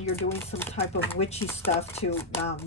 You're doing some type of witchy stuff to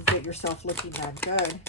get yourself looking that good.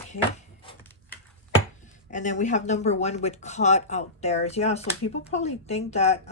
Okay. And then we have number 1 with caught out there. Yeah, so people probably think that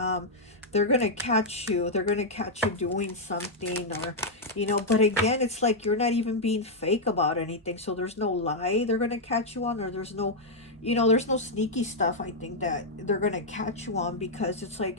they're going to catch you. They're going to catch you doing something, or, you know, but again, it's like you're not even being fake about anything. So there's no lie they're going to catch you on, or there's no, you know, there's no sneaky stuff, I think, that they're going to catch you on, because it's like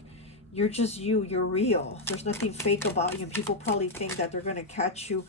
you're just you're real. There's nothing fake about you. And people probably think that they're going to catch you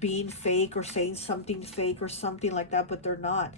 being fake or saying something fake or something like that, but they're not.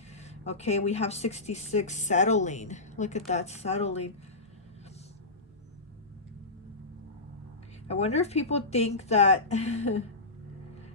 Okay, we have 66, settling. Look at that, settling. I wonder if people think that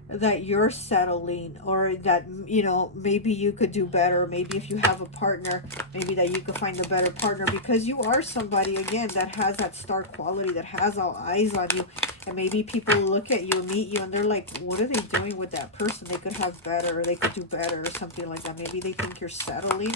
that you're settling, or that, you know, maybe you could do better. Maybe if you have a partner, maybe that you could find a better partner, because you are somebody, again, that has that star quality, that has all eyes on you. And maybe people look at you, meet you, and they're like, what are they doing with that person? They could have better, or they could do better, or something like that. Maybe they think you're settling.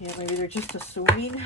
Yeah, maybe they're just assuming.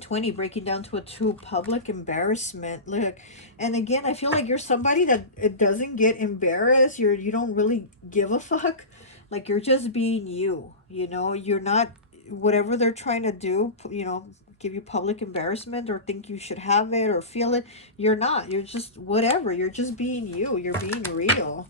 20, breaking down to a 2, public embarrassment. Look, and again, I feel like you're somebody that it doesn't get embarrassed. You don't really give a fuck. Like, you're just being you, you know. You're not, whatever they're trying to do, you know, give you public embarrassment or think you should have it or feel it. You're not. You're just whatever. You're just being you. You're being real.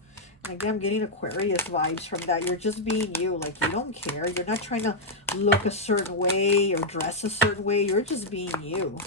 Again, I'm getting Aquarius vibes from that. You're just being you. Like, you don't care. You're not trying to look a certain way or dress a certain way. You're just being you.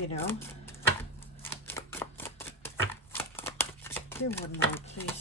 You know? Give one more, please.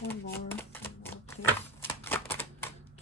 One more, please.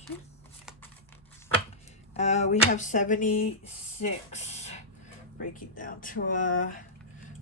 Okay. We have 76. Breaking down to a,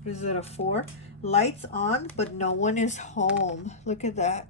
what is it, a 4? Lights on, but no one is home. Look at that.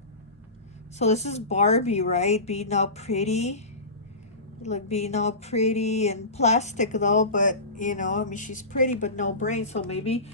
So this is Barbie, right? Being all pretty. Like, being all pretty and plastic, though, but, you know, I mean, she's pretty, but no brain. So maybe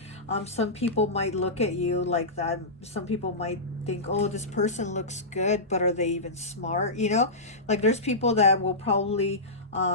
some people might look at you like that. Some people might think, oh, this person looks good, but are they even smart? You know, like, there's people that will probably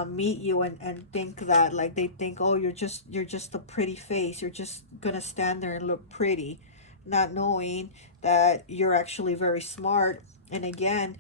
meet you and think that, like, they think, oh, you're just a pretty face. You're just gonna stand there and look pretty, not knowing that you're actually very smart. And again,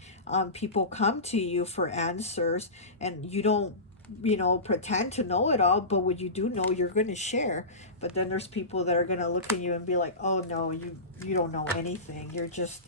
people come to you for answers, and you don't, you know, pretend to know it all, but what you do know, you're going to share. But then there's people that are going to look at you and be like, oh no, you don't know anything. You're just,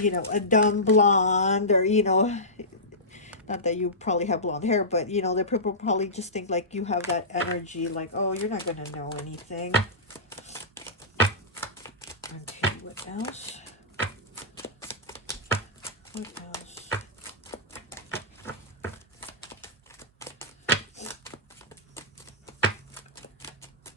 you know, a dumb blonde, or, you know, not that you probably have blonde hair, but, you know, the people probably just think like you have that energy, like, oh, you're not going to know anything. Okay, what else? What else?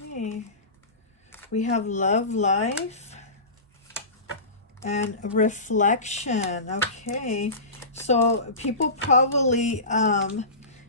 Okay. We have love life and reflection. Okay. So people probably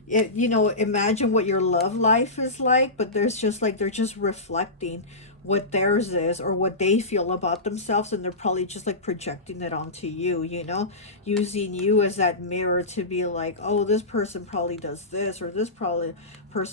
you know, imagine what your love life is like, but there's just like, they're just reflecting what theirs is or what they feel about themselves, and they're probably just like projecting it onto you, you know, using you as that mirror to be like, oh, this person probably does this, or this person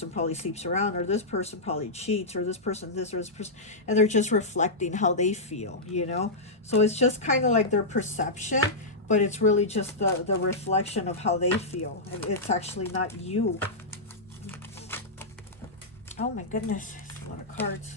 probably sleeps around, or this person probably cheats, or this person this, or this person, and they're just reflecting how they feel, you know. So it's just kind of like their perception, but it's really just the reflection of how they feel, and it's actually not you. Oh my goodness, it's a lot of cards.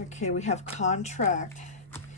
Okay, we have contract.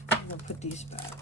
I'm gonna put these back.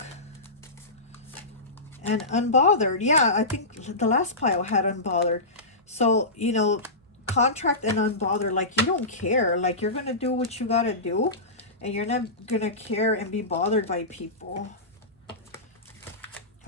And unbothered. Yeah, I think the last pile had unbothered. So, you know, contract and unbothered, like, you don't care. Like, you're gonna do what you gotta do, and you're not gonna care and be bothered by people.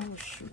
Oh shoot.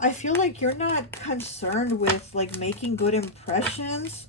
I feel like you're not concerned with like making good impressions.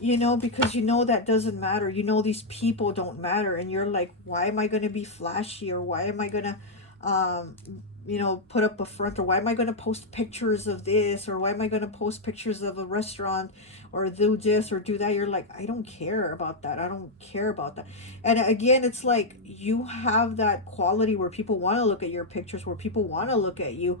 you know, because you know that doesn't matter. You know these people don't matter, and you're like, why am I going to be flashy, or why am I going to um you know, put up a front, or why am I going to post pictures of this, or why am I going to post pictures of a restaurant, or do this or do that? You're like, I don't care about that. I don't care about that. And again, it's like you have that quality where people want to look at your pictures, where people want to look at you,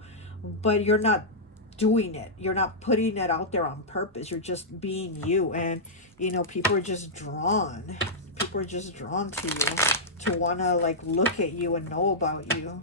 but you're not doing it. You're not putting it out there on purpose. You're just being you. And, you know, people are just drawn. People are just drawn to you, to want to, like, look at you and know about you.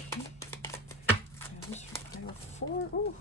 Okay. That was for pile 4. Ooh.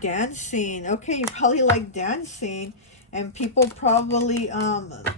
Dancing. Okay, you probably like dancing, and people probably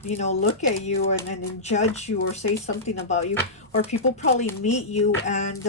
you know, look at you and judge you or say something about you, or people probably meet you and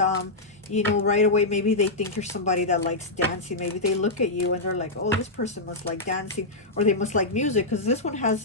you know, right away maybe they think you're somebody that likes dancing. Maybe they look at you and they're like, oh, this person must like dancing, or they must like music, because this one has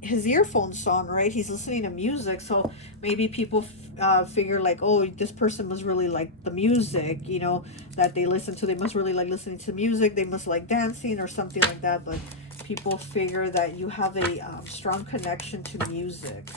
his earphones on, right? He's listening to music, so maybe people figure like, oh, this person must really like the music, you know, that they listen to. They must really like listening to music. They must like dancing or something like that. But people figure that you have a strong connection to music,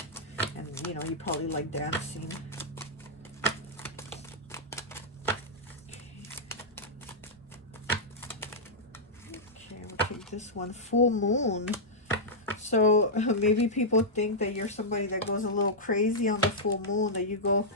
and you know, you probably like dancing. Okay, we'll take this one, full moon. So maybe people think that you're somebody that goes a little crazy on the full moon, that you go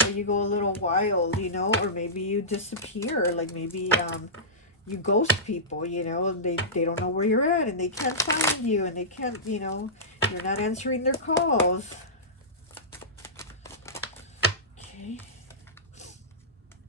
a little wild, you know, or maybe you disappear, like maybe you ghost people, you know, and they don't know where you're at, and they can't find you, and they can't, you know, you're not answering their calls. Okay.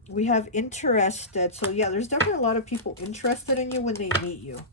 We have interested. So yeah, there's definitely a lot of people interested in you when they meet you.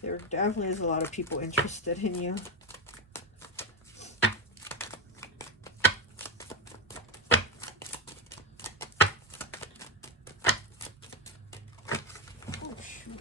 There definitely is a lot of people interested in you. Oh, shoot.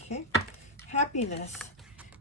Okay. Happiness.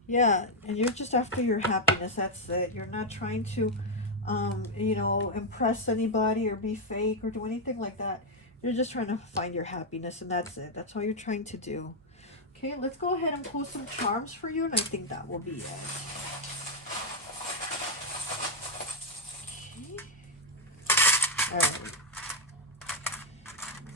Yeah, and you're just after your happiness. That's it. You're not trying to, you know, impress anybody or be fake or do anything like that. You're just trying to find your happiness, and that's it. That's all you're trying to do. Okay, let's go ahead and pull some charms for you, and I think that will be it. Okay. All right.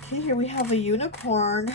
Okay, here we have a unicorn.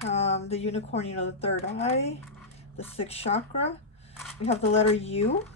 The unicorn, you know, the third eye, the sixth chakra. We have the letter U.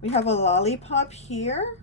We have a lollipop here.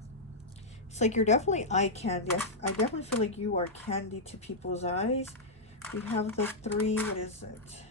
It's like you're definitely eye candy. I definitely feel like you are candy to people's eyes. We have the 3. What is it?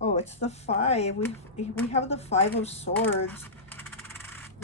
Oh, it's the 5. We have the 5 of Swords.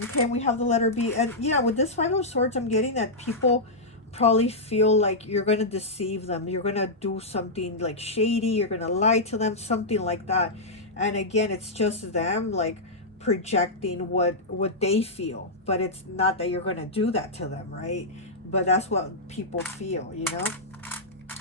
Okay, and we have the letter B. And yeah, with this 5 of Swords, I'm getting that people probably feel like you're going to deceive them. You're going to do something like shady. You're going to lie to them, something like that. And again, it's just them like projecting what they feel. But it's not that you're going to do that to them, right? But that's what people feel, you know?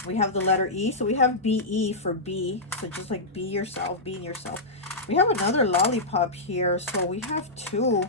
We have the letter E. So we have BE for B. So just like be yourself, being yourself. We have another lollipop here. So we have 2.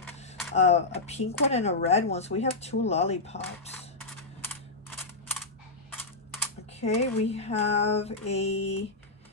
A pink one and a red one. So we have 2 lollipops. Okay, we have a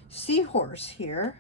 seahorse here.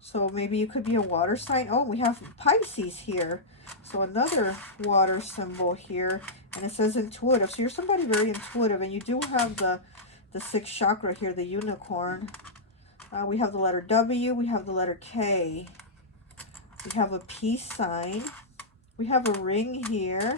So maybe you could be a water sign. Oh, we have Pisces here. So another water symbol here. And it says intuitive. So you're somebody very intuitive. And you do have the 6th chakra here, the unicorn. We have the letter W. We have the letter K. We have a peace sign. We have a ring here.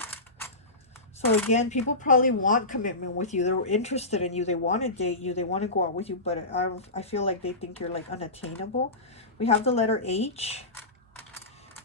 So again, people probably want commitment with you. They're interested in you. They want to date you. They want to go out with you. But I feel like they think you're like unattainable. We have the letter H.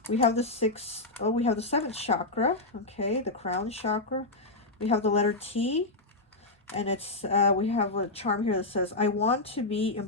We have the 6th. Oh, we have the 7th chakra. Okay, the crown chakra. We have the letter T. And it's we have a charm here that says, I want to be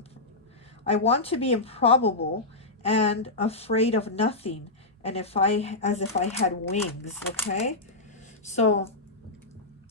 improbable and afraid of nothing, and as if I had wings. Okay, so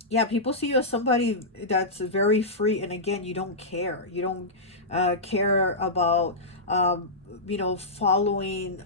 yeah, people see you as somebody that's very free, and again, you don't care. You don't care about you know, following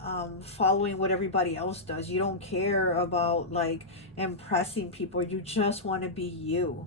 what everybody else does. You don't care about like impressing people. You just want to be you.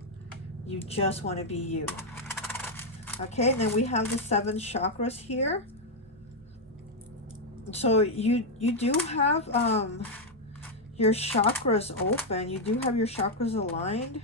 You just want to be you. Okay, and then we have the 7 chakras here. So you do have your chakras open. You do have your chakras aligned.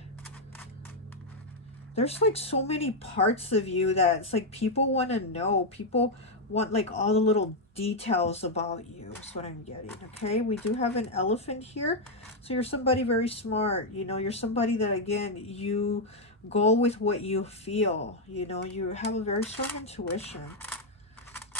There's like so many parts of you that it's like people want to know. People want like all the little details about you. That's what I'm getting. Okay, we do have an elephant here. So you're somebody very smart. You know, you're somebody that, again, you go with what you feel. You know, you have a very strong intuition.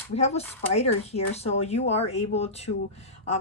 We have a spider here, so you are able to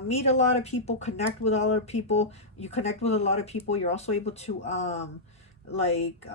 meet a lot of people, connect with a lot of people. You connect with a lot of people. You're also able to like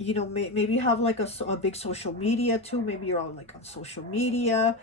you know, maybe have like a big social media too. Maybe you're all like on social media,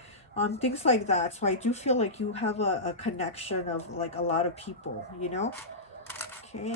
things like that. So I do feel like you have a connection of like a lot of people, you know. Okay,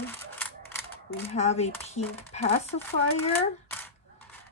we have a pink pacifier,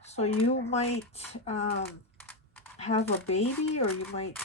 so you might have a baby, or you might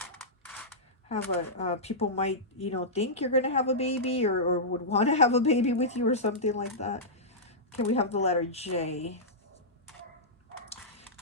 have a people might, you know, think you're gonna have a baby, or would want to have a baby with you or something like that. Okay, we have the letter J.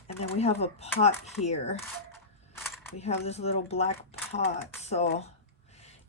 And then we have a pot here. We have this little black pot. So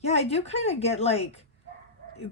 yeah, I do kind of get like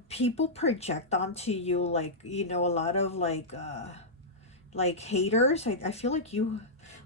people project onto you, like, you know, a lot of like haters. I feel like you,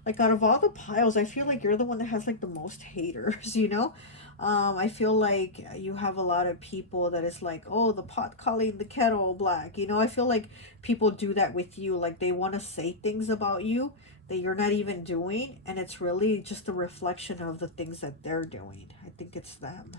like, out of all the piles, I feel like you're the one that has like the most haters, you know. I feel like you have a lot of people that is like, oh, the pot calling the kettle black, you know. I feel like people do that with you, like they want to say things about you that you're not even doing, and it's really just a reflection of the things that they're doing. I think it's them.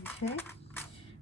Okay,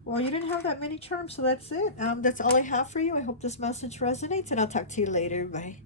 well, you didn't have that many charms, so that's it. That's all I have for you. I hope this message resonates, and I'll talk to you later. Bye.